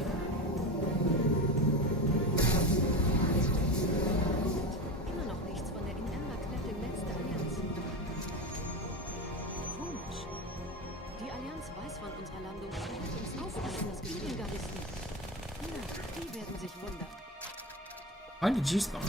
Why did you spawn?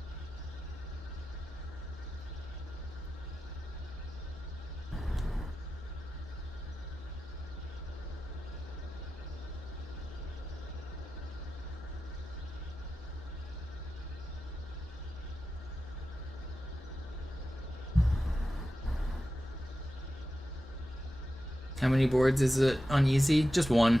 How many boards is it on easy? Just one.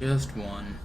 Just one.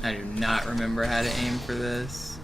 I do not remember how to aim for this.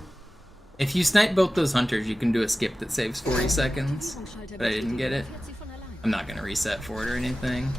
If you snipe both those hunters, you can do a skip that saves 40 seconds, but I didn't get it. I'm not gonna reset for it or anything.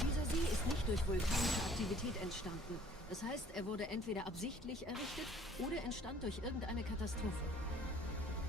Dieser See ist nicht durch vulkanische Aktivität entstanden. Das heißt, er wurde entweder absichtlich errichtet oder entstand durch irgendeine Katastrophe.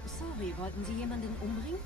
Sorry, wollten Sie jemanden umbringen?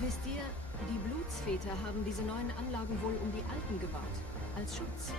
Wisst ihr, die Blutsväter haben diese neuen Anlagen wohl um die alten gebaut. Als Schutz.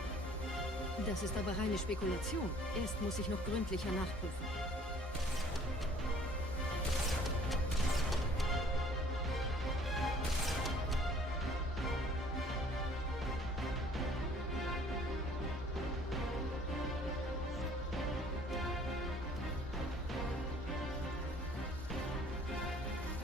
Das ist aber reine Spekulation. Erst muss ich noch gründlicher nachprüfen.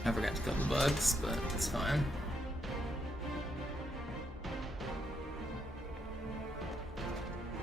I forgot to kill the bugs, but it's fine.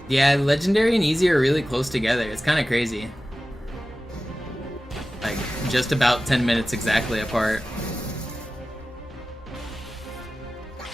Yeah, Legendary and Easy are really close together. It's kind of crazy. Like, just about 10 minutes exactly apart. Da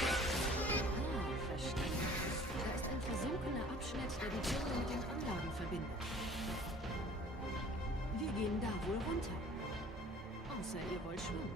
ist ein versunkener Abschnitt, der die Türme mit den Anlagen verbindet. Wir gehen da wohl runter. Außer ihr wollt schwimmen.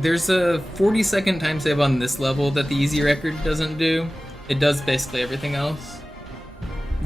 There's a 40-second time save on this level that the easy record doesn't do. It does basically everything else.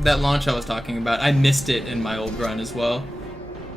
That launch I was talking about, I missed it in my old run as well.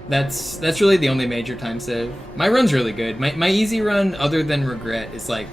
That's really the only major time save. My run's really good. My easy run, other than Regret, is like,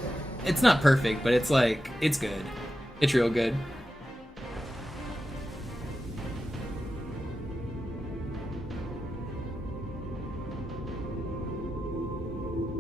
it's not perfect, but it's like, it's good. It's real good.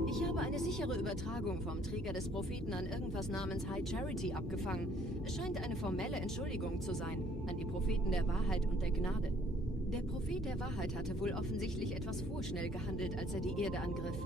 Ich habe eine sichere Übertragung vom Träger des Propheten an irgendwas namens High Charity abgefangen. Es scheint eine formelle Entschuldigung zu sein, an die Propheten der Wahrheit und der Gnade. Der Prophet der Wahrheit hatte wohl offensichtlich etwas vorschnell gehandelt, als er die Erde angriff.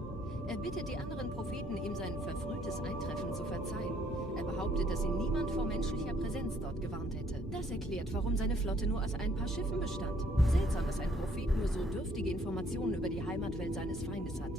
Er bittet die anderen Propheten, ihm sein verfrühtes Eintreffen zu verzeihen. Er behauptet, dass ihn niemand vor menschlicher Präsenz dort gewarnt hätte. Das erklärt, warum seine Flotte nur aus ein paar Schiffen bestand. Seltsam, dass ein Prophet nur so dürftige Informationen über die Heimatwelt seines Feindes hat.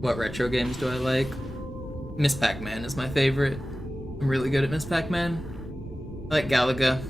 What retro games do I like? Miss Pac-Man is my favorite. I'm really good at Miss Pac-Man. I like Galaga.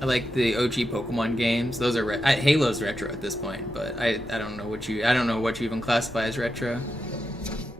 I like the OG Pokemon games. Those are Halo's retro at this point, but I don't know what you even classify as retro.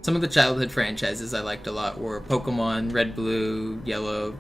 Some of the childhood franchises I liked a lot were Pokemon, Red, Blue, Yellow,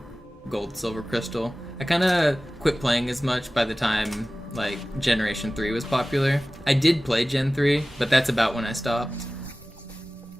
Gold, Silver, Crystal. I kind of quit playing as much by the time like Generation 3 was popular. I did play Gen 3, but that's about when I stopped.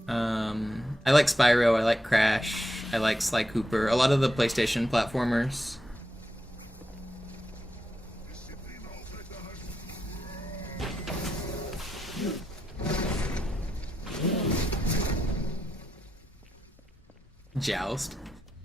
I like Spyro, I like Crash, I like Sly Cooper, a lot of the PlayStation platformers. Joust.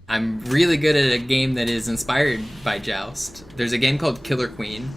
I'm really good at a game that is inspired by Joust. There's a game called Killer Queen,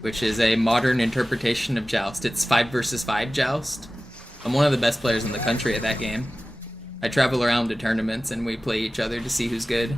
which is a modern interpretation of Joust. It's 5 versus 5 Joust. I'm one of the best players in the country at that game. I travel around to tournaments and we play each other to see who's good.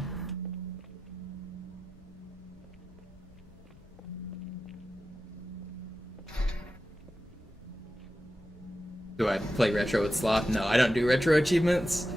Do I play retro with Sloth? No, I don't do retro achievements.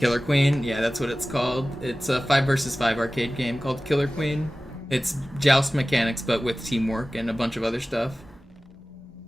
Killer Queen, yeah, that's what it's called. It's a 5 versus 5 arcade game called Killer Queen. It's Joust mechanics, but with teamwork and a bunch of other stuff.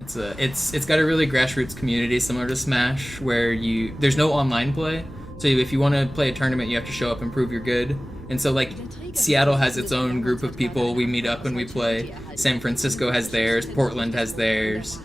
It's got a really grassroots community similar to Smash, where there's no online play. So if you want to play a tournament, you have to show up and prove you're good. And so like Seattle has its own group of people. We meet up and we play. San Francisco has theirs. Portland has theirs.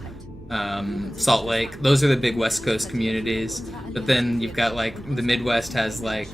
Salt Lake. Those are the big West Coast communities. But then you've got like the Midwest has like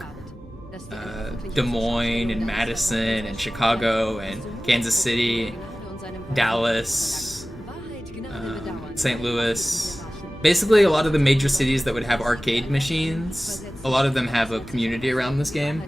Des Moines and Madison and Chicago and Kansas City, Dallas, St. Louis. Basically, a lot of the major cities that would have arcade machines, a lot of them have a community around this game.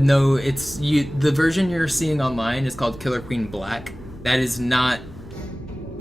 No, it's the version you're seeing online is called Killer Queen Black. That is not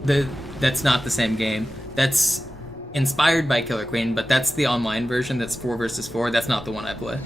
that's not the same game. That's inspired by Killer Queen, but that's the online version that's 4 versus 4. That's not the one I play.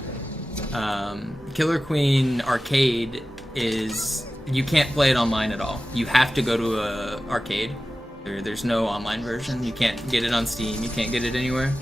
Killer Queen Arcade is, you can't play it online at all. You have to go to a arcade. There's no online version. You can't get it on Steam. You can't get it anywhere.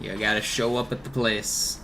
You gotta show up at the place.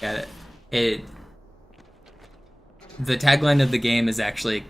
Got it. The tagline of the game is actually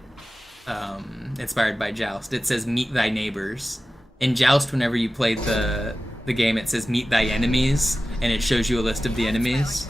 inspired by Joust. It says "Meet thy neighbors." In Joust, whenever you play the game, it says "Meet thy enemies," and it shows you a list of the enemies.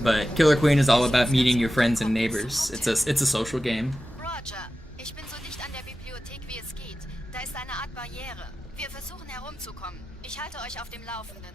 But Killer Queen is all about meeting your friends and neighbors. It's a social game. Roger, ich bin so dicht an der Bibliothek wie es geht. Da ist eine Art Barriere. Wir versuchen herumzukommen. Ich halte euch auf dem Laufenden.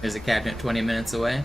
There's a cabinet 20 minutes away.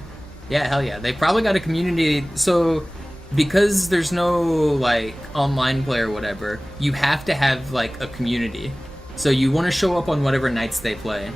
Yeah, hell yeah. They probably got a community. So, because there's no, like, online play or whatever, you have to have, like, a community. So you want to show up on whatever nights they play.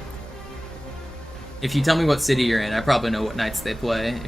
If you tell me what city you're in, I probably know what nights they play.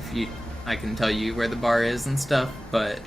I can tell you where the bar is and stuff, but...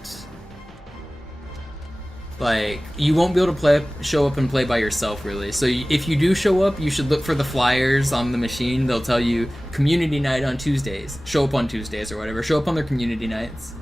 like, you won't be able to show up and play by yourself, really. So if you do show up, you should look for the flyers on the machine. They'll tell you, community night on Tuesdays. Show up on Tuesdays or whatever. Show up on their community nights.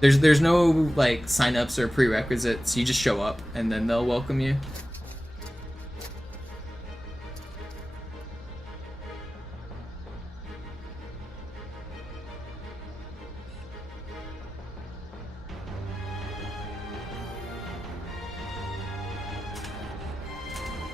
There's no, like, sign-ups or prerequisites. You just show up, and then they'll welcome you.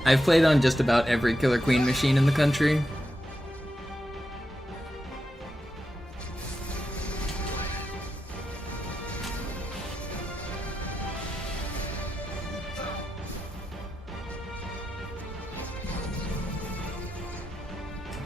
I've played on just about every Killer Queen machine in the country.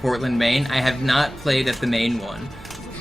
Portland, Maine. I have not played at the main one.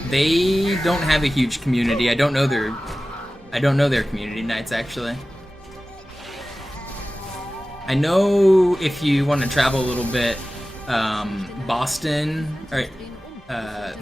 They don't have a huge community. I don't know their community nights, actually. I know if you want to travel a little bit, Boston or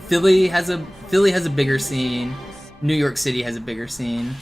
Philly has a bigger scene. New York City has a bigger scene,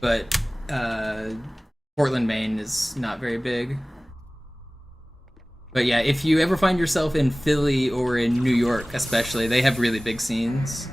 but Portland, Maine is not very big. But yeah, if you ever find yourself in Philly or in New York, especially, they have really big scenes.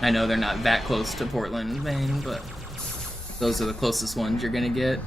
I know they're not that close to Portland, Maine, but those are the closest ones you're gonna get.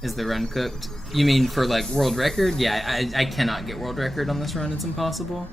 Is the run cooked? You mean for, like, world record? Yeah, I cannot get world record on this run. It's impossible.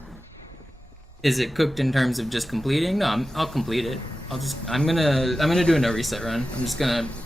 Is it cooked in terms of just completing? No, I'll complete it. I'm gonna do a no reset run.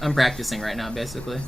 I'm practicing right now, basically.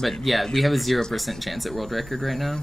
But yeah, we have a 0% chance at world record right now.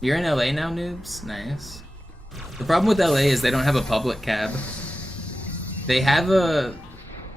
You're in LA now, noobs? Nice. The problem with LA is they don't have a public cab. They have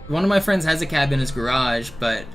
one of my friends has a cab in his garage, but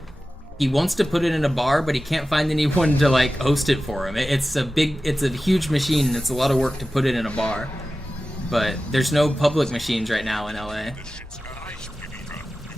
he wants to put it in a bar, but he can't find anyone to, like, host it for him. It's a huge machine, and it's a lot of work to put it in a bar. But there's no public machines right now in LA.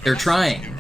They're trying.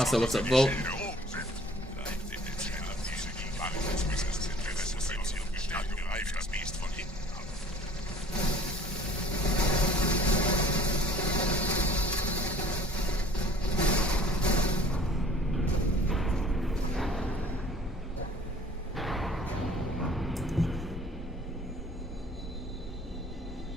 Also, what's up, Volt?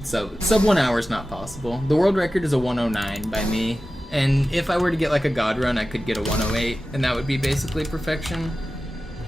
So, sub 1 hour is not possible. The world record is a 109 by me. And if I were to get like a god run, I could get a 108, and that would be basically perfection.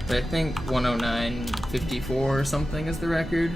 But I think 109.54 or something is the record.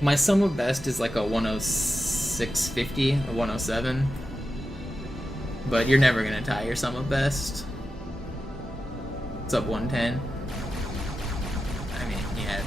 My sum of best is like a 106.50 or 107. But you're never gonna tie your sum of best. It's up 110. I mean, yeah.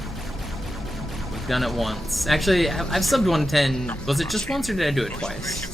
We've done it once. Actually, I've subbed 110. Was it just once or did I do it twice? I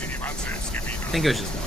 think it was just once.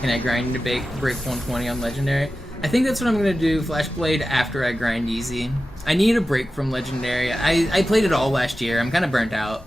Can I grind to break 120 on Legendary? I think that's what I'm going to do, Flashblade, after I grind Easy. I need a break from Legendary. I played it all last year. I'm kind of burnt out.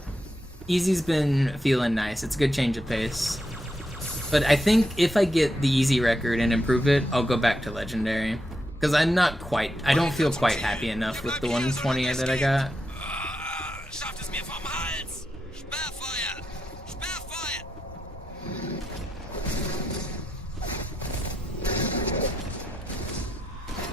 Easy's been feeling nice. It's a good change of pace. But I think if I get the Easy record and improve it, I'll go back to Legendary. Because I don't feel quite happy enough with the 120 that I got.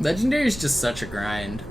Legendary is just such a grind.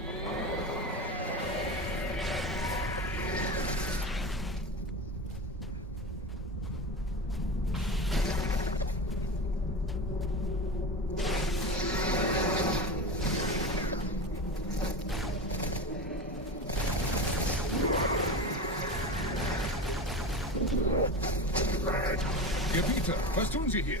Gebieter, was tun Sie hier?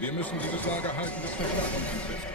Wir müssen dieses Lager halten, bis Verstärkung eintrifft.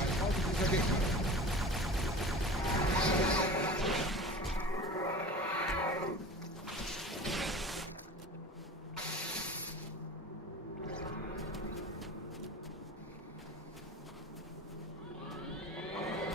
Ein Auto dieser Gegner.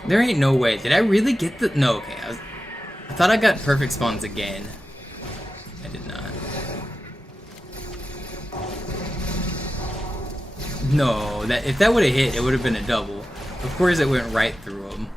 There ain't no way. Did I really get the... No, okay. I thought I got perfect spawns again. I did not. No, if that would have hit, it would have been a double. Of course it went right through him.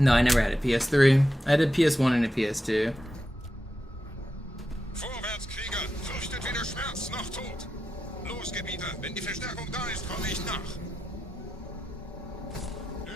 No, I never had a PS3. I had a PS1 and a PS2. Vorwärts, Krieger! Fürchtet weder Schmerz noch Tod! Los, Gebieter! Wenn die Verstärkung da ist, komme ich nach!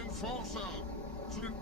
Enforcer! Zu den...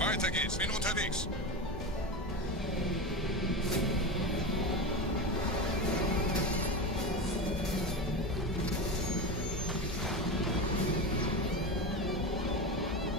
Weiter geht's, bin unterwegs!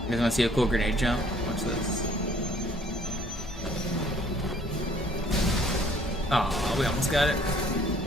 You guys want to see a cool grenade jump? Watch this. Oh, we almost got it.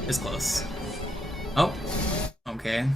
It's close. Oh, okay.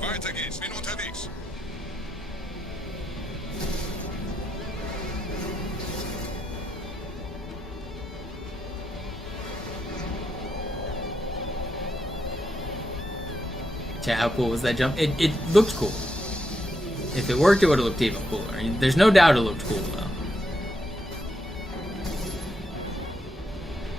Weiter geht's, bin unterwegs. Chat, how cool was that jump? It looked cool. If it worked, it would have looked even cooler. There's no doubt it looked cool, though.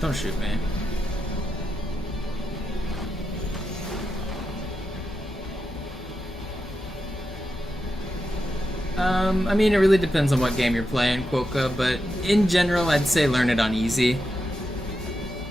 Don't shoot me. I mean, it really depends on what game you're playing, Quokka, but in general, I'd say learn it on easy.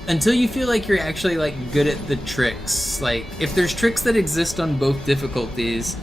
Until you feel like you're actually, like, good at the tricks. Like, if there's tricks that exist on both difficulties,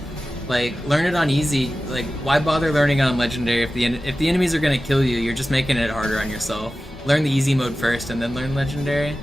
like, learn it on easy. Like, why bother learning on legendary if the enemies are gonna kill you? You're just making it harder on yourself. Learn the easy mode first and then learn legendary.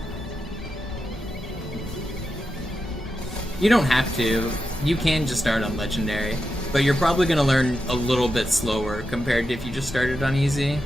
You don't have to. You can just start on legendary, but you're probably gonna learn a little bit slower compared to if you just started on easy.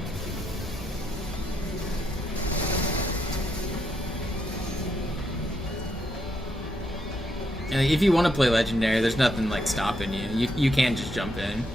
And if you want to play legendary, there's nothing like stopping you. You can just jump in.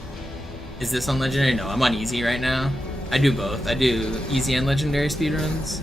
Is this on legendary? No, I'm on easy right now. I do both. I do easy and legendary speedruns.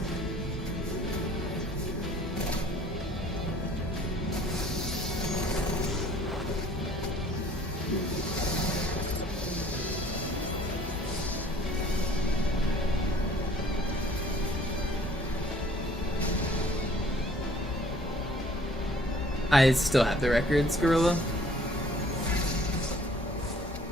I still have the records, Gorilla.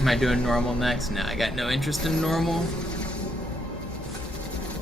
Am I doing normal next? No, I got no interest in normal.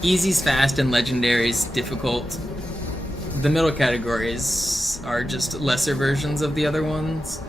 Easy's fast and legendary's difficult. The middle categories are just lesser versions of the other ones.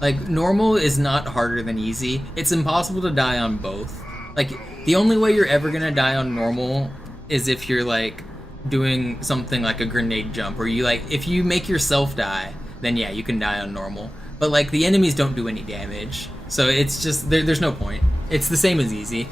Like, normal is not harder than easy. It's impossible to die on both. Like, the only way you're ever gonna die on normal is if you're, like, doing something like a grenade jump, or you, like, if you make yourself die, then yeah, you can die on normal. But, like, the enemies don't do any damage. So it's just, there's no point. It's the same as easy.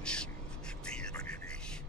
Menschen, die übernehme ich.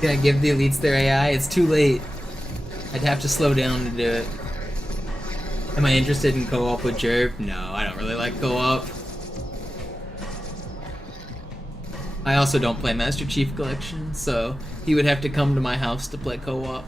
Can I give the elites their AI? It's too late. I'd have to slow down to do it. Am I interested in co-op with Jerv? No, I don't really like co-op. I also don't play Master Chief Collection, so he would have to come to my house to play co-op.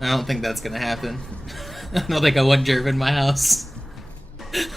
I don't think that's gonna happen. I don't think I want Jerv in my house.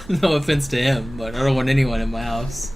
No offense to him, but I don't want anyone in my house.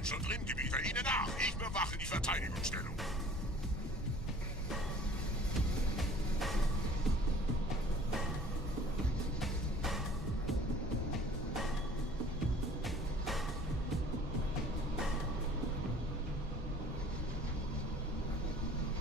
Schon drin, Gebieter, Ihnen nach. Ich bewache die Verteidigungsstellung.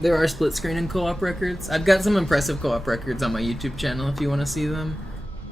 There are split screen and co-op records. I've got some impressive co-op records on my YouTube channel if you want to see them.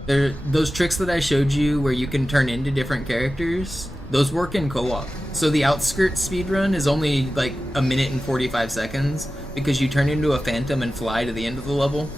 Those tricks that I showed you where you can turn into different characters, those work in co-op. So the Outskirts speedrun is only like 1 minute and 45 seconds because you turn into a phantom and fly to the end of the level.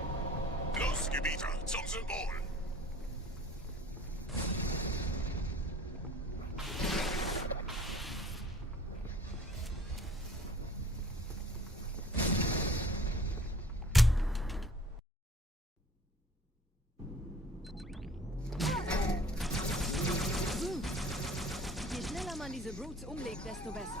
Diese Brutes umlegt, desto besser.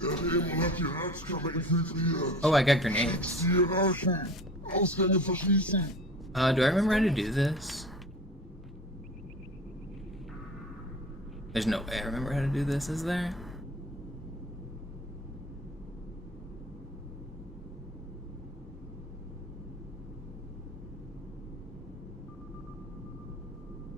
Der Dämon hat die Ratskammer infiltriert. Oh, I got grenades. Ausgänge verschließen. Do I remember how to do this? There's no way I remember how to do this, is there?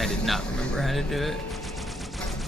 I did not remember how to do it.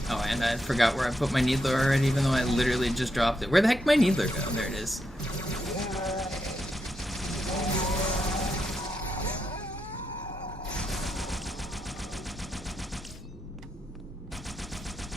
Oh, and I forgot where I put my needler already, even though I literally just dropped it. Where the heck did my needler go? There it is.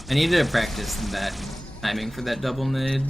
I needed to practice that timing for that double nade.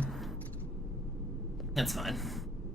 That's fine.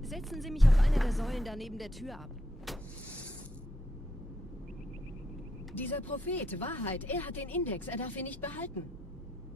Setzen Sie mich auf einer der Säulen da neben der Tür ab. Dieser Prophet, Wahrheit, er hat den Index, er darf ihn nicht behalten.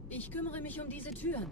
Ich kümmere mich um diese Türen.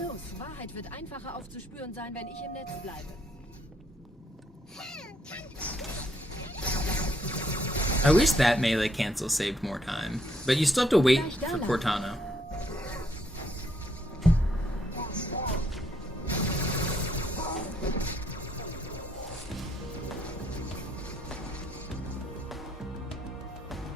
Los, Wahrheit wird einfacher aufzuspüren sein, wenn ich im Netz bleibe. I wish that melee cancel saved more time, but you still have to wait for Cortana.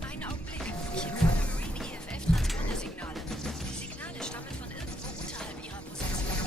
Einen Augenblick. Ich empfange Marine EFF-Transportersignale. Die Signale stammen von irgendwo unterhalb ihrer Position.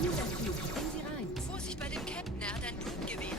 Hier, der Typ, springen Sie rein. Vorsicht bei dem Captain, er hat ein Blutgewehr.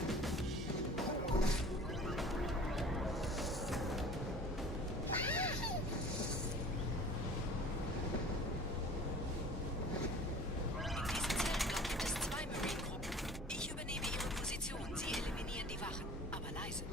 In diesem Zellenblock gibt es 2 Marine-Gruppen. Ich übernehme ihre Position. Sie eliminieren die Wachen. Aber leise.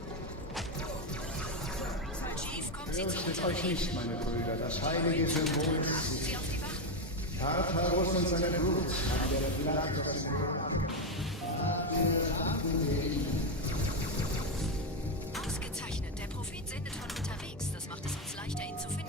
Chief, kommen Sie zu Fürchtet euch nicht, meine Brüder, das heilige Symbol Achten ist Sie auf die Wachen. Tartarus und seine Blut haben der Flagge das Ausgezeichnet. Der Prophet sendet von unterwegs. Das macht es uns leichter, ihn zu finden.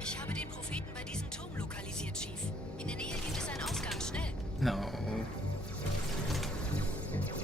Ich habe den Propheten bei diesem Turm lokalisiert, Chief. In der Nähe gibt es einen Ausgang. Schnell. No.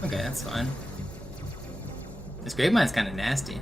Okay, that's fine. This grave mine's kind of nasty.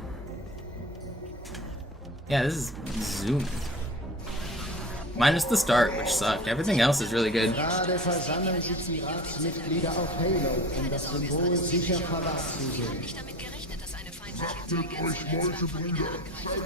Yeah, this is zoom. Minus the start, which sucked. Everything else is really good. Gerade versammeln sich die Ratsmitglieder auf Halo, um das Symbol sicher verwahren zu Wir haben sehen. nicht damit gerechnet, dass eine feindliche Intelligenz in Netzwerk von innen angreift.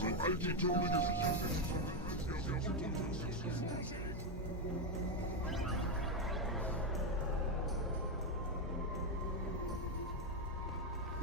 Sobald die Türme gesichert sind.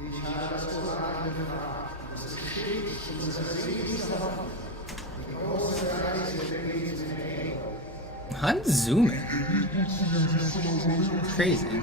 Ich habe das Orakel gefragt. Es ist bestätigt in unserer seligsten Hoffnung. Die große Reise beginnt in Halo. I'm zooming. Crazy.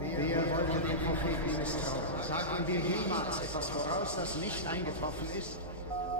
Wer wollte dem Propheten misstrauen? Sagen wir jemals etwas voraus, das nicht eingetroffen ist?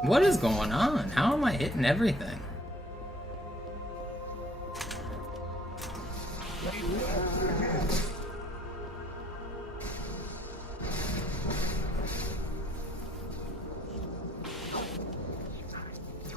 What is going on? How am I hitting everything?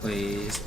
Please.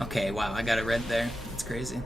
Okay, wow, I got it red there. That's crazy.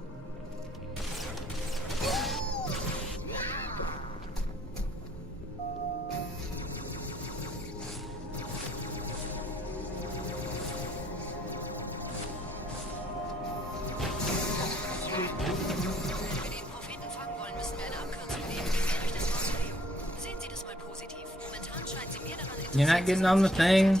You're not getting on the thing?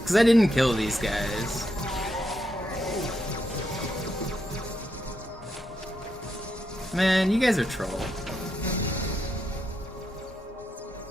Because I didn't kill these guys. Man, you guys are troll.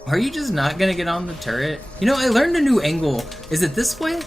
Are you just not gonna get on the turret? You know, I learned a new angle. Is it this way?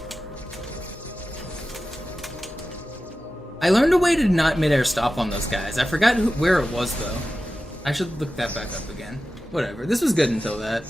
I learned a way to not mid-air stop on those guys. I forgot where it was, though. I should look that back up again. Whatever. This was good until that.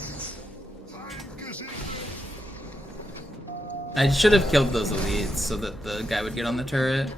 I should have killed those elites so that the guy would get on the turret.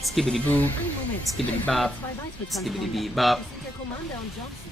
Skibbity boop, skibbity bop, skibbity beep bop,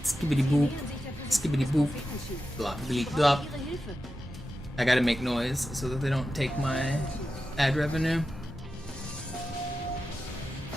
skibbity boop, skibbity boop, blop bleep blop. I gotta make noise so that they don't take my ad revenue.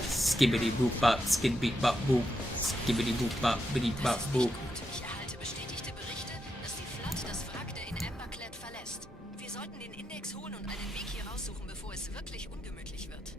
Skibbity boop bop, skid beep bop boop, skibbity boop bop, biddy bop boop. Ich erhalte bestätigte Berichte, dass die Flotte das Wrack der in Amberclad verlässt. Wir sollten den Index holen und einen Weg hier raussuchen, bevor es wirklich ungemütlich wird.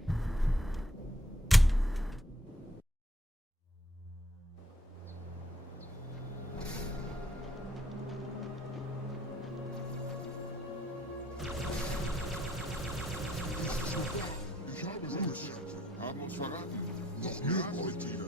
Haben uns verraten. Noch mehr Beuttiere.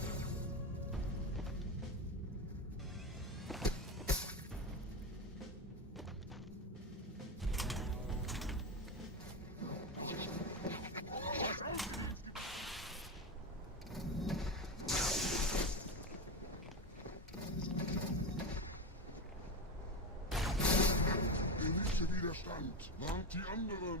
Widerstand. Warnt die anderen.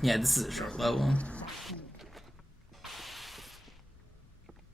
Yeah, this is a short level.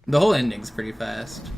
The whole ending's pretty fast.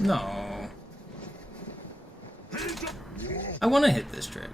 No. I want to hit this trick.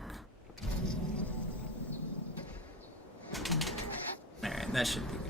Alright, that should be good.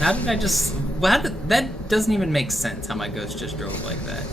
How did I just... How did, that doesn't even make sense how my ghost just drove like that.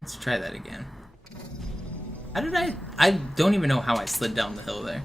Let's try that again. How did I don't even know how I slid down the hill there.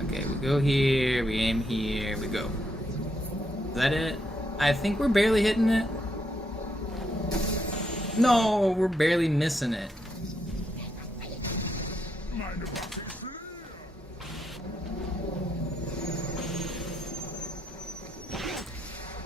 Okay, we go here, we aim here, we go. Is that it? I think we're barely hitting it. No, we're barely missing it.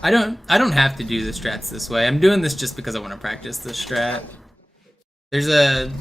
I don't have to do the strats this way. I'm doing this just because I want to practice this strat. There's a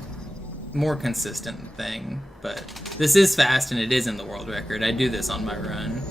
more consistent thing, but this is fast and it is in the world record. I do this on my run.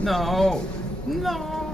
No! No!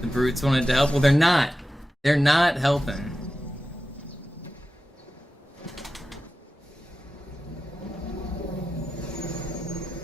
The brutes wanted to help. Well, they're not. They're not helping.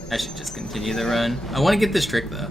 I should just continue the run. I want to get this trick though.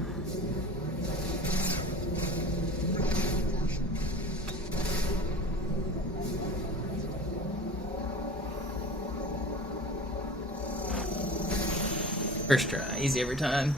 First try, easy every time.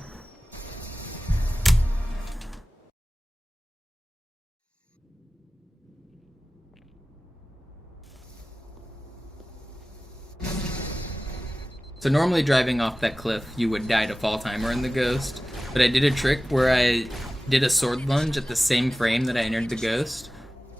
So normally driving off that cliff, you would die to fall timer in the Ghost, but I did a trick where I did a sword lunge at the same frame that I entered the Ghost.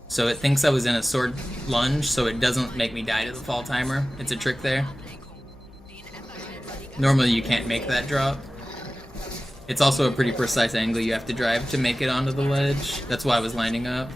So it thinks I was in a sword lunge, so it doesn't make me die to the fall timer. It's a trick there. Normally you can't make that drop. It's also a pretty precise angle you have to drive to make it onto the ledge. That's why I was lining up.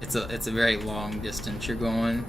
It's a very long distance you're going.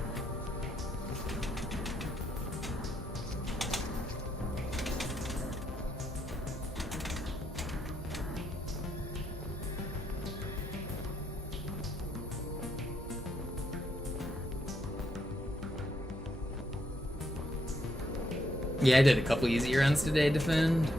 Yeah, I did a couple easy runs today, defend.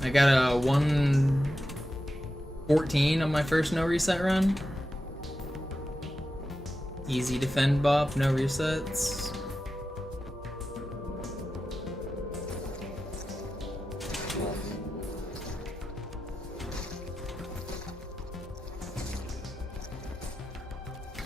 I got a 114 on my first no reset run. Easy defend bop, no resets.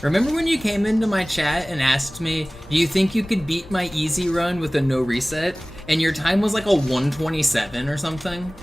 Remember when you came into my chat and asked me, do you think you could beat my easy run with a no reset? And your time was like a 127 or something?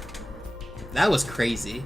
That was crazy.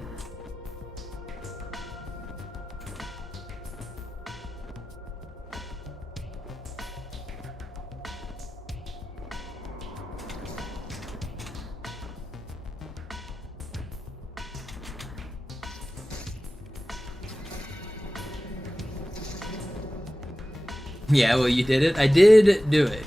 Yeah, well, you did it. I did do it.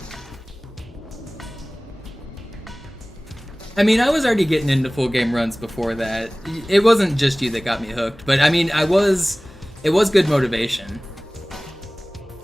I mean, I was already getting into full game runs before that. It wasn't just you that got me hooked, but I mean, it was good motivation.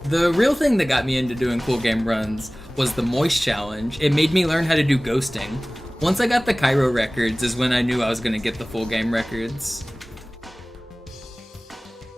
The real thing that got me into doing full game runs was the Moist Challenge. It made me learn how to do ghosting. Once I got the Cairo records is when I knew I was going to get the full game records.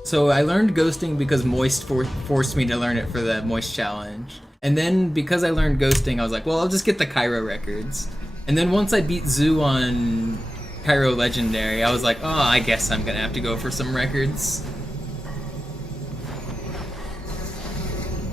So I learned ghosting because Moist forced me to learn it for the Moist Challenge. And then because I learned ghosting, I was like, well, I'll just get the Cairo records. And then once I beat Zoo on Cairo Legendary, I was like, oh, I guess I'm gonna have to go for some records.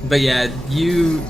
But yeah, you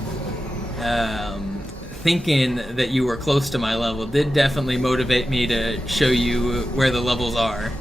thinking that you were close to my level did definitely motivate me to show you where the levels are.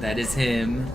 That is him.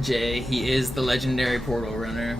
Jay, he is the legendary portal runner.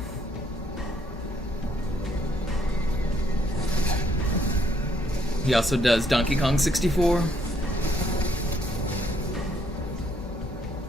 He also does Donkey Kong 64.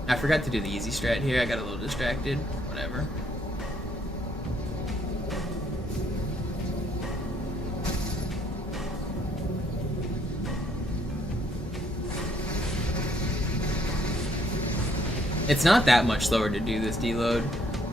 I forgot to do the easy strat here, I got a little distracted. Whatever. It's not that much slower to do this deload.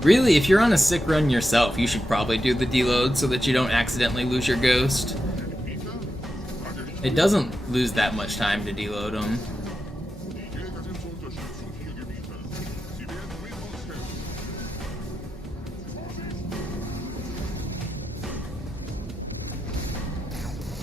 Really, if you're on a sick run yourself, you should probably do the deload so that you don't accidentally lose your ghost. It doesn't lose that much time to deload them.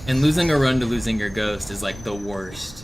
And losing a run to losing your ghost is like the worst.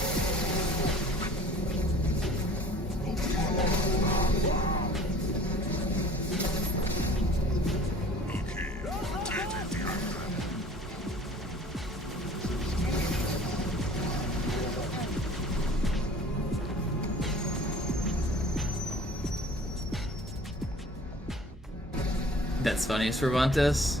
That's funny, Cervantes.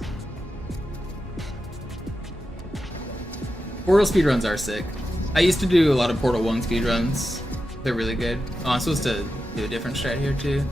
Portal speedruns are sick. I used to do a lot of Portal 1 speedruns. They're really good. Oh, I'm supposed to do a different strat here too.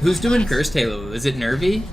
Who's doing Cursed Halo? Is it Nervy?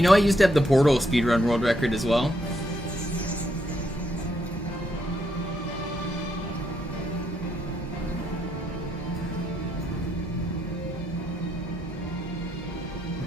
You know, I used to have the Portal speedrun world record as well.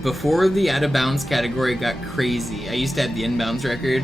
Before the out of bounds category got crazy, I used to have the inbounds record.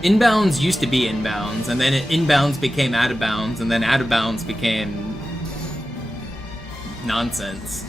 Inbounds used to be inbounds, and then inbounds became out of bounds, and then out of bounds became nonsense.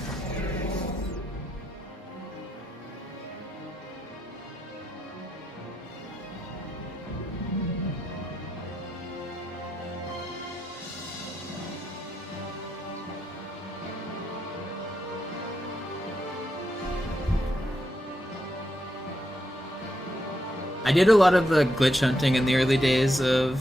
I did a lot of the glitch hunting in the early days of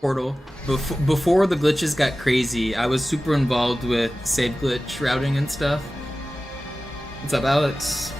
Portal. Before the glitches got crazy, I was super involved with save glitch routing and stuff. What's up, Alex?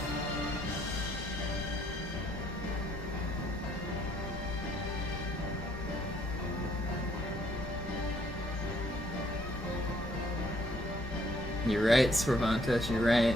You're right, Cervantes, you're right.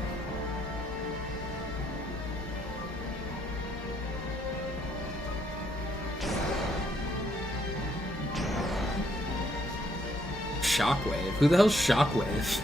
Shockwave? Who the hell's Shockwave?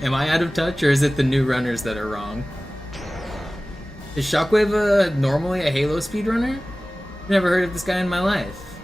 Am I out of touch, or is it the new runners that are wrong? Is Shockwave normally a Halo speedrunner? Never heard of this guy in my life.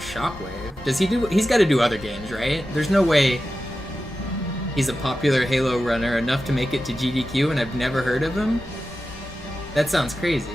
Shockwave? Does he do... He's got to do other games, right? There's no way he's a popular Halo runner enough to make it to GDQ and I've never heard of him? That sounds crazy.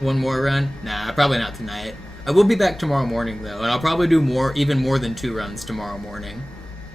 One more run? Nah, probably not tonight. I will be back tomorrow morning though, and I'll probably do even more than 2 runs tomorrow morning.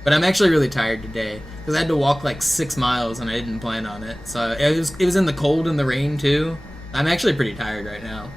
But I'm actually really tired today because I had to walk like 6 miles and I didn't plan on it. So it was in the cold and the rain too. I'm actually pretty tired right now.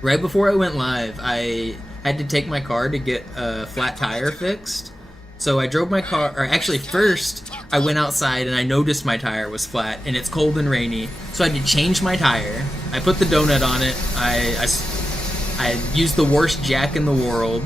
Right before I went live, I had to take my car to get a flat tire fixed. So I drove my car, or actually first I went outside and I noticed my tire was flat and it's cold and rainy. So I had to change my tire. I put the donut on it. I used the worst jack in the world.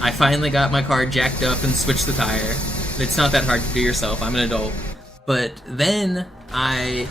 I finally got my car jacked up and switched the tire. It's not that hard to do yourself, I'm an adult. But then I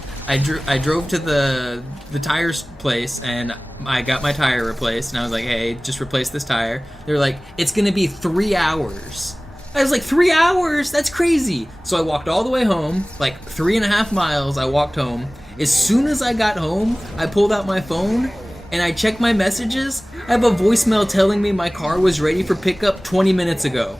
drove to the tire place and I got my tire replaced and I was like, hey, just replace this tire. They were like, it's gonna be 3 hours. I was like, 3 hours? That's crazy. So I walked all the way home, like 3.5 miles I walked home. As soon as I got home, I pulled out my phone and I checked my messages. I have a voicemail telling me my car was ready for pickup 20 minutes ago.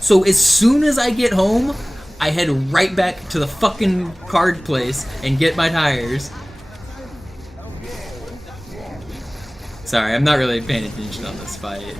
So as soon as I get home, I head right back to the fucking card place and get my tires. Sorry, I'm not really paying attention on this fight.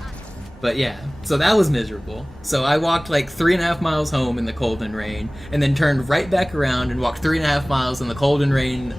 But yeah, so that was miserable. So I walked like 3.5 miles home in the cold and rain, and then turned right back around and walked 3.5 miles in the cold and rain.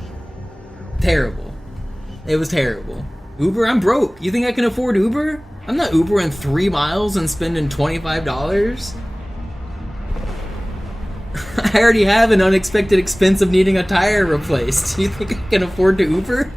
Terrible. It was terrible. Uber? I'm broke. You think I can afford Uber? I'm not Ubering 3 miles and spending $25. I already have an unexpected expense of needing a tire replaced. Do you think I can afford to Uber?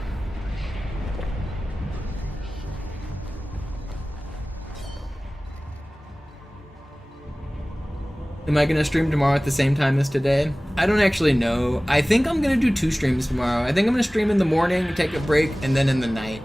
Am I gonna stream tomorrow at the same time as today? I don't actually know. I think I'm gonna do 2 streams tomorrow. I think I'm gonna stream in the morning, take a break, and then in the night.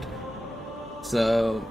So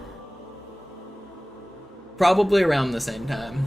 probably around the same time.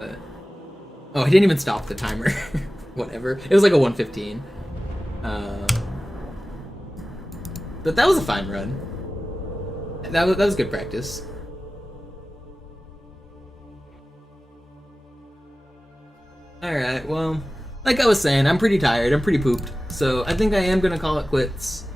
But oh, I didn't even stop the timer. Whatever. It was like a 1:15. But that was a fine run. That was good practice. Alright, well, like I was saying, I'm pretty tired, I'm pretty pooped, so I think I am gonna call it quits.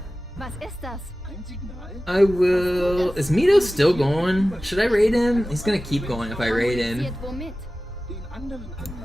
I will... Is Mito still going? Should I raid him? He's gonna keep going if I raid him.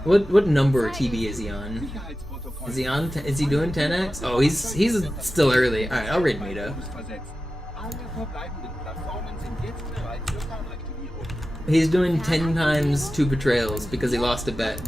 What number TB is he on? Is he on? Is he doing 10x? Oh, he's still early. Alright, I'll raid Mito. He's doing 10 times 2 betrayals because he lost a bet.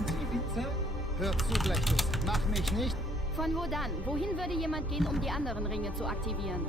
Von wo dann? Wohin würde jemand gehen, um die anderen Ringe zu aktivieren?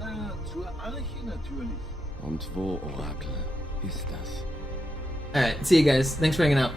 Na, zur Arche natürlich. Und wo, Orakel, ist das? Alright, see you guys. Thanks for hanging out.